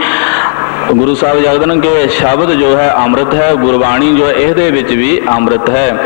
ਗੁਰੂ ਸਾਹਿਬ ਜਾਗਦੇ ਨੇ ਕਿ ਸ਼ਬਦ ਜੋ ਹੈ ਅੰਮ੍ਰਿਤ ਹੈ, ਗੁਰਬਾਣੀ ਜੋ ਹੈ ਇਹਦੇ ਵਿੱਚ ਵੀ ਅੰਮ੍ਰਿਤ ਹੈ।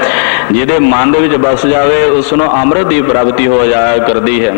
ਜਿਹਦੇ ਮਨ ਦੇ ਵਿੱਚ ਬਸ ਜਾਵੇ ਉਸ ਨੂੰ ਅੰਮ੍ਰਿਤ ਦੀ ਪ੍ਰਾਪਤੀ ਹੋ ਜਾਇਆ ਕਰਦੀ ਹੈ।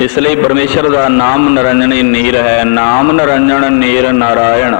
ਇਸ ਲਈ ਪਰਮੇਸ਼ਰ ਦਾ ਨਾਮ ਨਿਰੰਜਣੀ ਨੀਰ ਹੈ। ਨਾਮ ਨਿਰੰਜਨ ਨੀਰ ਨਾਰਾਇਣ।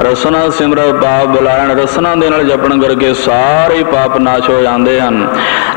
ਰਸਨਾ ਸਿਮਰ ਪਾਪ ਬੁਲਾਇਣ। ਰਸਨਾ ਦੇ ਨਾਲ ਜਪਣ ਕਰਕੇ ਸਾਰੇ ਪਾਪ ਨਾਸ਼ ਹੋ ਜਾਂਦੇ ਹਨ।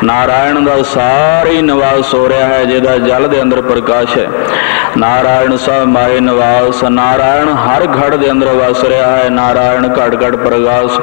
ਨਾਰਾਇਣ ਦਾ ਸਾਰੇ ਨਿਵਾਸ ਹੋ ਰਿਹਾ ਹੈ, ਜਿਹਦਾ ਜਲ ਦੇ ਅੰਦਰ ਪ੍ਰਕਾਸ਼ ਹੈ। ਨਾਰਾਇਣ ਸਭ ਮਾਏ ਨਿਵਾਸ। ਨਾਰਾਇਣ ਹਰ ਘੜ ਦੇ ਅੰਦਰ ਵਸ ਰਿਹਾ ਹੈ। ਨਾਰਾਇਣ ਘੜ ਘੜ ਪ੍ਰਗਾਸ।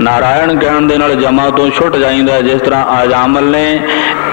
ਨਾਰਾਇਣ ਕਹਿਣ ਦੇ ਨਾਲ ਜਮਾ ਤੋਂ ਛੁੱਟ ਜਾਂਦਾ। ਜਿਸ ਤਰ੍ਹਾਂ ਆਜਾਮਲ ਨੇ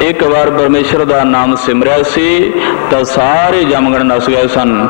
ਇੱਕ ਵਾਰ ਪਰਮੇਸ਼ਰ ਦਾ ਨਾਮ ਸਿਮਰਿਆ ਸੀ ਤਾਂ ਸਾਰੇ ਜਮਗਣ ਨਸ ਗਏ ਸਨ।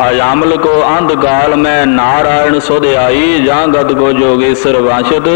ਆਜਾਮਲ ਕੋ ਅੰਧ ਕਾਲ ਮੈਂ ਨਾਰਾਇਣ ਸੁਧ ਆਈ, ਜਾਂ ਗਦ ਕੋ ਜੋਗੇਸ਼ਰ ਵਾਸ਼ਤ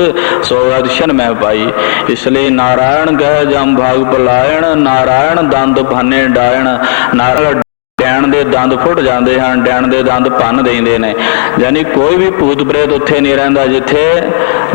ਸੋ ਦਰਸ਼ਨ ਮੈਂ ਪਾਈ। ਇਸ ਲਈ ਨਾਰਾਇਣ ਕਹਿ ਜਮ ਭਾਗ ਪਲਾਇਣ। ਨਾਰਾਇਣ ਦੰਦ ਭਾਨੇ ਡਾਇਣ। ਨਾਰਾਇਣ ਡੈਣ ਦੇ ਦੰਦ ਫੁੱਟ ਜਾਂਦੇ ਹਨ, ਡੈਣ ਦੇ ਦੰਦ ਭੰਨ ਦਿੰਦੇ ਨੇ। ਯਾਨੀ ਕੋਈ ਵੀ ਭੂਤ ਪ੍ਰੇਤ ਉੱਥੇ ਨਹੀਂ ਰਹਿੰਦਾ ਜਿੱਥੇ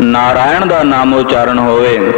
ਨਾਰਾਇਣ ਦਾ ਨਾਮ ਉਚਾਰਨ ਹੋਵੇ।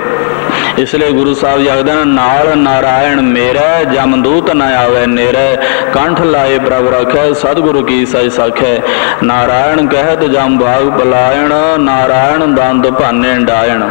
ਇਸ ਲਈ ਗੁਰੂ ਸਾਹਿਬ ਆਖਦੇ ਨੇ, ਨਾਲ ਨਾਰਾਇਣ ਮੇਰਾ ਜਮਦੂਤ ਨਾ ਆਵੇ ਨੇਰੇ। ਕੰਠ ਲਾਏ ਪ੍ਰਭ ਰੱਖੈ, ਸਤਿਗੁਰੂ ਕੀ ਸਚ ਸਾਖੈ। ਨਾਰਾਇਣ ਕਹਿਤ ਜਮ ਭਾਗ ਪਲਾਇਣ। ਨਾਰਾਇਣ ਦੰਦ ਭਾਨੇ ਡਾਇਣ।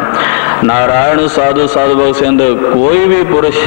ਨਾਰਾਇਣ ਸਾਧੂ ਸਾਧ ਬਖਸ਼ਿੰਦ। ਕੋਈ ਵੀ ਪੁਰਸ਼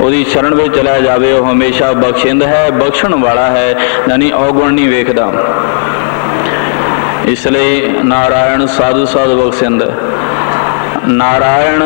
ਉਹਦੀ ਸ਼ਰਨ ਵਿੱਚ ਚਲਾ ਜਾਵੇ ਉਹ ਹਮੇਸ਼ਾ ਬਖਸ਼ਿੰਦ ਹੈ, ਬਖਸ਼ਣ ਵਾਲਾ ਹੈ, ਯਾਨੀ ਔਗੁਣ ਨਹੀਂ ਵੇਖਦਾ। ਇਸ ਲਈ ਨਾਰਾਇਣ ਸਾਧੂ ਸਾਧ ਬਖਸ਼ਿੰਦ। ਨਾਰਾਇਣ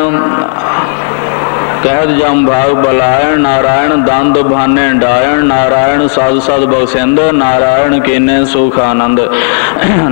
कहत जम भाग बलायन नारायण दंद भाने डायन नारायण सद सद बखसिंद नारायण कीने सुख आनंद।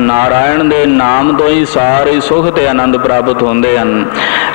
नारायण दे नाम तो ही सारे सुख ते आनंद प्राप्त होंदे हन।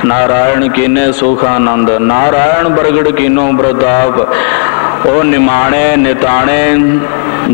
नारायण कीने सुख आनंद नारायण प्रगट कीनो प्रताप। ਉਹ ਨਿਮਾਣੇ ਨਿਤਾਣੇ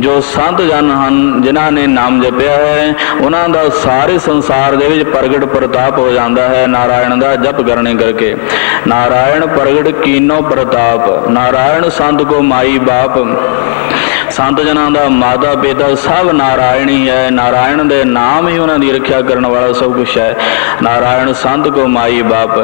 ਜੋ ਸੰਤ ਜਨ ਹਨ ਜਿਨ੍ਹਾਂ ਨੇ ਨਾਮ ਜਪਿਆ ਹੈ ਉਹਨਾਂ ਦਾ ਸਾਰੇ ਸੰਸਾਰ ਦੇ ਵਿੱਚ ਪ੍ਰਗਟ ਪ੍ਰਤਾਪ ਹੋ ਜਾਂਦਾ ਹੈ ਨਾਰਾਇਣ ਦਾ ਜਪ ਕਰਨੇ ਕਰਕੇ। ਨਾਰਾਇਣ ਪ੍ਰਗਟ ਕੀਨੋ ਪ੍ਰਤਾਪ ਨਾਰਾਇਣ ਸੰਤ ਕੋ ਮਾਈ ਬਾਪ। ਸੰਤ ਜਨਾਂ ਦਾ ਮਾਤਾ ਪਿਤਾ ਸਭ ਨਾਰਾਇਣ ਹੀ ਹੈ। ਨਾਰਾਇਣ ਦੇ ਨਾਮ ਹੀ ਉਹਨਾਂ ਦੀ ਰੱਖਿਆ ਕਰਨ ਵਾਲਾ ਸਭ ਕੁਛ ਹੈ। ਨਾਰਾਇਣ ਸੰਤ ਕੋ ਮਾਈ ਬਾਪ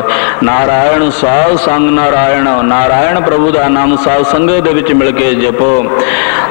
ਨਾਰਾਇਣ ਸਾਧ ਸੰਗ ਨਾਰਾਇਣ ਨਾਰਾਇਣ ਪ੍ਰਭੂ ਦਾ ਨਾਮ ਸਾਧ ਸੰਗਤ ਦੇ ਵਿੱਚ ਮਿਲ ਕੇ ਜਪੋ।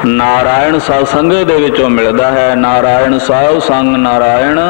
ਨਾਰਾਇਣ ਸਾਧ ਸੰਗਤ ਦੇ ਵਿੱਚੋਂ ਮਿਲਦਾ ਹੈ। ਨਾਰਾਇਣ ਸਾਧ ਸੰਗ ਨਾਰਾਇਣ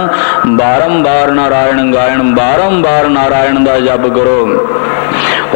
ਬਾਰੰਬਾਰ ਨਾਰਾਇਣ ਗਾਇਣ ਬਾਰੰਬਾਰ ਨਾਰਾਇਣ ਦਾ ਜਪ ਕਰੋ।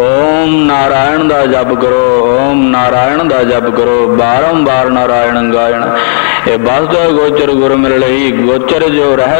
ओम नारायण दा जप करो ओम नारायण दा जप करो बारंबार नारायण गायन। ये वास्तव गोचर गुर मिल रही गोचर जो रह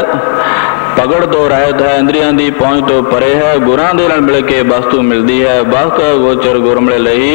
पकड़ तो रहत है इंद्रियां दी पहुंच तो परे है गुरां दे नाल मिल के वस्तु मिलती है। वास्तव गोचर गुर मिल रही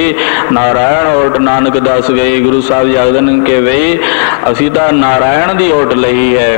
नारायण ओट नानक दस गई गुरु साहब जागदन के वही असी तां नारायण दी ओट लही है।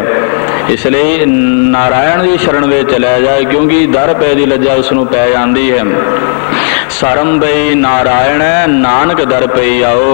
इसलिए नारायण की शरण में चलिया जाए क्योंकि दर पै दी लज्जा उसनूं पै जाती है। सरम बई नारायण नानक दर पई आओ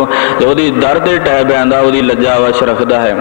जो ਉਹਦੀ दर ते टह पैंदा ਉਹਦੀ लज्जा वश रखता है।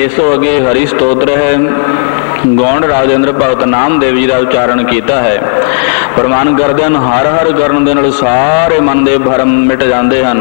इस तो अगे हरि स्तोत्र है गौण राजेंद्र भगत नामदेव जी का उच्चारण किया है। प्रमाण करते हैं हर हर करन दे नाल सारे मन के भरम मिट जाते हैं।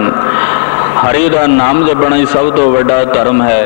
हरि का नाम जपना ही सब तो वड्डा धर्म है।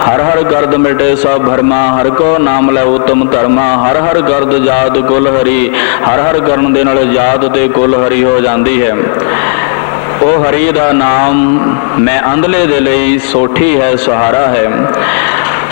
हर हर गर्द मिटे सब भरमा हर को नाम लै उत्तम धर्मा। हर हर गर्द जात कुल हरि हर हर करन दे नाल जात ते कुल हरि हो जाती है। ओ हरि दा नाम मैं अंधले दे लई सोठी है सहारा है।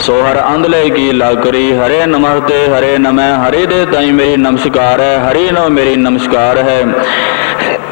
सोहर अंधले की लाकरी हरे नमस्ते हरे नमः हरि दे ताई मेरी नमस्कार है। हरि नो मेरी नमस्कार है।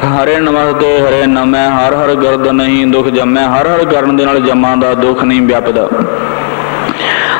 हरे नमस्ते हरे नमः हर हर गर्द नहीं दुख जमै हर हर करन दे नाल जमां दा दुख नहीं व्यापदा।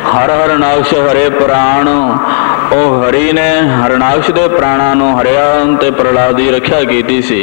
हर हर नाक्ष हरे प्राण ओ हरि ने हरनाक्ष दे प्राणा नूं हरिया ते प्रहलाद दी रखिया कीती सी।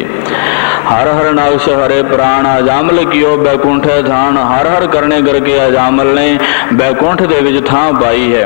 हर हर नाक्ष हरे प्राण अजामल कियो बैकुंठ थान। हर हर करने करके अजामल ने बैकुंठ दे विच थां पाई है।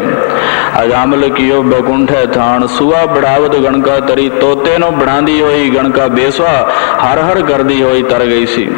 अजामल कियो बैकुंठ थान सुआ बढ़ावत गणका तरी तोते नूं बढ़ांदी होई गणका बेसवा हर हर करदी होई तर गई सी।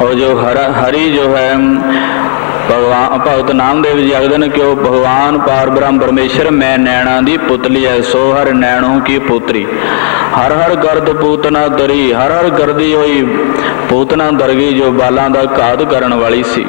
और जो हरि जो है भगवान भगत नामदेव जी आखदे ने कि वो भगवान पार ब्रह्म परमेश्वर मैं नैना दी पुतली है सो हर नैणों की पुत्री। हर हर गर्द पूतना दरी हर हर करदी होई पूतना दर गई जो बालां दा घात करन वाली सी।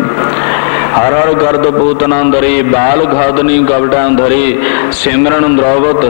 हर हर गर्द पूतना दरी बाल घातनी कवटा धरी सिमरन द्रौवत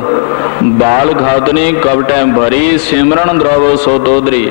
बाल घातनी कवटा भरी सिमरन द्रौवत सो तोदरी।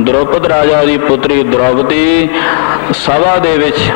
द्रौपद राजा दी पुत्री द्रौपदी सभा दे विच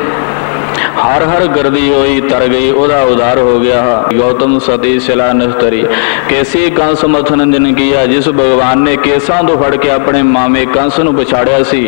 हर हर गर्दी होई तर गई ओदा उधार हो गया। गौतम सती शिला निस्तरी कैसी कंस मथन जिन किया जिस भगवान ने केसां तो फड़ के अपने मामे कंस नूं पछाड़िया सी।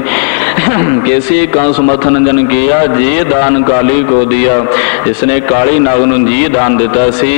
कैसी कंस मथन जन किया जी दान काली को दिया जिसने काली नाग नूं जी दान दिता सी।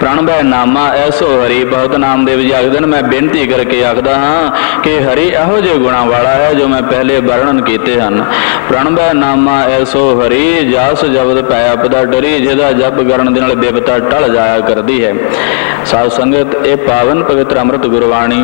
प्रणबय नामा ऐसो हरि भगत नामदेव जी आखदे मैं बेनती करके आखदा हाँ कि हरि इहो जे गुणा वाला है जो मैं पहले वर्णन कीते हन। प्रणबय नामा ऐसो हरि जास जबद पै आपदा डरी जिहदा जप करन दे नाल बिपता टल जाया करदी है। साध संगत ये पावन पवित्र अमृत गुरबाणी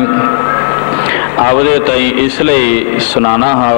आपदे ताईं इसलिए सुनाना है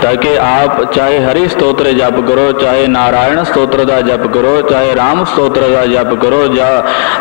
ताकि आप चाहे हरि स्तोत्र जप करो चाहे नारायण स्तोत्र का जप करो चाहे राम स्तोत्र का जप करो या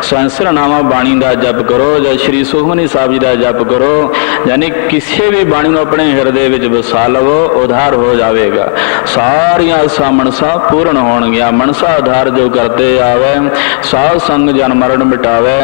सहस्रनामा बाणी का जप करो या श्री सुखमनी साहब जी का जप करो यानी किसी भी बाणी को अपने हृदय में वसा लवो उधार हो जाएगा। सारिया आसा मनसा पूर्ण होणगियां। मनसा आधार जो करते आवे साध संग जन मरण मिटावे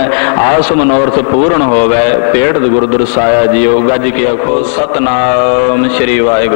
आस मनोरथ पूर्ण होवे। पेट गुरदुर साया जियो गज के आखो सतनाम श्री वाहिगुरू।